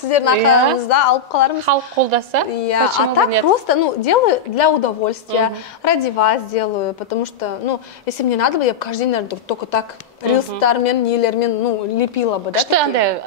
сіздердің арқаңызда алып қалармыз. Халық қолдаса. А так просто, ну, делаю для удовольствия, ради вас делаю, потому что, ну, если мне надо бы, я бы каждый день, наверное, только так рилстармен, нелермен, ну, лепила бы, да? Күшті андай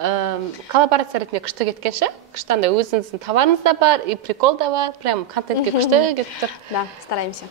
коллаборация ретінде күшті кеткенше, күшті андай өзіңіздің товарыңыз да бар, и прикол да бар, прям контентке күшті кетіп тұр. Да, стараемся.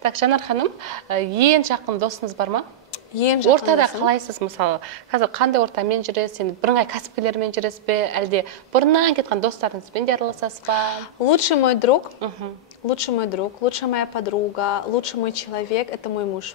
Так, Жанар ханым, ең жақын досыңыз бар ма? Ең жақын ортада қалайсыз, мысалы, қазір қандай ортамен жүресіз, енді бірыңғай кәсіпкерлермен жүресіз бе, әлде бұрыннан кеткен достарыңызбен де араласасыз ба? Лучший мой друг, лучшая моя подруга, лучший мой человек – это мой муж.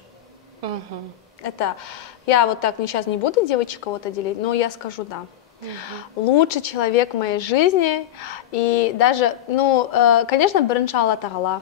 Это я вот так сейчас не буду девочек кого-то делить, но я скажу да. Лучший человек в моей жизни, и даже, ну, конечно, бірінші Алла Тағала.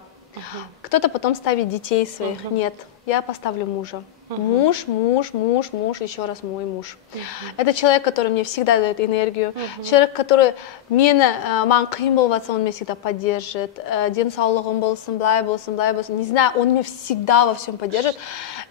Кто-то потом ставит детей своих. Нет, я поставлю мужа. Муж, еще раз мой муж. Это человек, который мне всегда дает энергию. Человек, который маған қиын болыватса, он меня всегда поддержит. Денсаулығым болсын, былай болсын. Не знаю, он меня всегда во всем поддержит.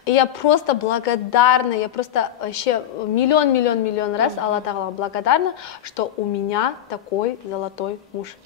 И я просто благодарна, я просто вообще миллион раз Алла Тағала благодарна, что у меня такой золотой муж.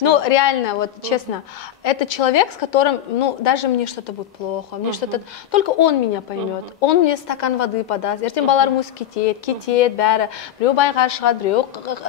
Ну, реально, вот честно, это человек, с которым, ну, даже мне что-то будет плохо, мне что-то, только он меня поймет, он мне стакан воды подаст, ертең баларымыз кетет, бәрі, біреу байға шығады, біреу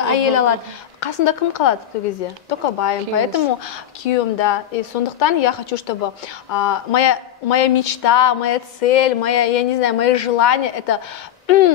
әйел алады. Қасында кім қалады сол кезде? Только байым. Поэтому күйеуім, да. И сондықтан я хочу, чтобы моя мечта, моя цель, я не знаю, мои желания, это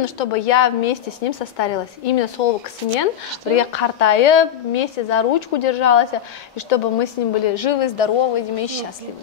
чтобы я вместе с ним состарилась. Именно сол кісімен бірге қартайып, вместе за ручку держалась, и чтобы мы с ним были живы, здоровы и счастливы.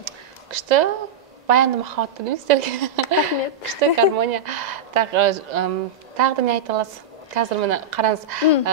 Күшті баянды махаббат тілеймін сіздерге. Рахмет. Күшті гармония. Тағы да не айта аласыз? Қазір мені қараңыз,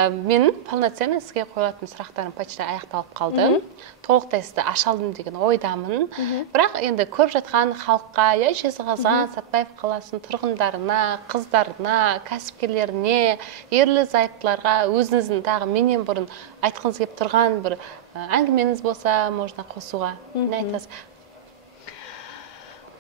менің полноценный сізге қойылатын сұрақтарым почти аяқталып қалды. Толықтай сізді аша алдым деген ойдамын. Бірақ енді көріп жатқан халыққа, Жезқазған, Сәтбаев қаласының тұрғындарына, қыздарына, кәсіпкерлеріне, ерлі-зайыптыларға өзіңіздің тағы менен бұрын айтқыңыз келіп тұрған бір әңгімеңіз болса, можно қосуға. Не айтасыз?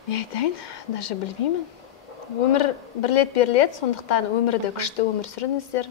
Не айтайын? Даже білмеймін. Өмір бірлет берлет, сондықтан өмірді күшті өмір сүріңіздер.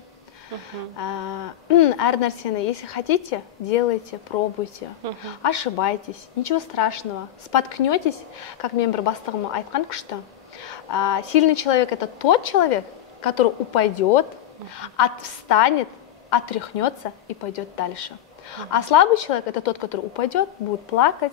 Әр нәрсені, если хотите, делайте, пробуйте, ошибайтесь, ничего страшного. Споткнетесь, как мен бір бастығыма айтқан күшті. Сильный человек – это тот человек, который упадет, встанет, отряхнется и пойдет дальше. А слабый человек – это тот, который упадет, будет плакать,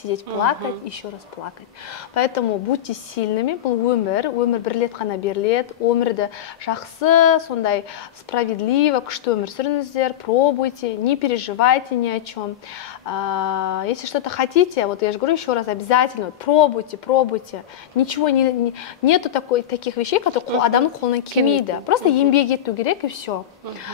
сидеть плакать, еще раз плакать. Поэтому будьте сильными, бұл өмір бірлет қана берілет, өмірді жақсы, сондай справедливо, күшті өмір сүріңіздер, пробуйте, не переживайте ни о чем. Если что-то хотите, вот я же говорю еще раз, обязательно пробуйте. Ничего нету таких вещей, которые адамның қолынан келмейді. Просто еңбек ету керек и все.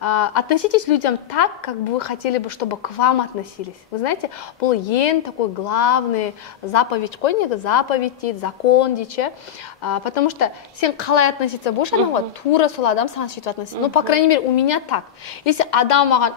Относитесь к людям так, как бы вы хотели бы, чтобы к вам относились. Вы знаете, бұл ең такой главный заповедь қойнегі, заповедь дейді, закон дейді. Потому что сен қалай относиться будешь, адамға тура сол адам саған сөйтіп относится. Ну, по крайней мере, у меня так. Если адам маған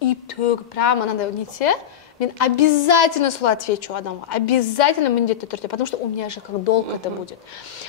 иіп төгіп, прямо надо нетсе, мен обязательно солай отвечу адамға, обязательно міндетті түрде, потому что у меня же как долг это будет.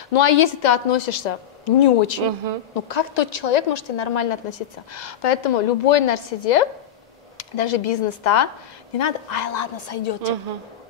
Ну, а если ты относишься не очень, ну, как тот человек может нормально относиться? Поэтому любой нәрседе, даже бизнес-то, не надо, ладно, сойдете.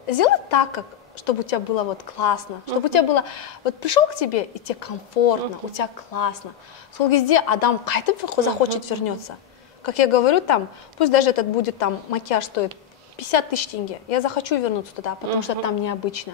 Сделай так, чтобы у тебя было вот классно, чтобы у тебя было, вот пришел к тебе, и тебе комфортно, у тебя классно. Сол кезде адам қайтып захочет вернется. Как я говорю, там, пусть даже этот будет там макияж стоит 50 тысяч тенге, я захочу вернуться туда, потому что там необычно.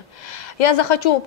Я захочу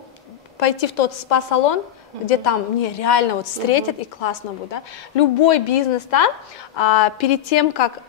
пойти в тот спа-салон, где там мне реально вот встретят и классно будет. Да? Любой бизнес, да, перед тем, как,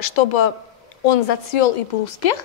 чтобы он зацвел и был успех,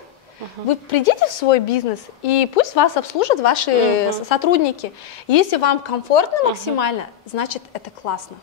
вы придите в свой бизнес, и пусть вас обслужат ваши сотрудники. Если вам комфортно максимально, значит, это классно.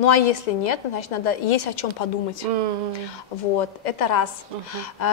Ну, а если нет, значит, надо есть о чем подумать. Вот, это раз.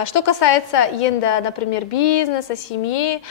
Что касается, например, бизнеса, семьи,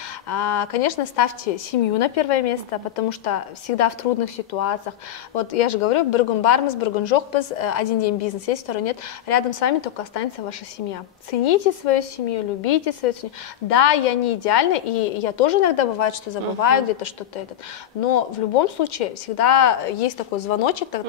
конечно, ставьте семью на первое место, потому что всегда в трудных ситуациях. Вот я же говорю, біргін бармыз, біргін жоқпыз, один день бизнес есть, второй нет. Рядом с вами только останется ваша семья. Цените свою семью, любите свою семью. Да, я не идеальна, и я тоже иногда бывает, что забываю где-то что-то этот. Но в любом случае всегда есть такой звоночек, так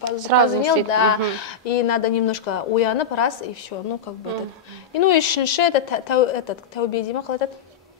позвонил, да, и надо немножко уянып раз, и все, ну как бы этот. И ну үшінші этот тәубе деймін, қалай этот?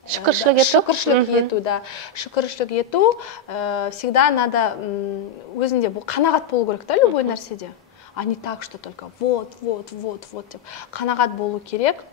Шүкіршілік ету, да. Шүкіршілік ету, всегда надо өзінде бұл қанағат болу керек, да, любой нәрседе. А не так, что только вот, деп. Қанағат болу керек.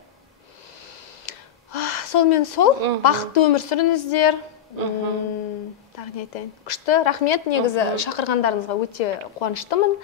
Сол, бақытты өмір сүріңіздер. Тағы не айтайын? Күшті, рахмет, негізі шақырғандарыңызға өте қуаныштымын,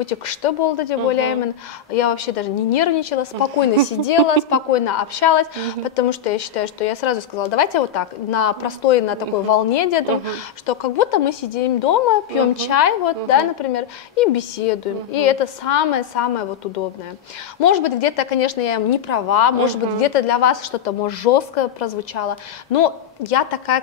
өте күшті болды деп ойлаймын. Я вообще даже не нервничала, спокойно сидела, спокойно общалась, потому что я считаю, что я сразу сказала, давайте вот так, на простой, на такой волне где-то, что как будто мы сидим дома, пьем чай, вот, да, например, и беседуем. И это самое-самое вот удобное. Может быть, где-то, конечно, я не права, может быть, где-то для вас что-то, может, жестко прозвучало, но я такая,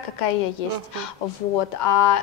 какая я есть. Вот. А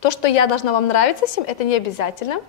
то, что я должна вам нравиться всем, это не обязательно.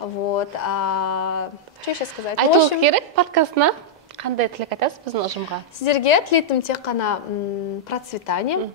Вот. Что еще сказать? Айту керек подкастына қандай тілек айтасыз біздің ұжымға? Сіздерге тілейтінім тек қана процветание.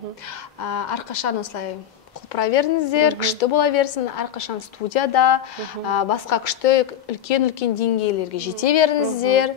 Әрқашан осылай құлпыра беріңіздер, күшті бола берсін, әрқашан студияда, басқа күшті үлкен деңгейлерге жете беріңіздер.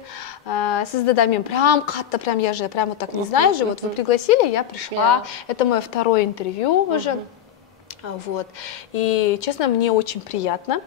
Сізді да мен прям қатты, я же прям вот так не знаю же, вот вы пригласили, я пришла, это мое второе интервью уже. Вот. И, честно, мне очень приятно,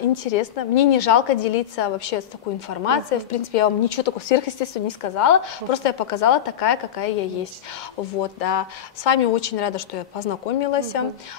интересно. Мне не жалко делиться вообще с такой информацией. В принципе, я вам ничего такого сверхъестественного не сказала, просто я показала такая, какая я есть. Вот, да. С вами очень рада, что я познакомилась.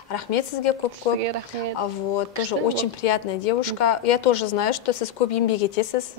Рахмет сізге көп-көп. Вот, тоже очень приятная девушка. Я тоже знаю, что сіз көп еңбек етесіз.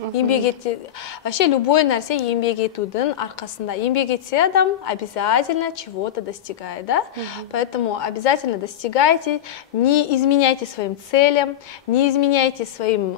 Вообще, любой нәрсе еңбек етудің арқасында. Еңбек етсе адам обязательно чего-то достигает, да? Поэтому обязательно достигайте, не изменяйте своим целям, не изменяйте своим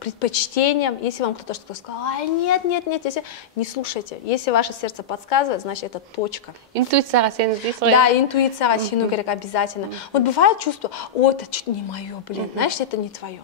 предпочтениям. Если вам кто-то что-то сказал, нет, не слушайте. Если ваше сердце подсказывает, значит это точка. Интуицияға сену дейсіз ғой? Да, интуицияға сену керек обязательно. Вот бывает чувство, это чуть не мое, блин, значит это не твое.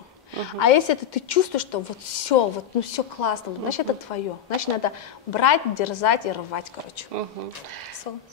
А если это ты чувствуешь, что вот все, ну все классно, значит это твое. Значит надо брать, дерзать и рвать, короче.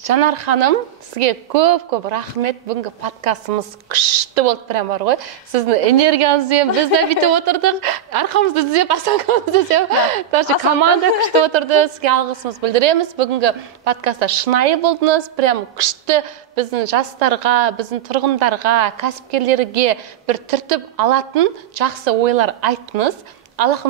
Жанар ханым, сізге көп рахмет. Бүгінгі подкастымыз күшті болды, прям бар ғой. Сіздің энергияңызбен біз де бүйтіп отырдық. Арқамызды түзеп, асанқамызды түзеп. Даже команда күшті отырды. Сізге алғысымыз білдіреміз. Бүгінгі подкастта шынайы болдыңыз. Прям күшті біздің жастарға, біздің тұрғындарға, кәсіпкерлерге бір түртіп алатын жақсы ойлар айттыңыз. Аллахым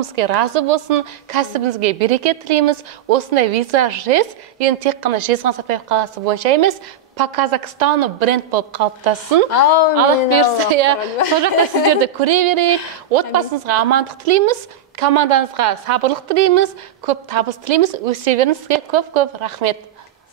сізге разы болсын, кәсібіңізге береке тілейміз. Осындай визажиз, енді тек қана Жезқазған Сәтпаев қаласы бойынша емес, по Казахстану бренд болып қалыптасын. Аллах берсе, сол жақта сіздерді көре берейік. Отбасыңызға амандық тілейміз, командаңызға сабырлық тілейміз, көп табыс тілейміз. Өсе беріңіз, сізге көп рахмет.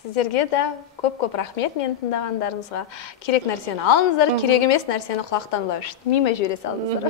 Сіздерге де көп рахмет мені тыңдағандарыңызға. Керек нәрсені алыңыздар, керек емес нәрсені құлақтан былай мимо жібере салыңыздар.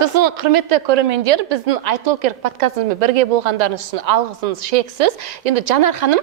Сосын құрметті көрермендер, біздің айтылу керек подкастымызбен бірге болғандарыңыз үшін алғысымыз шексіз. Енді Жанар ханым,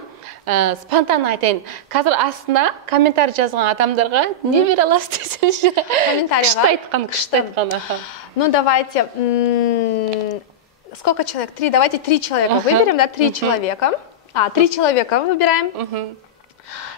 спонтанно айтайын. Қазір астына комментарий жазған адамдарға не бере аласыз десеңізші? Комментарийға. Күшті айтқан. Ну, давайте, сколько человек? Давайте 3 человека выберем, да, 3 человека. 3 человека выбираем.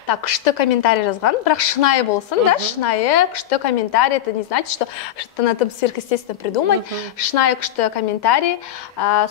Так, күшті комментарий жазған, бірақ шынайы болсын, да, шынайы күшті комментарий, это не значит, что что-то надо там сверхъестественно придумать. Шынайы күшті комментарий,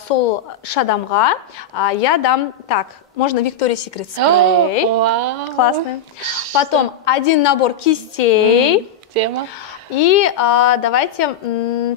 сол шадамға я дам, так, можно Victoria's Secret спрей, классный. Потом 1 набор кистей. Тема. И давайте,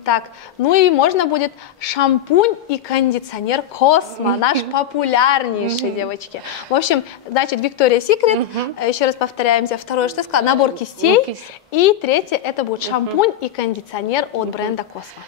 так, ну и можно будет шампунь и кондиционер Космо, наш популярнейший, девочки. В общем, значит, Victoria's Secret, еще раз повторяемся, второе, что я сказала, набор кистей. И третье, это будет шампунь и кондиционер от бренда Космо.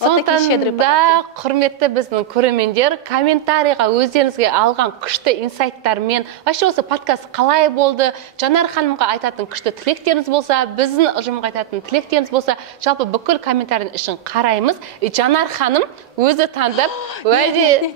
Сондықтан да, құрметті біздің көрермендер, комментарийға өздеріңізге алған күшті инсайттармен, вообще осы подкаст қалай болды, Жанар ханымға айтатын күшті тілектеріңіз болса, біздің ұжымға айтатын тілектеріңіз болса, жалпы бүкіл комментарийдің ішін қараймыз. Жанар ханым өзі таңдап, давайте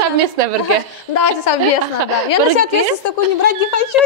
совместно бірге. Давайте совместно, да. Я на себя ответственность такую не брать не хочу.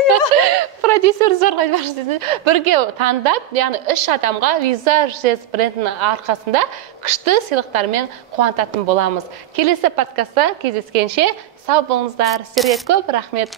Продюсер зорға баршысыз. Бірге таңдап, яғни 3 адамға визажиз брендінің арқасында күшті сыйлықтармен қуантатын боламыз. Келесі подкастта кездескенше сау болыңыздар. Сіздерге көп рахмет.